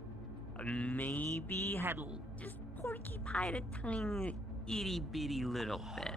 of maybe had just porcupine a tiny itty bitty little bit.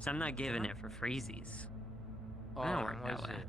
So I'm not giving it for freezies. Oh, That don't work that what way. is it?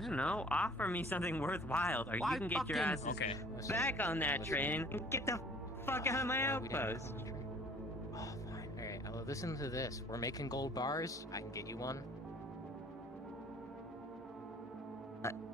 I don't know, offer me something worthwhile, or Why you can get your fucking- asses okay, listen, back on that listen. train and get the fuck out of my Oh, we didn't outpost. concentrate. Oh, fine. Alright, well, listen to this. We're making gold bars. I can get you one.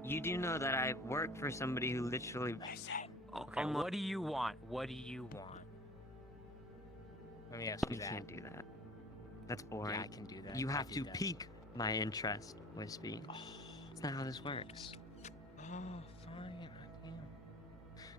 You do know that I work for somebody who literally. Okay, what do you want? What do you want? Let me ask you You that. can't do that. That's boring. Yeah, I can do that. You I have did to that. pique my interest, Wispy. That's not how this works. Oh, fine. Damn.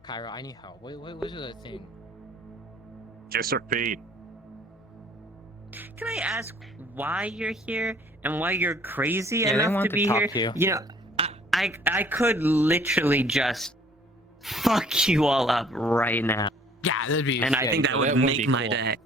Cairo, I need help. What was the thing? Just repeat. Can I ask why you're here and why you're crazy Yeah, they enough want to to be talk here? to you. You know, I could literally just fuck you all up right now. Yeah, that'd be. And I think that would make my day.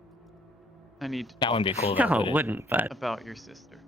I need to That wouldn't be cool. No, though, it would it? wouldn't, but about your sister.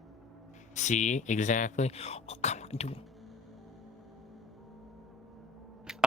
See, exactly. Oh, come on, do.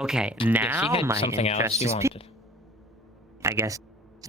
okay, Yeah, she now had my something else interest she is wanted. piqued. I guess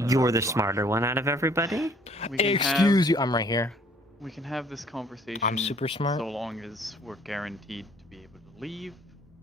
you're the smarter one out of everybody. We can Excuse have, you, I'm right here. We can have this conversation. I'm super smart. So long as we're guaranteed to be able to leave,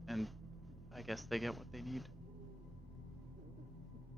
and I guess they get what they need.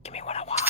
Give me what I want.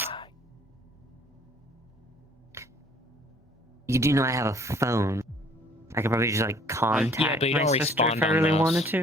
You do know I have a phone. I could probably just like contact but you my don't sister respond if I on really those. wanted to.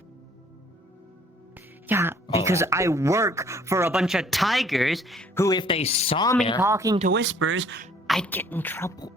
Yeah, because I work for a bunch of tigers who, if they saw me talking to whispers, I'd get in trouble.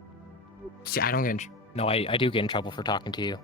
See, I don't get in no, I do get in trouble for talking to you.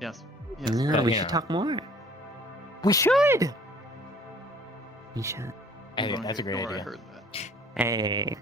Yes. No, but, we you should know. talk more. We should! We should. Hey, that's a great I idea. heard that. Hey,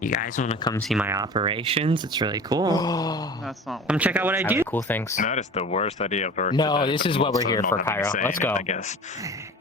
you guys want to come see my operations? It's really cool. That's not. Come check out what I do. Cool things. That is the worst idea I've heard. No, today, this but is I'm what we're also here not for, having a Cairo. say Let's in it, go. I guess.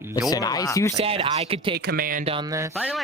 Listen, You're you off, said guess. I could take command on this. By the way,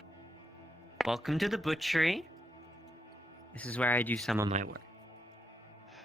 welcome to the butchery. This is where I do some of my work.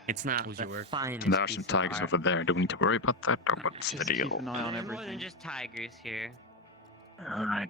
It's not the finest There are some piece of tigers art. over there. Do we need to worry about that, or what's the Just deal? keep an eye on There's more than everything. just tigers here. All right.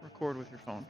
Record with your phone.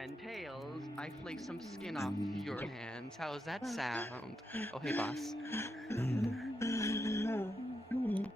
And tails, I flake some skin off your hands. How does that sound? Oh, hey, boss.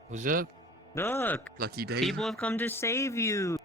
What's up? Look, Lucky day. people have come to save you.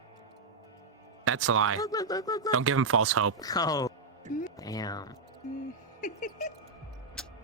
That's a lie. Don't give him false hope. Oh, damn.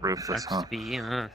Ruthless, huh? Sucks to be you, huh?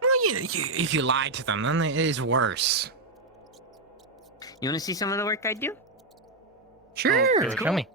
Well, if you lie to them, then it is worse. You want to see some of the work I do? Sure, Oh, show me.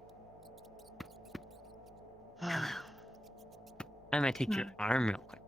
I might take your arm real quick.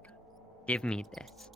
Give me this.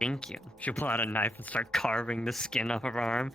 Thank you. She'll pull out a knife and start carving the skin off her arm.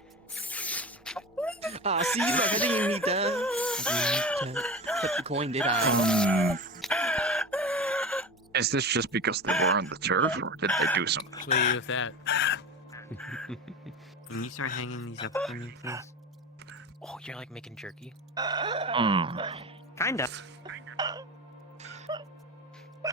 Ah, see, look, I didn't even need to flip the coin, did I? Is this just because they were on the turf, or did they do something? What do you do with that? Can you start hanging these up for me, please? Oh, you're like making jerky. Kinda.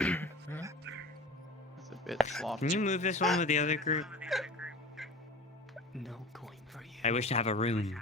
It's a bit sloppy. Can you move this one with the other group? No coin for you. I wish to have a room.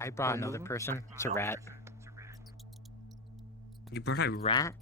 I brought another person. It's a rat. You brought a rat?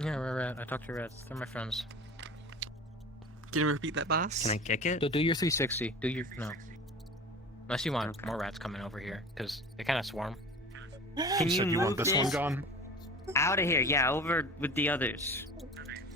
Yeah, we're a rat. I talked to rats. They're my friends. Can you repeat that, boss? Can I kick it? So do your 360. Do your no. Unless you want more rats coming over here, because they kind of swarm. Can So you you move want this one gone? out of here? Yeah, over with the others.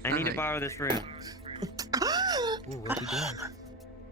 I need to borrow this room. Ooh, what are you doing?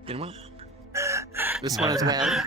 Doing well. This one as well.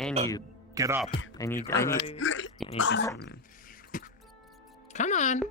And you. Get up. I need some. Come on.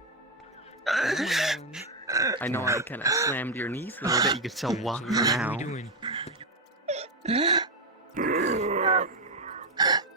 I know I kind of slammed your knees a little bit. You can still walk What are now. you doing?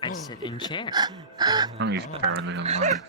I sit in chair. Oh, he's barely alive.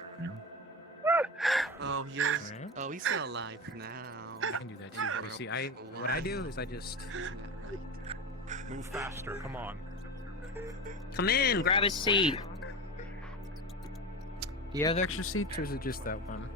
Oh, he is. Oh, he's still alive for now. I can do that too. You see, what I do is I just Move faster. Come on. Come in, grab a seat. Do you have extra seats, or is it just that one?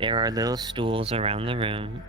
There are little stools around the room.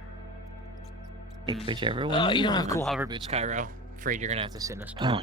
Pick whichever one. Oh, you don't have want. cool hover boots, Cairo. Afraid you're gonna have to sit in a stool.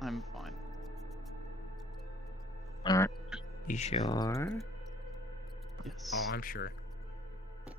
I'm fine. Alright. You sure? Yes. Oh, I'm sure.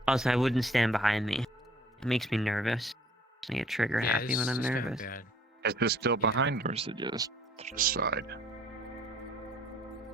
Also, I wouldn't stand behind me. It makes me nervous. I get trigger happy when I'm nervous. Is this still behind, or is it just to the side?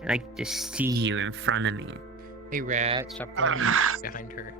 I like to see you in front of me. Hey, rat, stop going behind her.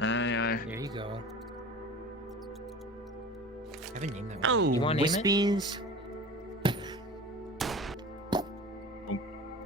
Aye, There you go. I haven't named that one. Oh, You want to name it? Wispies.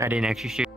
I didn't actually shoot.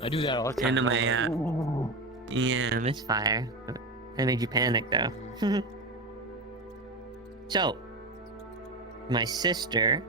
I do that all the time. Into don't my worry. yeah, misfire. That made you panic though. So, my sister.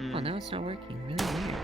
Oh, now it's not working. Really weird.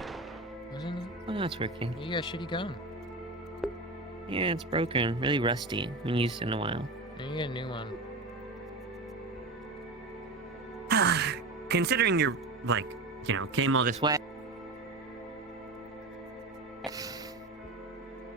Wasn't it? Oh, now it's working. You got a shitty gun. Yeah, it's broken. Really rusty. Haven't used it in a while. Now you get a new one. Considering you're, like, came all this way.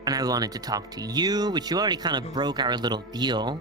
And I wanted to talk to you, which you already kind of broke our little deal.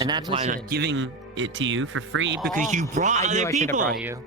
And that's why I'm not giving it to you for free, because you brought I knew other I should have people. brought you.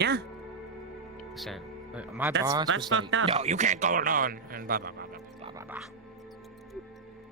Yeah. Listen, my That's- boss that's was like, fucked up. no, you can't go alone, and blah, blah, blah, blah, blah, blah, blah.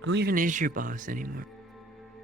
Who even is your boss anymore?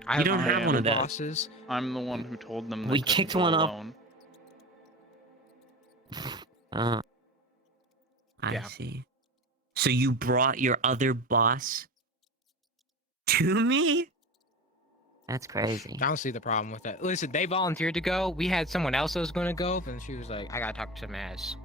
I You don't I have am one of the those. bosses. I'm the one who told them We they couldn't kicked go one off. alone. Oh. I see. So you brought your other boss to me? That's crazy. I don't see the problem with that. Listen, they volunteered to go. We had someone else that was going to go, and she was like, I gotta talk to Maz.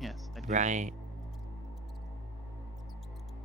Yes, I do. Right.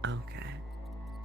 Okay.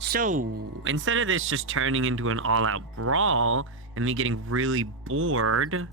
So, instead of this just turning into an all-out brawl and me getting really bored,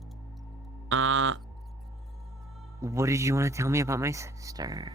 what did you want to tell me about my sister?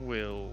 Will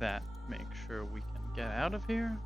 that make sure we can get out of here?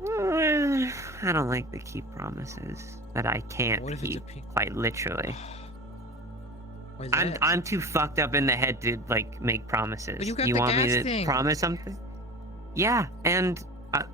I don't like to keep promises that I can't keep, quite literally. I'm too fucked up in the head to like make promises. Well, you got you the want me gas to thing. promise something? Yeah, and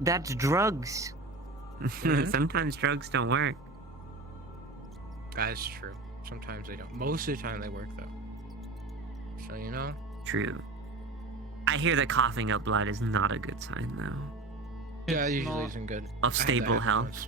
that's drugs. Sometimes drugs don't work. That's true. Sometimes they don't. Most of the time they work, though. So, you know? True. I hear that coughing up blood is not a good sign, though. Yeah, it usually isn't good. Of stable health.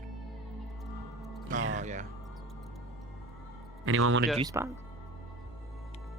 Oh, yeah. Anyone want a Yeah. juice box?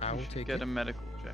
I will take Get a medical check.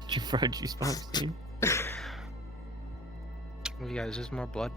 Did you for a juice box, dude? Well, yeah, is this more blood?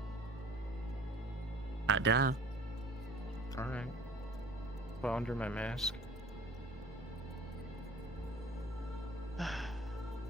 Duh. Alright. Put under my mask.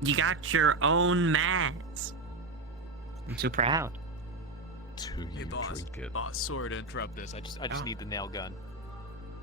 You got your own mask. I'm so proud. Hey boss, Sorry to interrupt this. I just need the nail gun.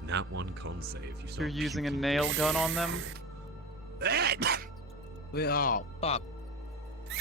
Nat one con save. You You're using a nail gun on them? Fuck.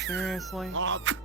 Seriously?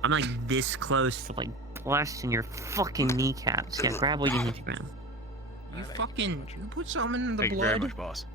I'm like this close to like blasting your fucking kneecaps. Yeah, grab what you need to grab. You put something in the Thank you blood? very much, boss.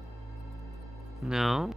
No.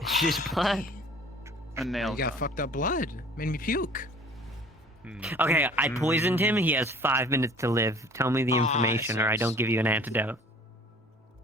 It's just blood. A nail You got fucked up blood. Made me puke. Okay, I poisoned him. He has 5 minutes to live. Tell me the Aw, information, or I don't give you an antidote.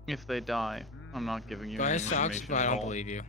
If they die, I'm not giving you any That sucks, information but I at don't all. believe you.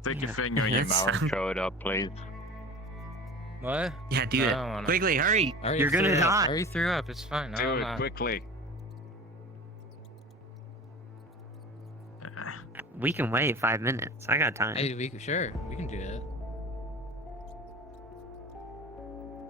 Stick your finger in your mouth and throw it up, please. What? Yeah, do No, I it. don't wanna. Quickly, hurry. I already You're gonna threw up. die. I already threw up. It's fine. Do it quickly. We can wait 5 minutes. I got time. Hey, we can do it.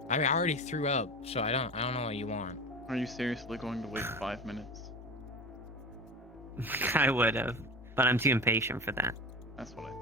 I mean, I already threw up, so I don't know what you want. Are you seriously going to wait 5 minutes? I would have, but I'm too impatient for that. That's what I thought.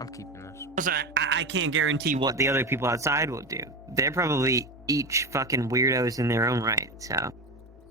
I'm keeping this. Also, I can't guarantee what the other people outside will do. They're probably each fucking weirdos in their own right, so.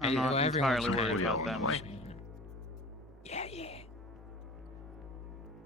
I'm not entirely worried about them.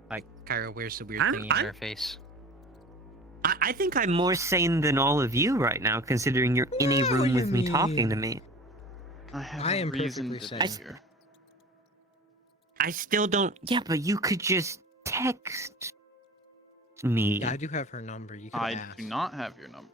Like, Cairo wears the weird thingy in her face. I think I'm more sane than all of you right now, considering you're in a room with me talking to me. I am reason perfectly to sane. be here. I still don't. Yeah, but you could just text me. Yeah, I do have her number. You can I ask. do not have your number.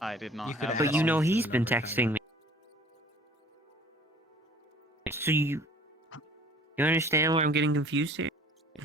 I did not have But it you on know me. he's been texting me. So you understand where I'm getting confused here?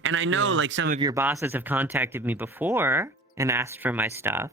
And I know, like, some of your bosses have contacted me before and asked for my stuff.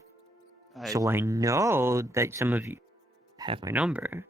So I know that some of you have my number.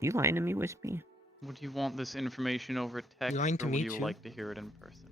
You lying to me, Wispy? Would you want this information over text, lying to or would me you too? like to hear it in person?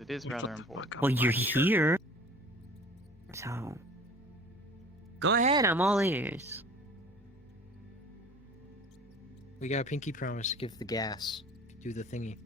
It is rather important. Well, you're here. So. Go ahead, I'm all ears. We got a pinky promise to give the gas. Do the thingy.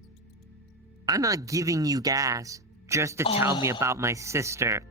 I'm not giving you gas just to tell me about my sister.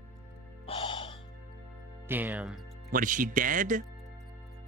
Damn. What, is she dead?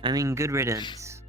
I mean, good riddance.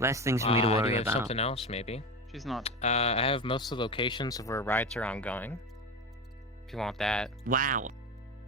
Less things for me to I do worry have about. something else, maybe. She's not. I have most of the locations of where riots are ongoing. If you want that. Wow.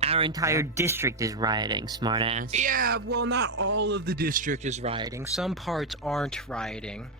Our entire district is rioting, smartass. Yeah, well, not all of the district is rioting. Some parts aren't rioting.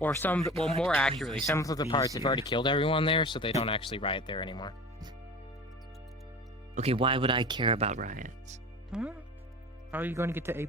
Or some, well, more accurately, some of the parts have already killed everyone there, so they don't actually riot there anymore. Okay, why would I care about riots? How are you going to get to A,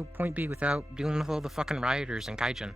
point B without dealing with all the fucking rioters and Gaijin?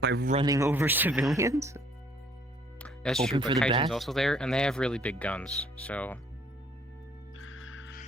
By running over civilians? That's Hoping true, for but the Gaijin's best? also there, and they have really big guns, so...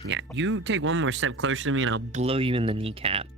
Yeah, you take one more step closer to me and I'll blow you in the kneecap.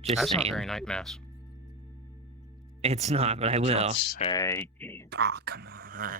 Just That's saying. not very nice, Mass. It's not, but I will. Say. Oh, come on.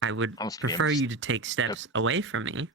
I would prefer you to take steps away from me.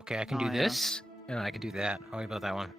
Okay, I can do this, and I can do that. How about that one?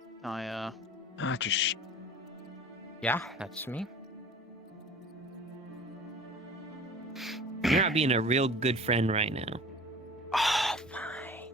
Just... Yeah, that's me. You're not being a real good friend right now. Oh, fine.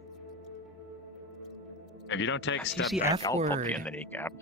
If you don't take a That's step the back, F I'll pump word. you in the kneecap.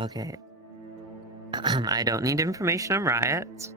Okay. I don't need information on riots.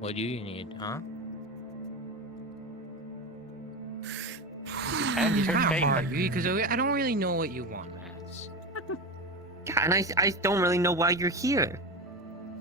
What do you need, huh? And It's you're kind of paying hard, me. because I don't really know what you want, Mass. Yeah, and I don't really know why you're here.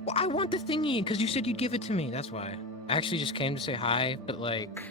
Well, I want the thingy, because you said you'd give it to me, that's why. I actually just came to say hi, but like...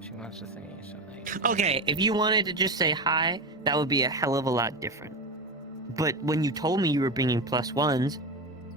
She wants the thingy, so like... Okay, if you wanted to just say hi, that would be a hell of a lot different. But when you told me you were bringing +1s,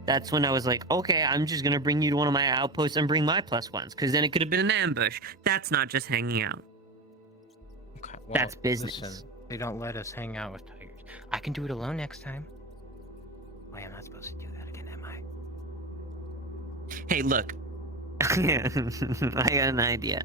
that's when I was like, okay, I'm just gonna bring you to one of my outposts and bring my +1s, because then it could have been an ambush. That's not just hanging out. Okay, well, That's business. Listen, they don't let us hang out with tigers. I can do it alone next time. Wait, I'm not supposed to do that again, am I? Hey, look. I got an idea.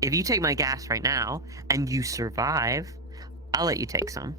If you take my gas right now, and you survive, I'll let you take some.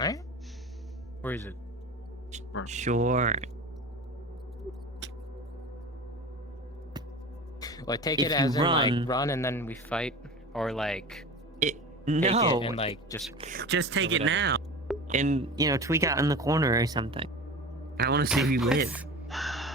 Right? Where is it? Sure. Well, I take If it you as in, run- like, run and then we fight? Or, like... No. Take it and, like, just take it whatever. now. And, tweak out in the corner or something. I want to see if you live.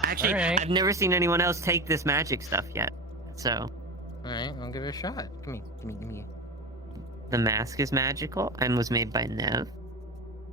Actually, Alright. I've never seen anyone else take this magic stuff yet. So, Alright, I'll give it a shot. Give me. the mask is magical and was made by Nev.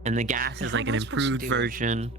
And the gas is How like am an I supposed to improved do it? version.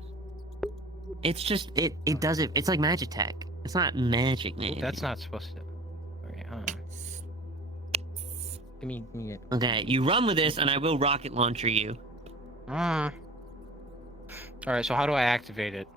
It's just, it does it. It's like Magitech. It's not magic, man. That's not supposed to... Alright, hold on. Give me it. Okay, you run with this and I will rocket launcher you. Alright, so how do I activate it?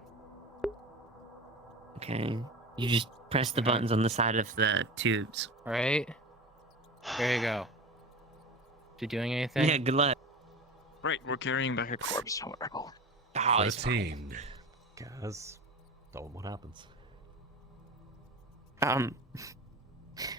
Okay. You just press the buttons on the side of the tubes. Alright. There you go. Is it doing anything? Yeah, good luck. Right, we're carrying back a corpse. Horrible. Oh, it's fine. 13. Guys, tell them what happens.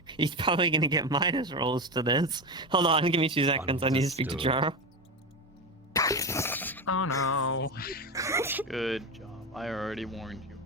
He's probably gonna get minus rolls to this. Hold on, give me 2 seconds. I need to speak to Jaro. Oh no. Good job. I already warned you.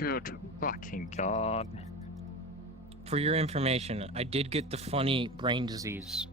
Good fucking god. For your information, I did get the funny brain disease.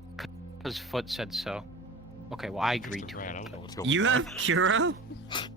Because Foot said so. Okay, well, I agreed to it. You have Kuro?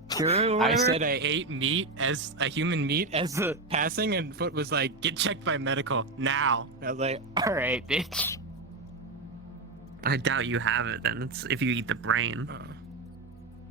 Kuro or I whatever? said I ate meat as a human meat as the passing, and Foot was like, "Get checked by medical now." I was like, "All right, bitch." I doubt you have it then. It's if you eat the brain.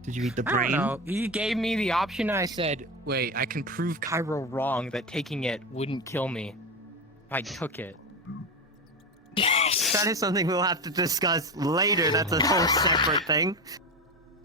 Did you eat the brain? I don't know. He gave me the option. I said, "Wait, I can prove Cairo wrong that taking it wouldn't kill me if I took it." That is something we'll have to discuss later. That's a whole separate thing.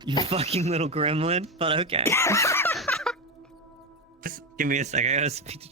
You fucking little gremlin. But okay. Just give me a sec. I gotta speak to...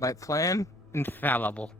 My plan? Infallible.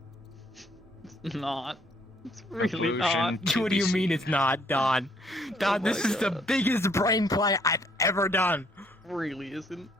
It's not. It's really not. What do you mean it's not, Don? Don, this is the biggest brain play I've ever done. Really isn't.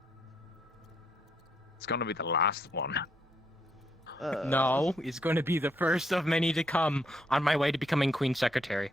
It's gonna be the last one. No, it's going to be the first of many to come on my way to becoming Queen Secretary.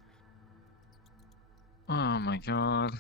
Oh my god.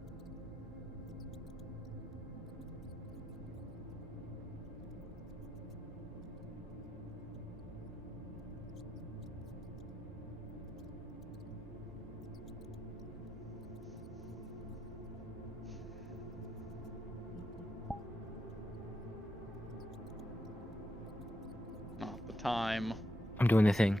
Not the time. I'm doing the thing.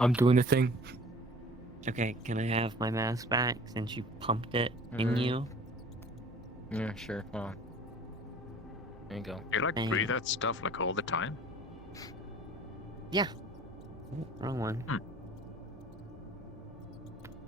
I'm doing the thing. Okay, can I have my mask back since you pumped it in Alright. you? Yeah, sure. Hold on. There you go. You like breathe that stuff like all the time? Yeah. Oh, wrong one. Hmm.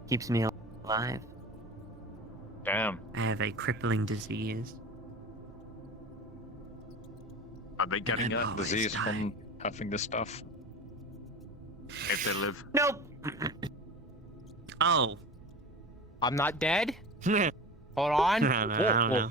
Keeps me alive. Damn. I have a crippling disease. Are they getting I'm a always disease dying. from having this stuff? If they live. Nope. Oh. I'm not dead? Hold on. I don't know.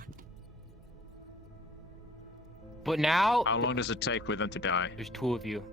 But now How long does it take with them to die? there's 2 of you.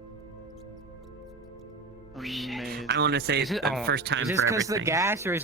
Amazing. I want to say Is it the first time is this for because the everything. gas, or is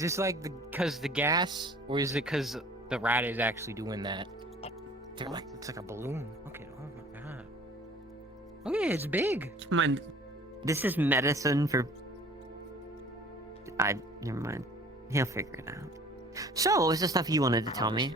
this like because the gas, or is it because the rat is actually doing that? It's like a balloon. Okay. Oh my god. Okay, it's big. Come on. This is medicine for. Never mind. He'll figure it out. So, what was the stuff you wanted to tell me?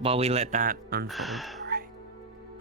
While we let that unfold.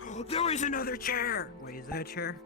Oh, there is another chair. Wait, is that a chair?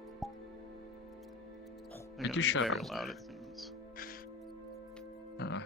Thank you, Very Shepard. loud, it seems. Damn.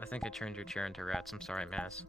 I think I turned your chair into rats. I'm sorry, Maz.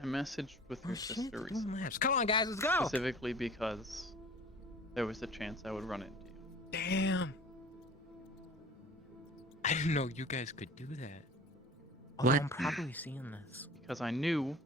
I messaged with your sister recently, Come on, guys, let's go. specifically because there was a chance I would run into you. Damn. I didn't know you guys could do that. What? I'm probably seeing this. Because I knew,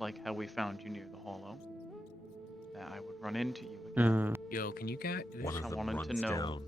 like how we found you near the hollow, that I would run into you again. Yo, can you guys? One of I them wanted to runs know down,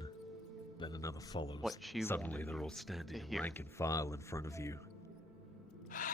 then another follows. what you Suddenly, wanted they're all to standing in hear. rank and file in front of you.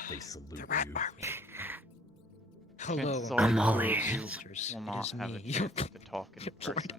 They salute you. Hello, Chances are I'm the all two of ears. you will not is have a me. chance to talk in person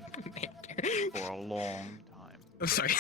for a long time. I'm sorry.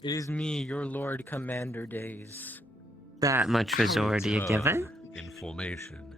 It is me, your Lord Commander Days. That much was already a given. In formation.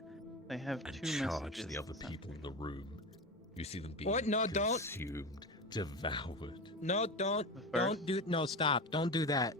They have And 2 charge messages the other sent people to in the room. You see them being What? No, don't. consumed, devoured. No, don't first- do. No, stop. Don't do that.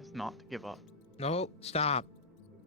Is not to give up. No, stop.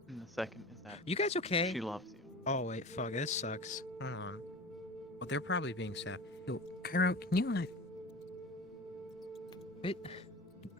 And the second is that You guys okay? she loves you. Oh wait, fuck, this sucks. Hold on. Oh, they're probably being sad. Yo, Cairo, can you like? Wait.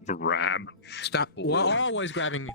Grab. Stop. Well, always grabbing me.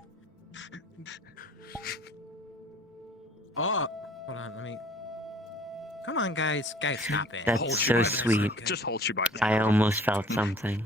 Oh, hold on. Let me. Come on, guys. Guys, stop it. That's so sweet. Just hold you by the I almost felt something.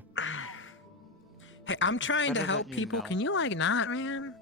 Hey, I'm trying to Better help that you people. know. Can you like not, man?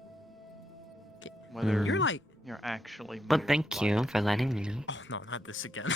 Whether You're like. you're actually But moved thank by you it. for letting me. Oh no, not this again.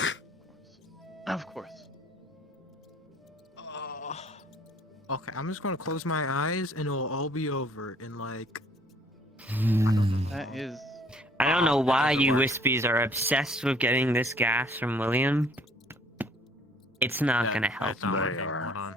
Of course. Okay, I'm just gonna close my eyes and it'll all be over in like. That is I don't know why doesn't you work. Wispies are obsessed with getting this gas from William. It's not gonna help That's not you. working. Hold on.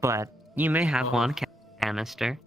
But you may have one canister.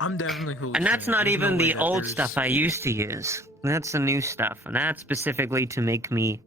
I'm definitely And that's not There's no even way the that old there's- stuff I used to use. That's the new stuff, and that's specifically to make me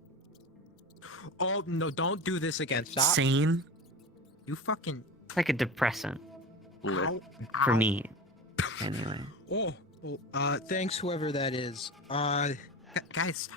Oh no! Don't do this again. Stop. sane. You fucking. It's like a depressant Ow, for ow. me. Anyway. Thanks whoever that is. Guys,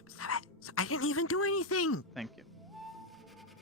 stop it. I didn't even do anything. Thank you.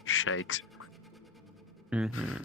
Shakes. Mm-hmm.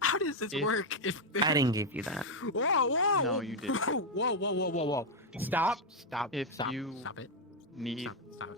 How does this work? I didn't give you that. Whoa! No, you didn't. Whoa! Stop! Stop! If stop! you Stop it! need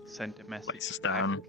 sent a message Places down.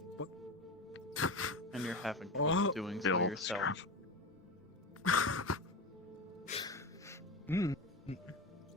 and you're having trouble doing so Bill. yourself,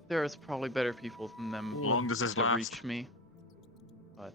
there is probably better people than them How long does this to last? reach me. But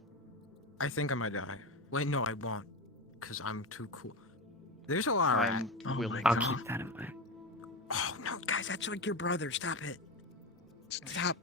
I think I might die. Wait, no, I won't, cause I'm too cool. There's a lot of I'm willing I'll to. keep that in mind. Oh no, guys, that's like your brother. Stop it. Stop.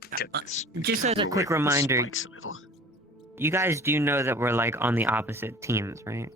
Just as a quick reminder, you guys do know that we're like on the opposite teams, right?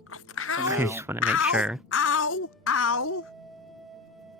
I just want to make sure. Ow! Ow!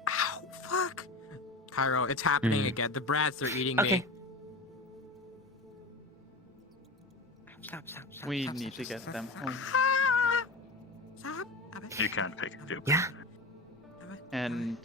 Ow! Fuck! Cairo, it's happening Hmm. again. The brats are eating Okay. me. Stop! We need to get them home. You can't pick it up. Yeah. And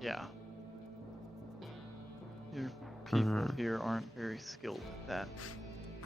yeah, your people Mhm. here aren't very skilled at that.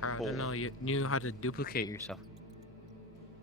I don't know. You knew how to duplicate yourself.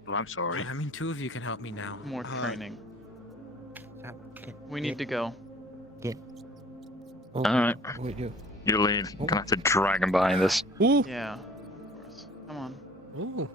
Well, I'm sorry. I mean, 2 of you can help me now. More training. Get, We need to go. Get. All right. What do? You lead. I'm gonna have to drag him behind this. Ooh. Yeah, of course. Come on. Ooh.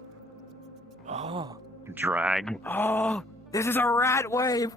Oh. Drag. Oh. This is a rat wave.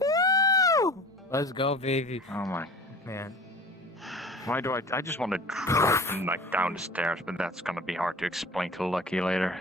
Woo! Let's go, baby. Oh my. Man. Why do I just want to drag him like down the stairs, but that's gonna be hard to explain to Lucky later.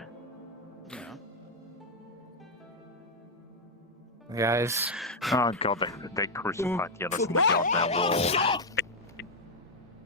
Yeah. Guys. Oh god, they crucified the other goddamn wall.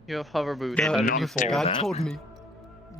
You have hover boots. Did How did not you do fall? that. told me.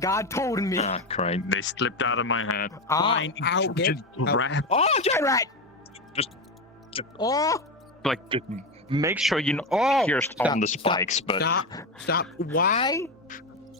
God told me. Ah, crying. They slipped out of my head. Fine. I'll get. Rat. Oh, giant rat. Just Oh. like make sure you know. Oh, here's on the Stop, spikes, but Stop. Why?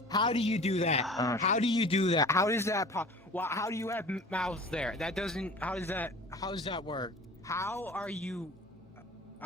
How do you do that? How do you do that? How does that how do you have mouths there? That doesn't. How does that work? How are you?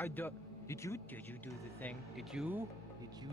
Did you do the thing? Did you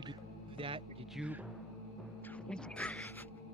do that? Did you?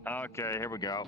Okay, here we go.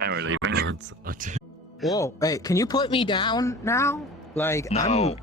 And we're leaving. Whoa! Hey, can you put me down now? Like No.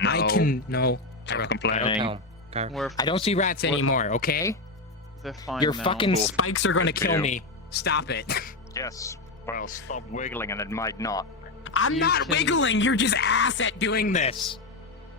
I can no. Stop complaining. I don't see rats anymore. Okay. They're fine Your now. fucking Cool. spikes are gonna Good for kill you. me. Stop it. Yes. Well, stop wiggling, and it might not. I'm You not can- wiggling. You're just ass at doing this.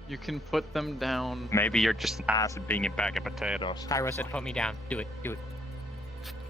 You can put them down. Maybe you're just an ass at being a bag of potatoes. Tyro said, "Put me down. Do it. Do it."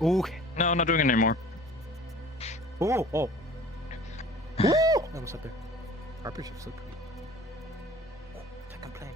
Okay. No, I'm not doing it anymore. Oh. Oh. I almost up there. Harper's are so pretty. I'm playing.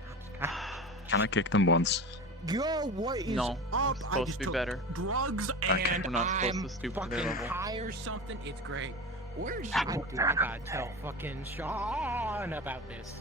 Can I kick them once? Yo, what is No, up? we're I supposed just to be took better. drugs Okay. and We're not supposed I'm to stoop to their fucking level. high or something. It's great. Where's I gotta tell fucking Sean about this.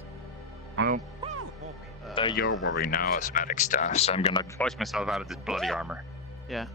Well, they're your worry now, asthmatic staff, so I'm gonna voice myself out of this bloody armor. Yeah.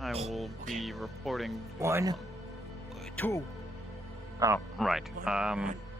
I will be reporting. 1, 2. Oh, right.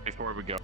Before we go,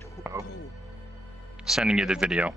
sending you the video.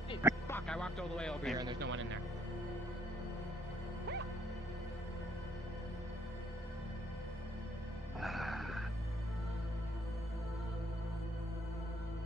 Fuck! I walked all the way over here and there's no one in there.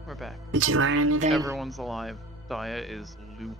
We're back. Did you learn anything? Everyone's alive. Daya is loopy.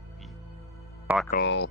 Buckle.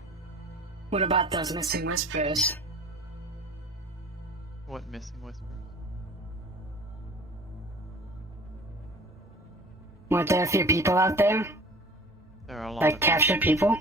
What about those missing whispers? What missing whispers? Weren't there a few people out there? There are a lot Like of captured people?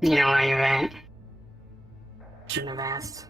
You know where you're at. Shouldn't have asked.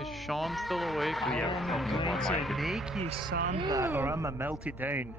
Is Sean still awake? I'm going to make you sand that or I'm a melt it down.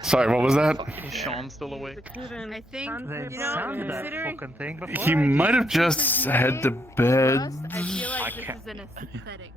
Sorry, what was that? Is Sean still awake? I think, They you know, sanded that considering fucking thing before. He might have just head to bed. I feel I like this can't- is an aesthetic.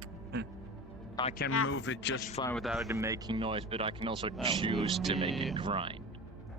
I can move it just fine without it making noise, but I can also choose to make it grind.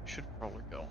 Should probably go.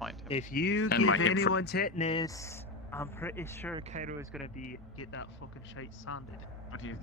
Find him. If you And my give hip anyone tetanus, I'm pretty sure Cairo is gonna get that fucking shite sanded. What do you?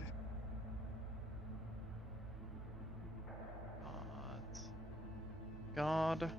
God.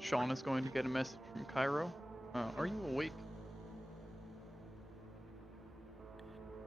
Sean is going to get a message from Cairo. Are you awake?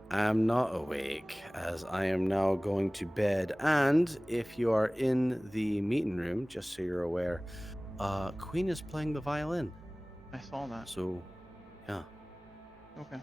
I'm not awake, as I am now going to bed. And if you are in the meeting room, just so you're aware, Queen is playing the violin. I saw that. So, yeah. Okay.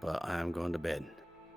But I am going to bed.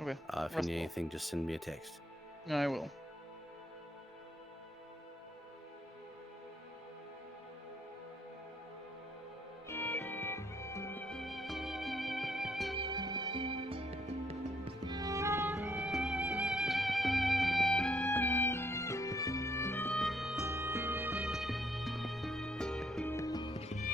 Okay. If you need anything, just send me a text. I will.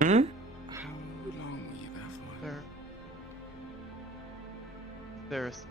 How long were you there for? There's.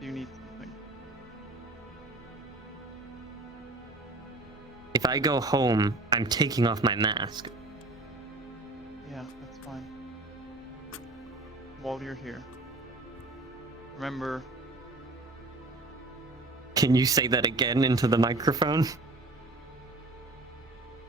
You need something. If I go home, I'm taking off my mask. Yeah, that's fine. While you're here, remember. Can you say that again into the microphone?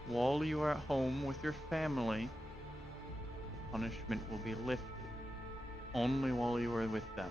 While you are at home with your family, punishment will be lifted. Only while you are with them.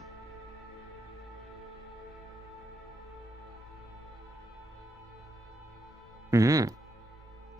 Mm-hmm.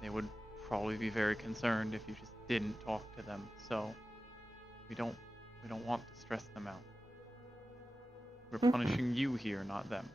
They would probably be very concerned if you just didn't talk to them, so we don't want to stress them out. We're punishing you here, not them.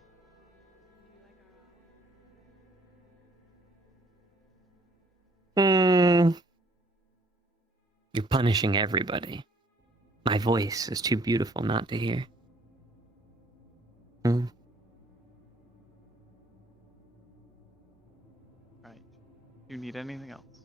You're punishing everybody. My voice is too beautiful not to hear. Right. You need anything else?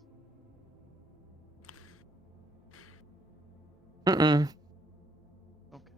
Mm-mm. Okay.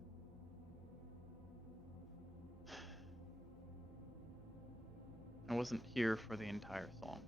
I wasn't here for the entire song.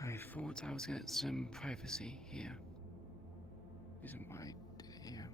I thought I was getting some privacy here. Isn't why I did it here.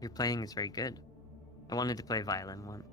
Your playing is very good. I wanted to play violin once.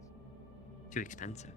Too expensive.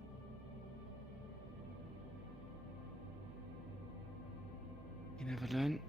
You never learn.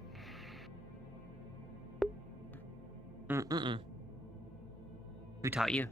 Mm-mm. Who taught you?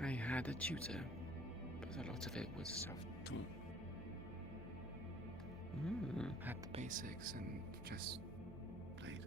I had a tutor, but a lot of it was self-taught. Had the basics and just played.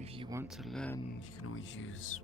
If you want to learn, you can always use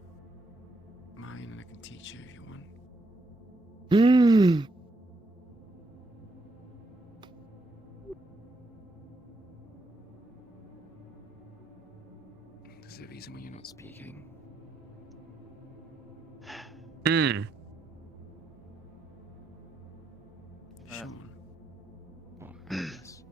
mine and I can teach you if you want. There's a reason why you're not speaking. Sean. What? Alice?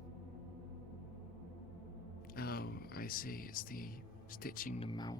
Oh, I see. It's the stitching the mouth.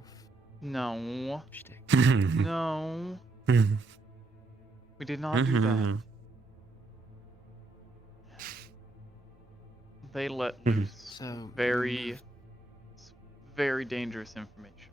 No. Shtick. No. We did not do that. They let loose very dangerous information.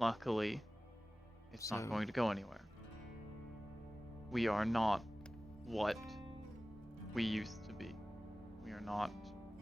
Luckily, it's not going to go anywhere. We are not what we used to be. We are not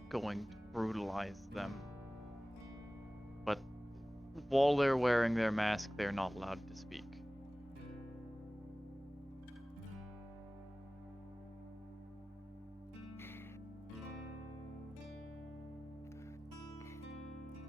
going to brutalize them. But while they're wearing their mask, they're not allowed to speak.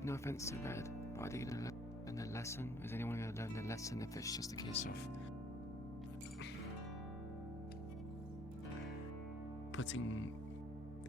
No offense to Red, but are they gonna learn their lesson? Is anyone gonna learn their lesson if it's just a case of putting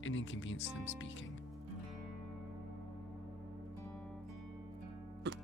an inconvenience to them speaking?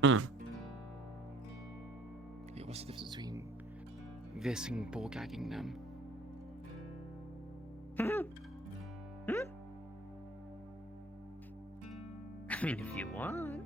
Yeah, what's the difference between this and ball gagging them? I mean, if you want.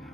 No.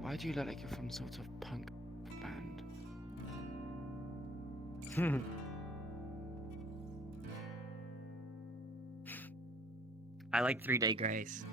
Why do you look like you're from sort of punk band? I like 3-Day Grace.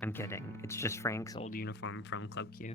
I'm kidding. It's just Frank's old uniform from Club Q.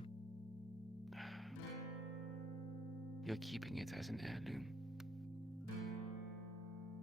You're keeping it as an heirloom.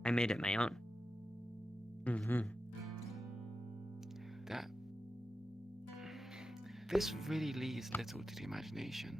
I made it my own. Mm-hmm. That. This really leaves little to the imagination.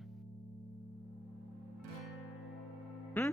Hmm?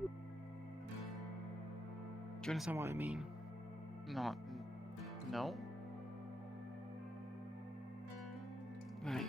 Do you understand what I mean? Not. No? Right.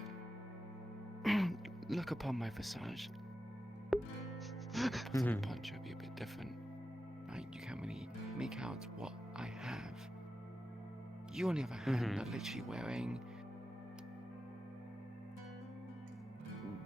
Look upon my visage. The punch would be a bit different. Right? You can't really make out what I have. You, on the other hand, are literally wearing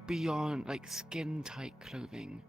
beyond, like, skin-tight clothing.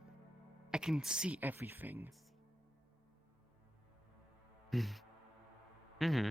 I can see everything. Mm-hmm.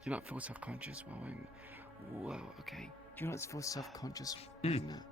Do you not feel self-conscious while wearing... Whoa, okay. Do you not feel self-conscious wearing that?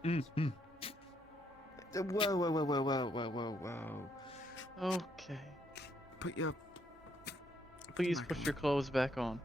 Whoa. Okay. Put your... Please put your clothes back on.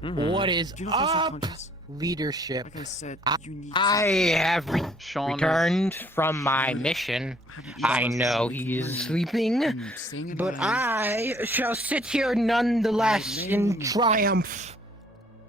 What is Do you not feel up? self-conscious? Leadership. Like I said, you need I have Sean returned from my mission. I know he is sleeping, but I shall sit here nonetheless in triumph.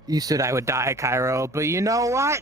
You said I would die, Cairo, but you know what?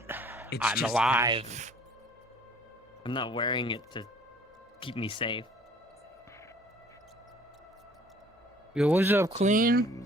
I'm just alive. I'm not wearing it to keep me safe. Yo, what's up, Clean?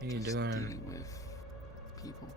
How you doing? With people.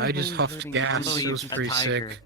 I just huffed gas. It was pretty sick.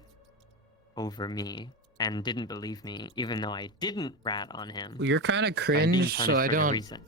Over me and didn't believe me, even though I didn't rat on him. Well, you're kind of I'm being cringe, so punished I for no don't. reason.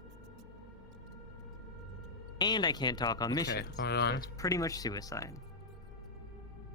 And I can't talk on missions. Hold on. It's pretty much suicide.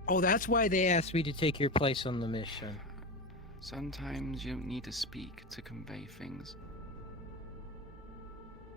Oh, that's why they asked me to take your place on the mission. Sometimes you don't need to speak to convey things.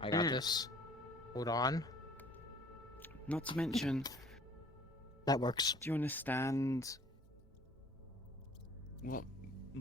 I got this. Hold on. Not to mention... That works. Do you understand what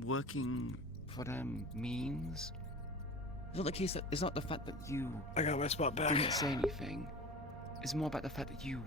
working for them means? It's not the case that it's not the fact that you I got my spot back. didn't say anything. It's more about the fact that you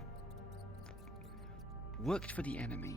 worked for the enemy.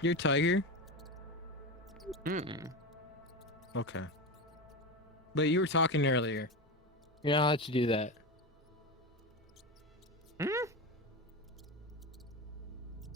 You're Tiger? Okay. But you were talking earlier. You're not allowed to do that.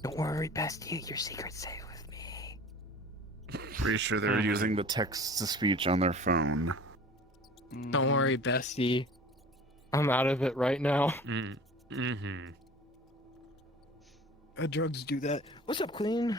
Don't worry, bestie. Your secret's safe with me. Pretty sure they were using the text-to-speech on their phone. Don't worry, bestie. I'm out of it right now. Drugs do that. What's up, Queen?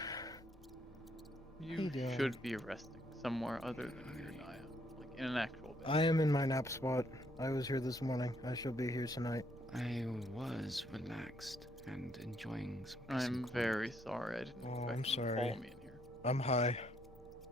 You should be resting somewhere other than here, Naya. Like in an actual bed. I am in my nap spot. I was here this morning. I shall be here tonight. I was relaxed and enjoying some peace and I'm quiet. very sorry. I didn't Oh, expect I'm you to sorry. follow me in here. I'm high.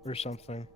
Or something.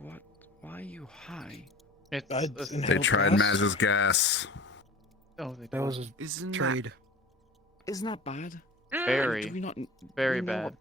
What? Why are you high? It's They tried Maz's gas. Oh, they That was a Isn't trade. Isn't that bad? Very, Do we not, very we know bad.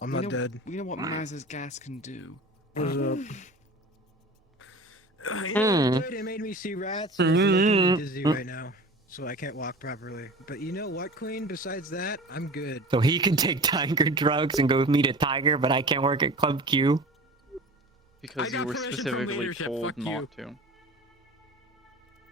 I'm we not know- dead. We know what Maz's gas can do. What's up? Yeah, good. It made me see rats. And it's making me dizzy right now. so I can't walk properly. But you know what, Queen? Besides that, I'm good. So he can take tiger drugs and go meet a tiger, but I can't work at Club Q. Because I you got were permission from specifically leadership, told fuck you. not to.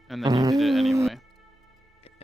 And then you did it anyway.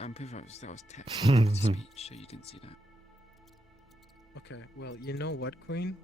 I'm pretty sure that was text speech, so you didn't see that. Okay, well, you know what, Queen?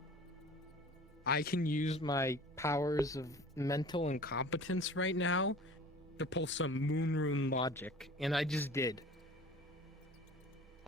I can use my powers of mental incompetence right now to pull some moonroom logic, and I just did.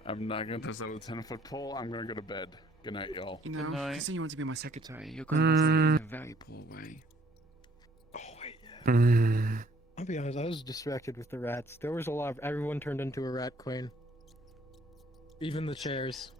I'm not gonna test out a 10-foot pole. I'm gonna go to bed. Good night, y'all. You know, Good night. you say you want to be my secretary. You're going to in a very poor way. I'll be honest, I was distracted with the rats. There was a lot of everyone turned into a rat queen. Even the chairs.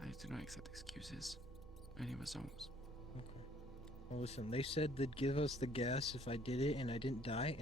I do not accept excuses. Only results. Okay. Well, listen, they said they'd give us the gas if I did it, and I didn't die,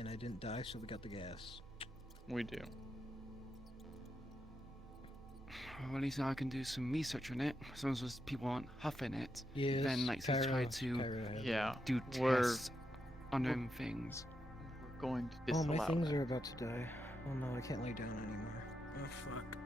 so we got the gas. We do. Well, at least now I can do some research on it. As long as people aren't huffing it. Yes, Then, like, they try to Yeah, do we're- tests on their own things. We're going to Oh, disallow my things that. are about to die. Oh no, I can't lay down anymore. Oh fuck.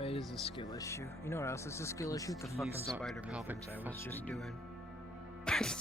It is a skill issue. You know what else is a skill issue? The Can you fucking stop spider pelvic movements I was just thrusting?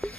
doing.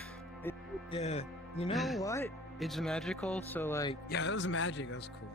Yeah. You know what? It's magical, so like... Yeah, it was magic. That was cool.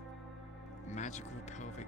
Magical pelvic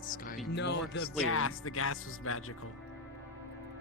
sky. No, the clear. gas. The gas was magical.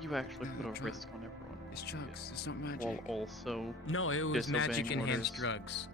You actually put a drug. risk on everyone. It's drugs. It's not magic. While also No, it was disobeying magic enhanced orders. drugs.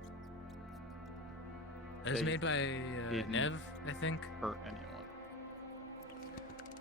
It was They made by didn't Nev, I think. hurt anyone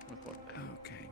with what they Okay.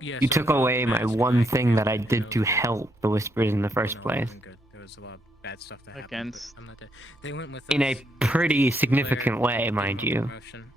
Yeah, You so took it's not away my magic, one magic, thing that I you did know, to help the Whispers in the first no, it place. wasn't good. There was a lot of bad stuff that happened. Against- But I'm not. They went with In us. a pretty significant Claire, way, give mind him a you. promotion.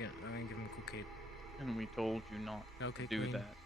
Yeah, I'm gonna give him a cool cape. And we told you not Okay, to do Queen. that.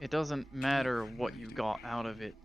It doesn't matter what you got out of it.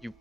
You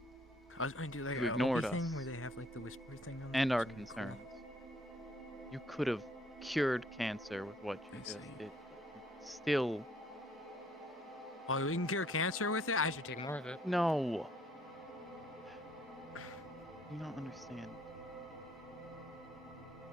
I was going to do like You a ignored Obi thing us. where they have like the whisper thing on and them, our so it'd be cool. concerns. You could have cured cancer with what you just did. Still, Oh, we can cure cancer with it? I should take more of it. no. You don't understand.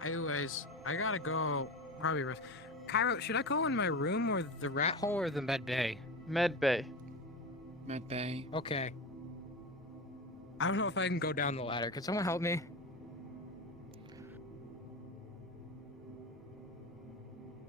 Anyways, I gotta go. Probably rest. Cairo, should I go in my room or the rat hole or the med bay? Med bay. Med bay. Okay. I don't know if I can go down the ladder. Could someone help me?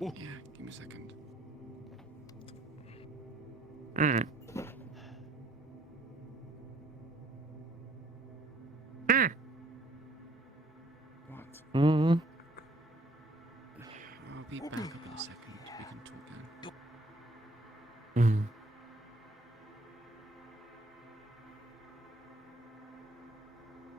Yeah, give me a second. Mm. What? Mm. I'll be back up in a second. We can talk then. Mm.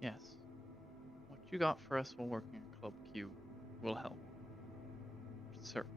Yes. What you got for us while working at Club Q will help.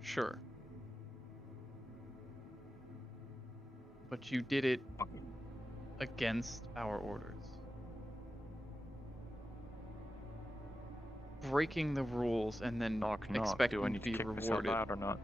Sure. But you did it against our orders. Breaking the rules and then expecting Do I to need to be kick myself rewarded. out or not?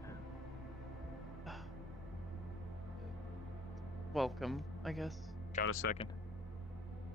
Welcome, I guess. Got a second?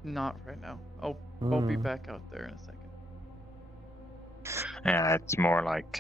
Not right now. I'll be Hmm. back out there in a second. Yeah, it's more like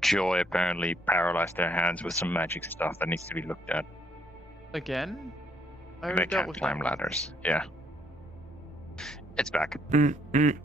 Joy apparently paralyzed their hands with some magic stuff that needs to be looked at. Again? I They already dealt can't with climb that. ladders. Yeah. It's back. Mm. Mm.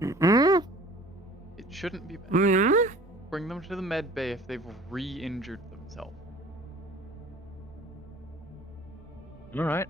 Mm. It shouldn't be bad. Mm. Bring them to the med bay if they've re-injured themselves. All right.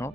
Well,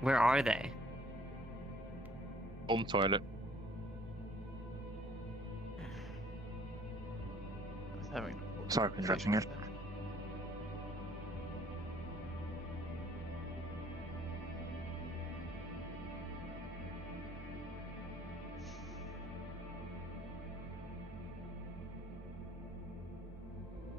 Where are they? Home toilet. I was having a Sorry for interrupting it.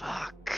Fuck.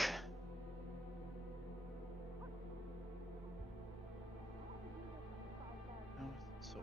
How is it so?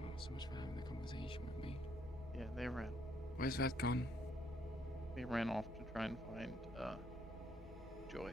Oh, so much for having the conversation with me. Yeah, they ran. Where's that gone? They ran off to try and find Joy.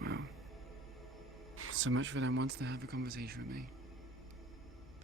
Wow. So much for them wants to have a conversation with me.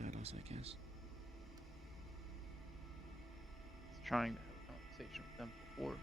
Bad loss, I guess. It's trying to have a conversation with them before,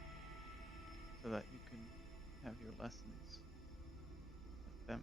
so that you can have your lessons with them.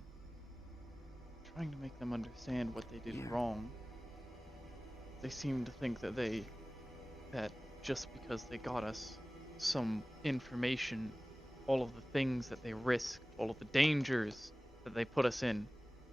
Trying to make them understand what they did wrong. They seem to think that that just because they got us some information, all of the things that they risked, all of the dangers that they put us in,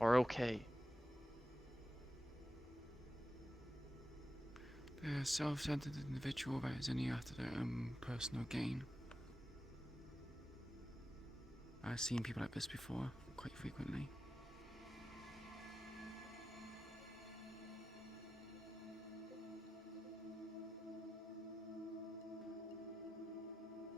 are okay. They're a self-centered individual that is only after their own personal gain. I've seen people like this before, quite frequently.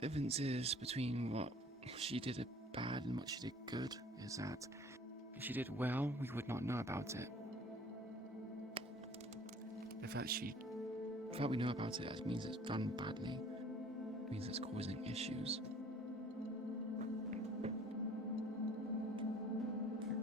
The difference is between what she did bad and what she did good is that if she did well, we would not know about it. The fact we know about it means it's done badly. It means it's causing issues.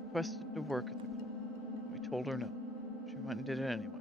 Requested to work at the club. We told her no. She went and did it anyway.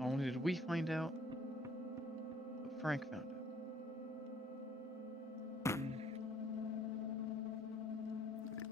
Not only did we find out, but Frank found out.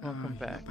Welcome back.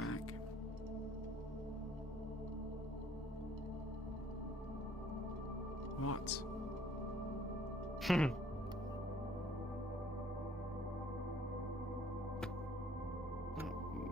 What?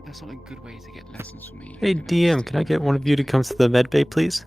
That's not a good way to get lessons from me. Hey DM, can I get one of you to come to the med bay, please?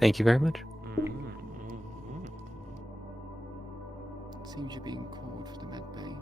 Thank you very much. Seems you're being called for the med bay.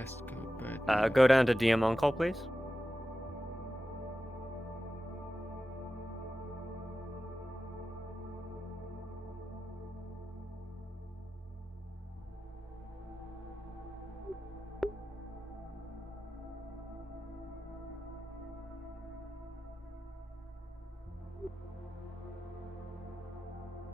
Best go bird. Go down to DM on call, please.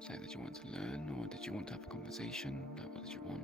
Say that you want to learn, or did you want to have a conversation? Like, what did you want?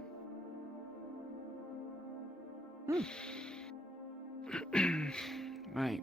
Right.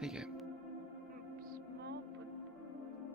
Take it.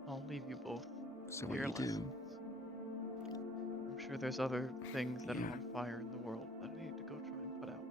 I'll leave you both. So to what your you do? lessons. I'm sure there's other things that are on fire in the world that I need to go try and put out.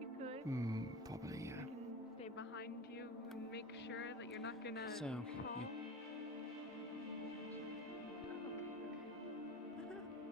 You could. Probably, yeah. I can stay behind you and make sure that you're not gonna So, fall.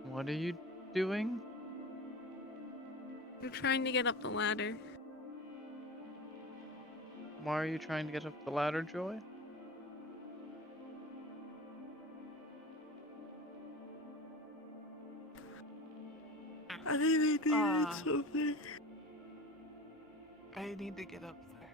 What are you doing? You're trying to get up the ladder. Why are you trying to get up the ladder, Joy? I think I did something. I need to get up there.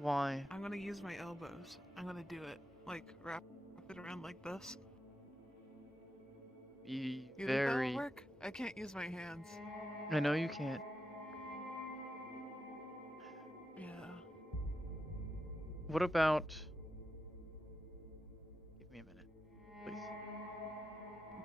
Why? I'm gonna use my elbows. I'm gonna do it. Like, wrap it around like this. Be You think that'll very... work? I can't use my hands. I know you can't. Yeah. What about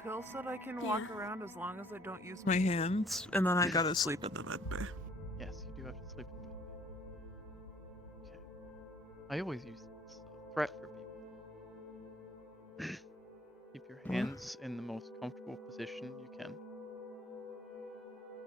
pill said I can walk around as long as I don't use my hands, and then I gotta sleep in the med bay. Yes, you do have to sleep in bed. Okay. I always use this threat for people. Keep your hands in the most comfortable position you can.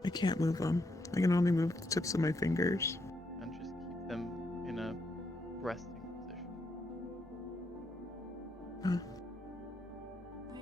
I can't move them. I can only move the tips of my fingers. And just keep them in a resting position. I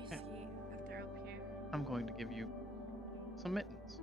see if they're up here. I'm going to give you some mittens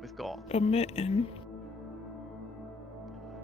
with gauze. A mitten?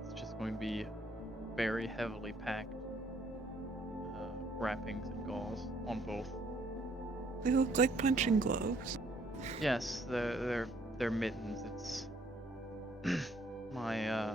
It's just going to be very heavily packed wrappings and gauze on both. They look like punching gloves. Yes, they're mittens. It's my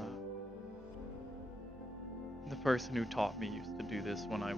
the person who taught me used to do this when I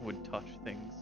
would touch things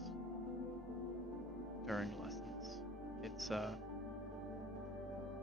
during lessons. It's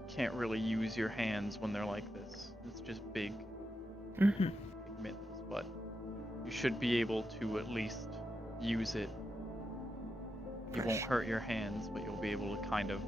can't really use your hands when they're like this. It's just big, big mittens, but you should be able to at least use it. You won't hurt your hands, but you'll be able to kind of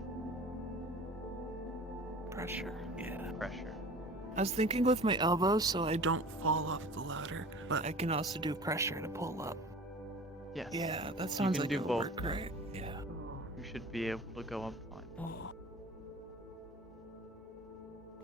pressure. Yeah. Pressure. I was thinking with my elbows so I don't fall off the ladder, but I can also do pressure to pull up. Yes. Yeah, that sounds you can like do it'll both. work, right? Yeah. You should be able to go up fine.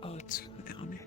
Oh, it's on me.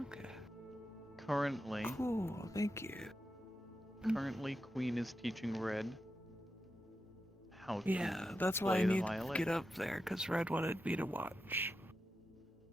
Okay. Currently. Cool, thank you. Currently, Queen is teaching Red how to Yeah, that's why play I the need violin. to get up there, because Red wanted me to watch.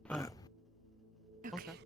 Okay.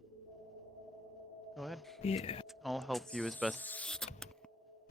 Go ahead. Yeah. I'll help you as best.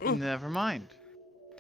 Never mind.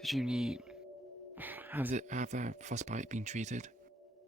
Did you need... Have the frostbite been treated?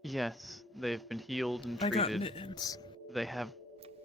Yes, they've been healed and I got treated. mittens. They have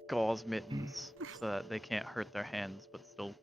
gauze mittens so that they can't hurt their hands, but still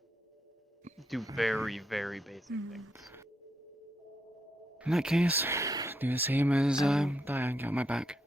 do very, very basic things. In that case, do the same as Diane got my back.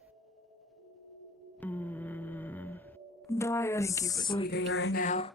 Dia's sleeping right now.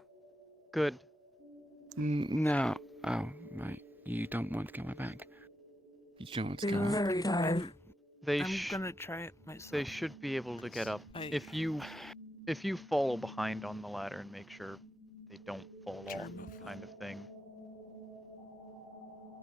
Good. No. Oh, right. You don't want to get my back. You don't want to get Feel my back. very tired. I'm gonna try it myself. They should be able to get up. If you follow behind on the ladder and make sure they don't fall off, kind of thing.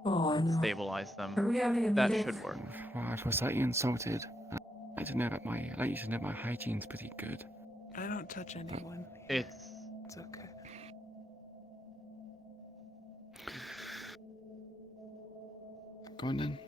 Oh, no. Stabilize them. Are we having a That meeting? should work. Well, I was slightly insulted. I like to know that my hygiene's pretty good. I don't touch anyone. It's okay. Go on then.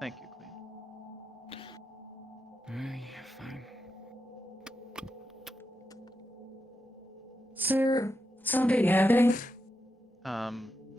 Thank you, Queen. Fine. Is there something happening?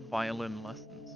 Violin lessons.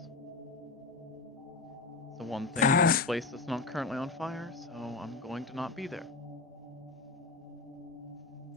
It's the one thing in this place that's not currently on fire, so I'm going to not be there.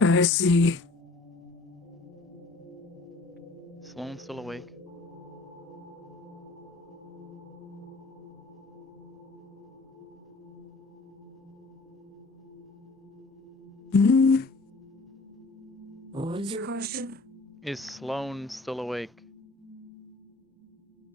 I see. Sloane's still awake. What is your question? Is Sloane still awake?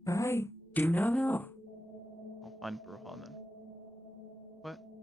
I do not know. I'll find Bruhan then.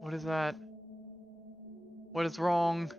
What is that? What is wrong?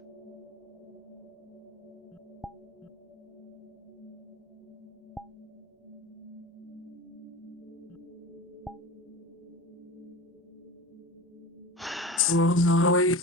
Sloane's not awake.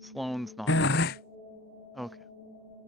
Sloane's not awake. Okay.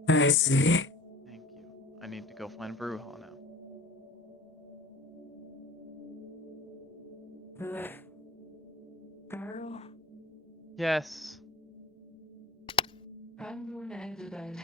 I see. Thank you. I need to go find Bruhan now. Cairo? Yes. I'm going to head to bed.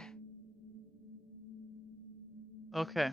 Okay.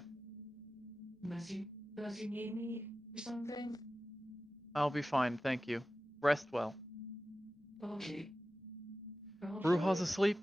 Does he need me or something? I'll be fine, thank you. Rest well. Okay. Bruha's asleep.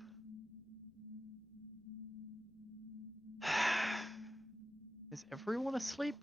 Is everyone asleep?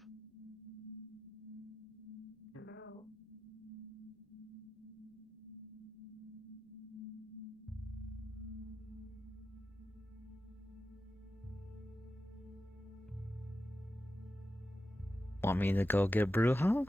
Want me to go get Bruja?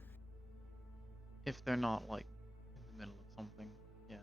If they're not, like, in the middle of something, yes.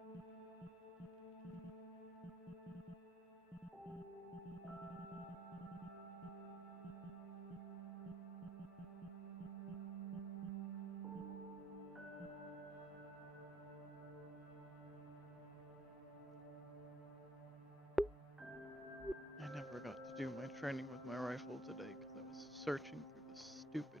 I never got to do my training with my rifle today because I was searching through the stupid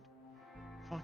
fucking.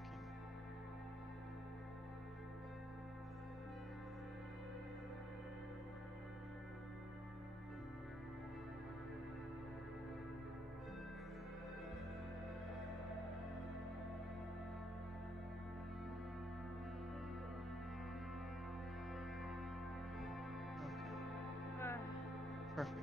Perfect.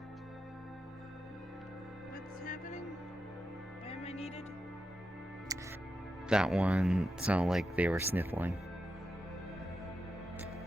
What's happening? Why am I needed? That one sounded like they were sniffling.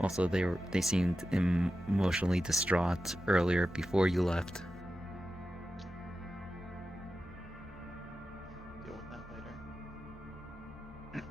Also, they seemed emotionally distraught earlier before you left. Deal with that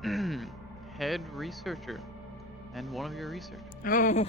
later. Head researcher and one of your researchers. Oh.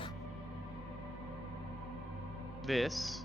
This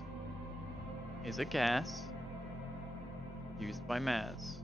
is a gas used by Maz.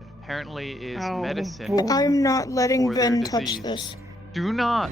It apparently is medicine. I'm not letting for their Ben touch disease. this. Do not!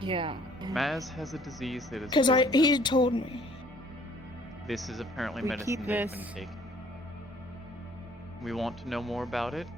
Yeah. Maz has a disease that is Because killing them. he told me. This is apparently We medicine keep they've this. been taking. We want to know more about it.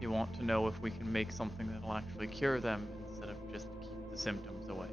You want to know if we can make something that'll actually cure them instead of just keep the symptoms away.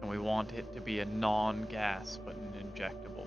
And we want it to be a non-gas but an injectable.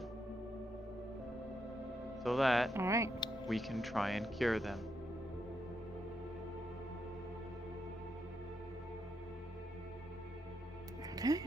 So that we can try and cure them. Okay.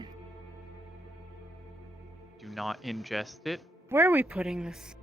Do not ingest it Where are we putting this?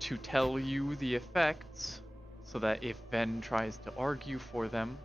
to tell you the effects so that if Ben tries to argue for them,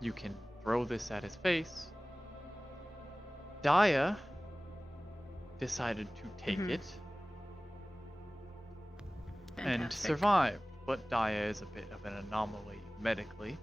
you can throw this at his face. Daya decided to take it and Fantastic. survived, but Daya is a bit of an anomaly medically.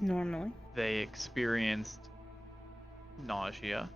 Normally. They experienced nausea,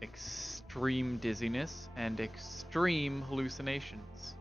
extreme dizziness, and extreme hallucinations.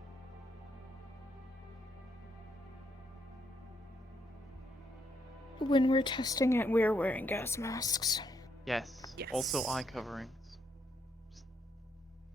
When we're testing it, we're wearing gas masks. Yes. Also eye coverings.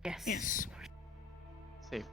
Yes. Safety.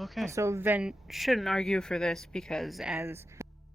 Okay. So then shouldn't argue for this because as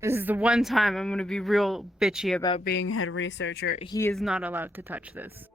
this is the one time I'm going to be real bitchy about being head researcher. He is not allowed to touch this.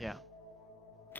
Yeah.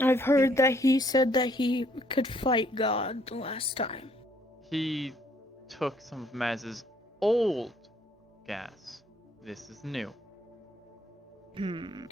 I've heard that he said that he could fight God the last time. He took some of Maz's old gas. This is new. The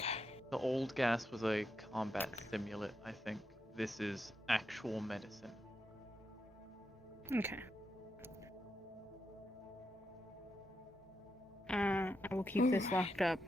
old gas was a combat stimulant, I think. This is actual medicine. Okay. I will keep this locked up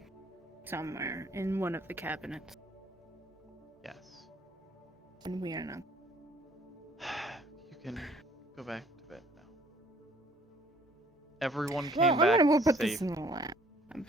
somewhere in one of the cabinets. Yes. And we are not. You can go back to bed now. Everyone Well, came back we'll put safe. this in the lab.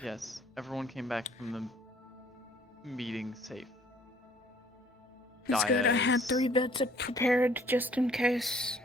Yes, everyone came back from the meeting safe. It's good. I had Daya's- 3 beds prepared just in case.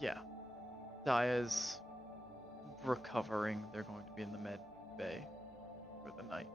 Yeah. Daya's recovering. They're going to be in the med bay for the night.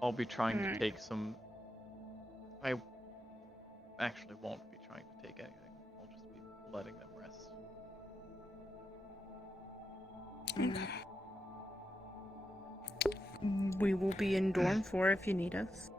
I'll be trying to take some... I actually won't be trying to take anything. I'll just be letting them rest. We will be in dorm 4 if you need us.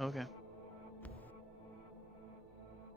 Okay.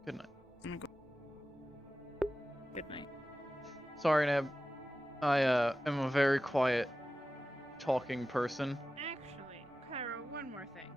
Good night. Good night. Sorry, Neb. I am a very quiet talking person. Actually, Cairo, one more thing.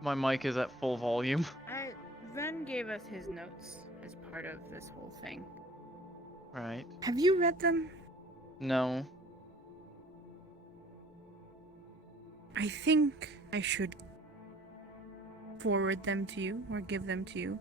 My mic is at full volume. Ven gave us his notes as part of this whole thing. Right. Have you read them? No. I think I should forward them to you or give them to you.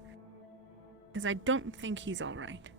Because I don't think he's alright.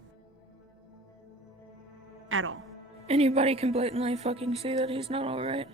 At all. Anybody can blatantly fucking see that he's not alright.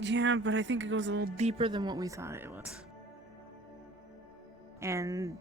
Yeah, but I think it goes a little deeper than what we thought it was. And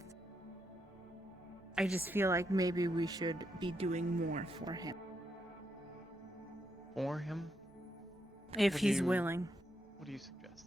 I just feel like maybe we should be doing more for him. For him? If What do he's you- willing. What do you suggest?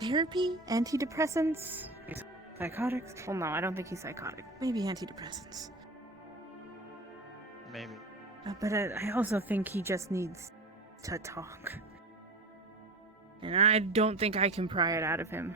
Therapy? Antidepressants? Psychotics? Well, no, I don't think he's psychotic. Maybe antidepressants. Maybe. But I also think he just needs to talk. And I don't think I can pry it out of him.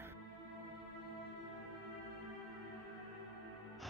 I'm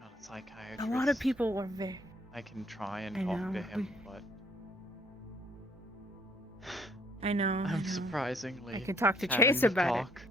not a psychiatrist. A lot of people were very... I can try and I talk know, to him, but I know. I'm surprisingly I can talk to having Chase to about talk.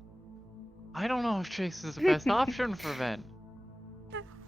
I don't know if Chase is the best option for Ven.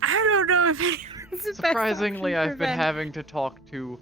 I don't know if anyone's the best Surprisingly, option for I've been Ven. having to talk to,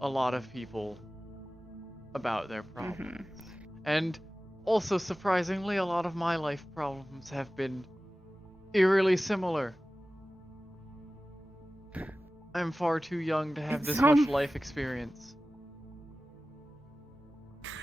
a lot of people about their problems. And also, surprisingly, a lot of my life problems have been eerily similar. I'm far too young to have this much life experience.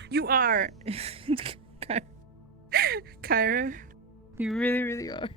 You are. Kyra. You really, really are.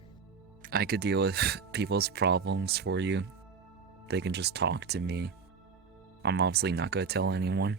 I could deal with people's problems for you. They can just talk to me. I'm obviously not gonna tell anyone.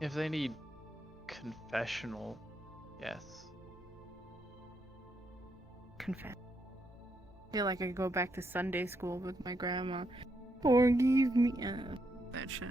If they need confessional, yes. Confess. I feel like I go back to Sunday school with my grandma. Forgive me. That shit.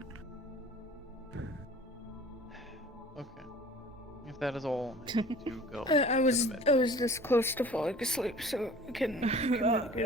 Okay. If that is all, I need to go. I was this close to falling asleep, so I can.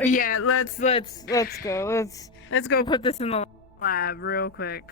Yeah, let's go. Let's go put this in the lab real quick.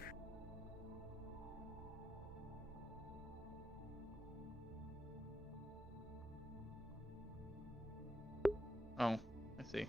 Oh, I see.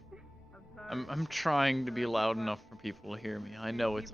I'm trying to be loud enough for people to hear me. I know it's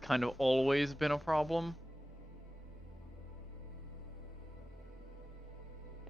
kind of always been a problem.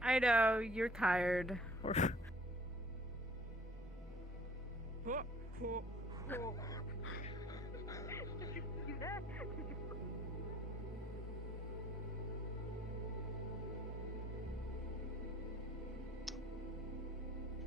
I know, you're tired.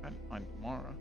Trying to find tomorrow.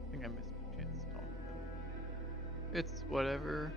I think I missed my chance to talk to them. It's whatever.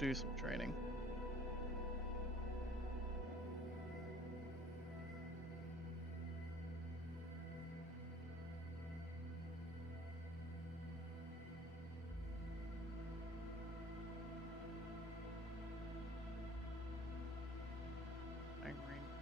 do some training. Migraine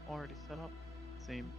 already set up. Seems.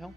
Hell.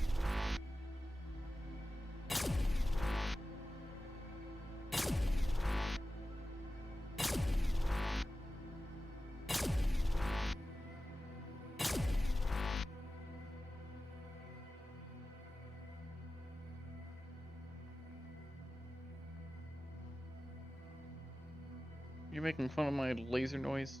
You're making fun of my laser noise?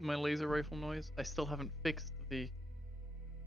My laser rifle noise? I still haven't fixed the...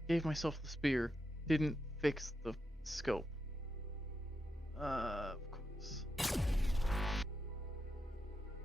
Gave myself the spear. Didn't fix the scope. Of course.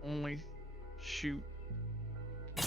Only shoot. I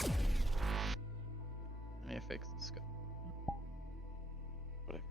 need to fix the scope. Whatever.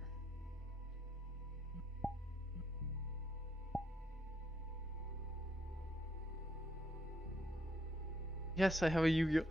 Yes, I have a Yu-Gi-Oh!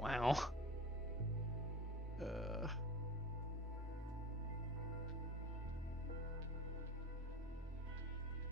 Wow. Of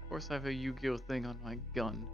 course I have a Yu-Gi-Oh! Thing on my gun.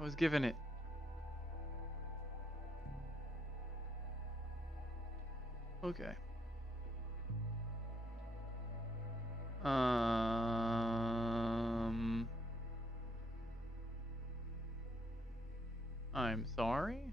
I was given it. Okay. I'm sorry?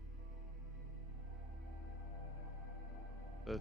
The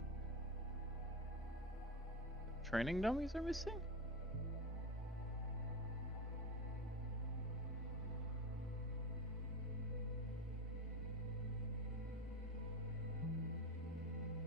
training dummies are missing?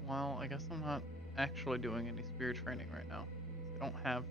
Well, I guess I'm not actually doing any spear training right now. I don't have...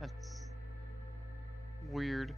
That's... weird.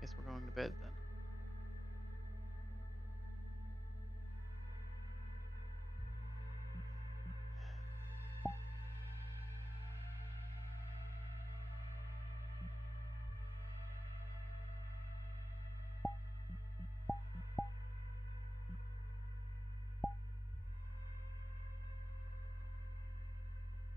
Guess we're going to bed then.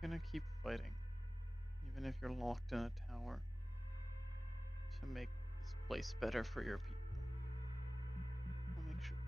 I'm gonna keep fighting, even if you're locked in a tower, to make this place better for your people. I'll make sure of that.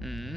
Hmm.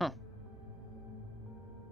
Huh.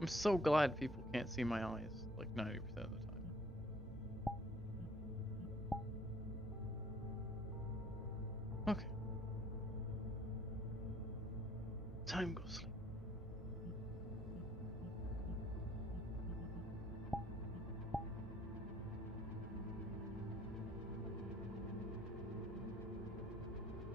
I'm so glad people can't see my eyes, like 90% of the time. Okay. Time go sleep.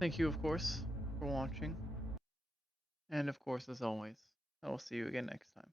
Thank you, of course, for watching. And of course, as always, I will see you again next time.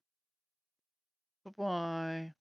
Bye-bye.